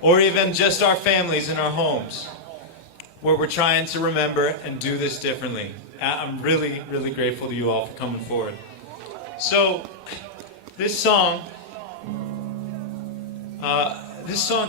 Or even just our families in our homes, where we're trying to remember and do this differently. I'm really, really grateful to you all for coming forward. So, this song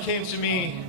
came to me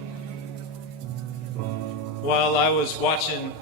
while I was watching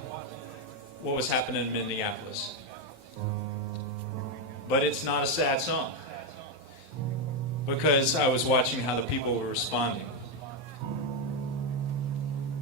what was happening in Minneapolis. But it's not a sad song, because I was watching how the people were responding.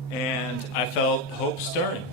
And I felt hope stirring.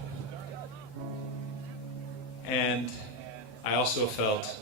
And I also felt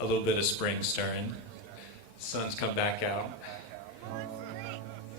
a little bit of spring stirring. The sun's come back out.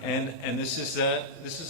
And this is a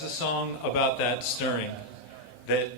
song about that stirring, that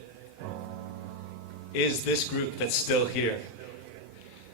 is this group that's still here.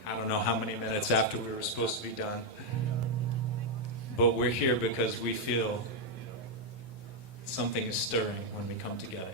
I don't know how many minutes after we were supposed to be done. But we're here because we feel something is stirring when we come together.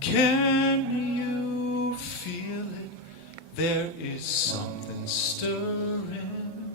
Can you feel it? There is something stirring.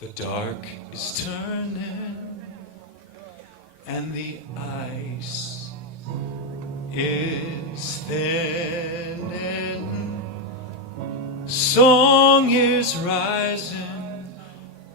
The dark is turning, and the ice is thinning. Song is rising,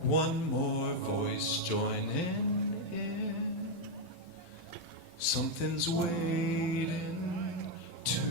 one more voice joining in. Something's waiting to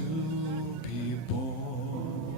be born.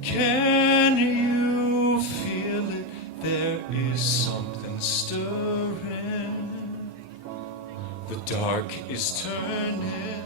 Can you feel it? There is something stirring. The dark is turning,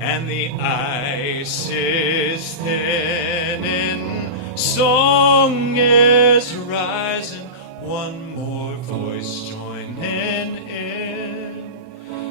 and the ice is thinning. Song is rising, one more voice joining in.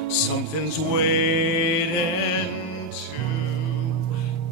Something's waiting to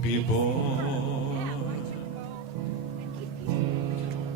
be born.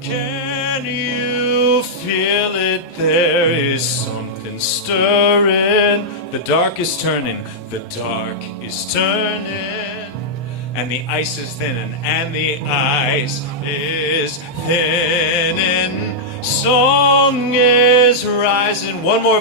Can you feel it? There is something stirring. The dark is turning, the dark is turning, and the ice is thinning, and the ice is thinning. song is rising. One more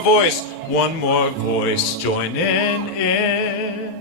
voice joining in.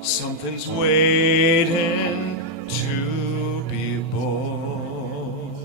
Something's waiting to be born.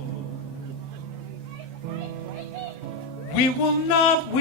We will not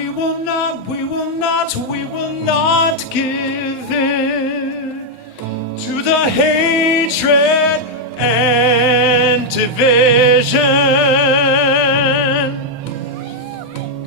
give in to the hatred and division.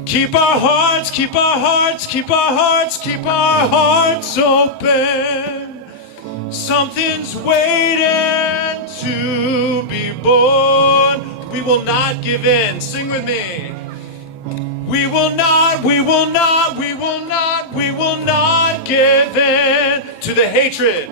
Keep our hearts open. Something's waiting to be born. We will not give in. Sing with me. We will not give in to the hatred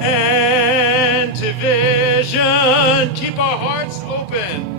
and division. Keep our hearts open.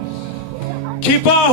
Keep our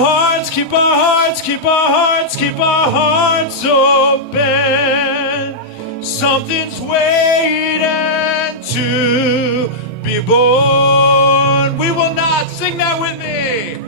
hearts open. Something's waiting to be born. We will not, sing that with me.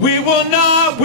We will not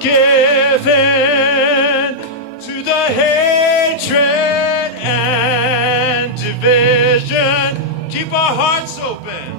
give in to the hatred and division. Keep our hearts open.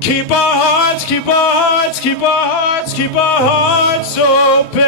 Keep our hearts open.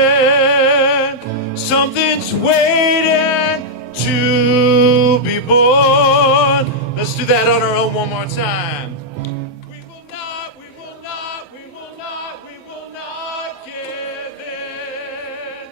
Something's waiting to be born. Let's do that on our own one more time. We will not give in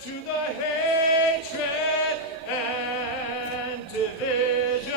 to the hatred and division.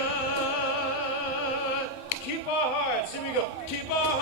Keep our hearts, here we go. Keep our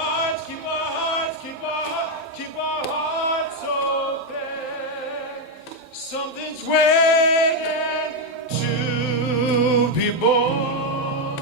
hearts open. Something's waiting to be born.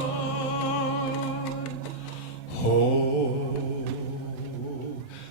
Hold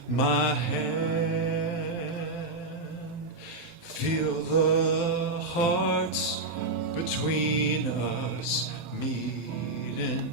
my hand. Feel the hearts between us meeting.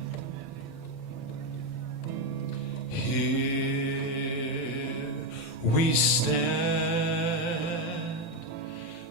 Here we stand.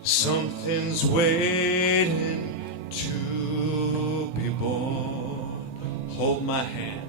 Something's waiting to be born. Hold my hand.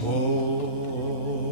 Hold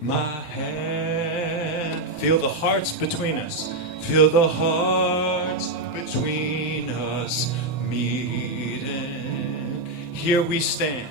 my hand. Feel the hearts between us. Feel the hearts between us meeting. Here we stand.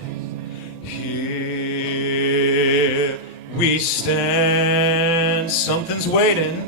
Here we stand. Something's waiting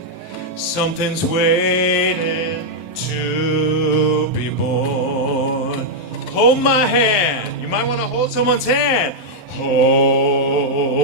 to be born. Hold my hand. You might want to hold someone's hand. Hold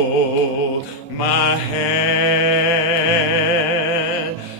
my hand.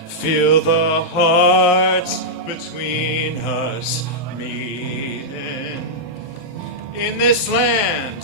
Feel the hearts between us meeting. In this land,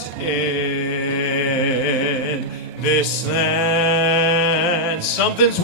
something's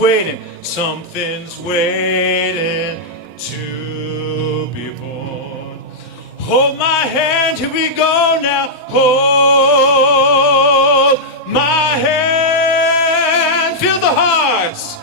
waiting to be born. Hold my hand, here we go now. Hold my hand. Feel the hearts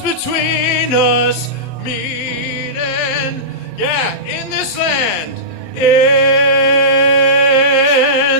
between us meeting. Yeah, in this land. In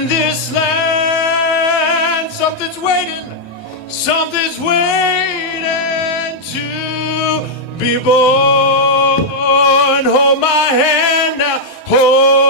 this land, something's waiting to be born. Hold my hand now. Hold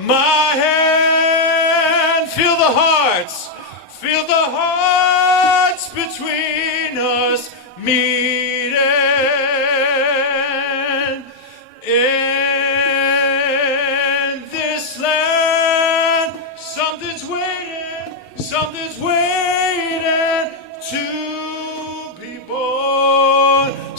my hand. Feel the hearts between us meeting.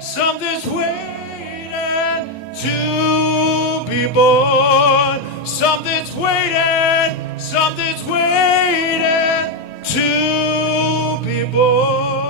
Something's waiting to be born. Something's waiting to be born.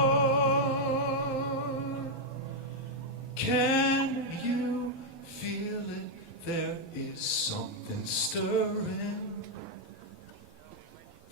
Can you feel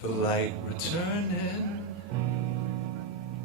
the light returning,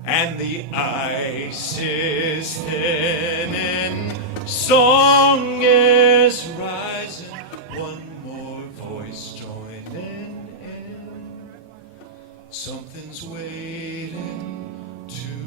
and the ice is thinning. Song is rising, one more voice joining in. Something's waiting to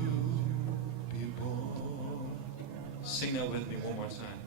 be born. Sing that with me one more time.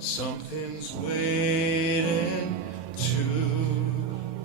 Something's waiting to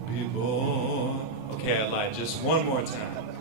be born. Okay, I lied. Just one more time.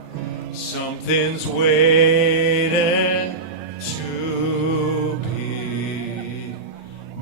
Something's waiting to be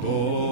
born.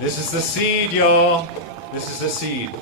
This is the seed, y'all. This is the seed.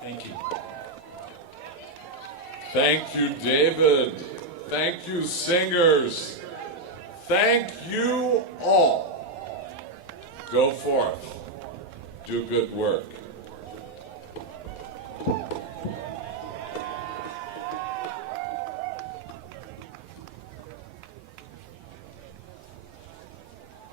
Thank you. Thank you, David. Thank you, singers. Thank you all. Go forth. Do good work.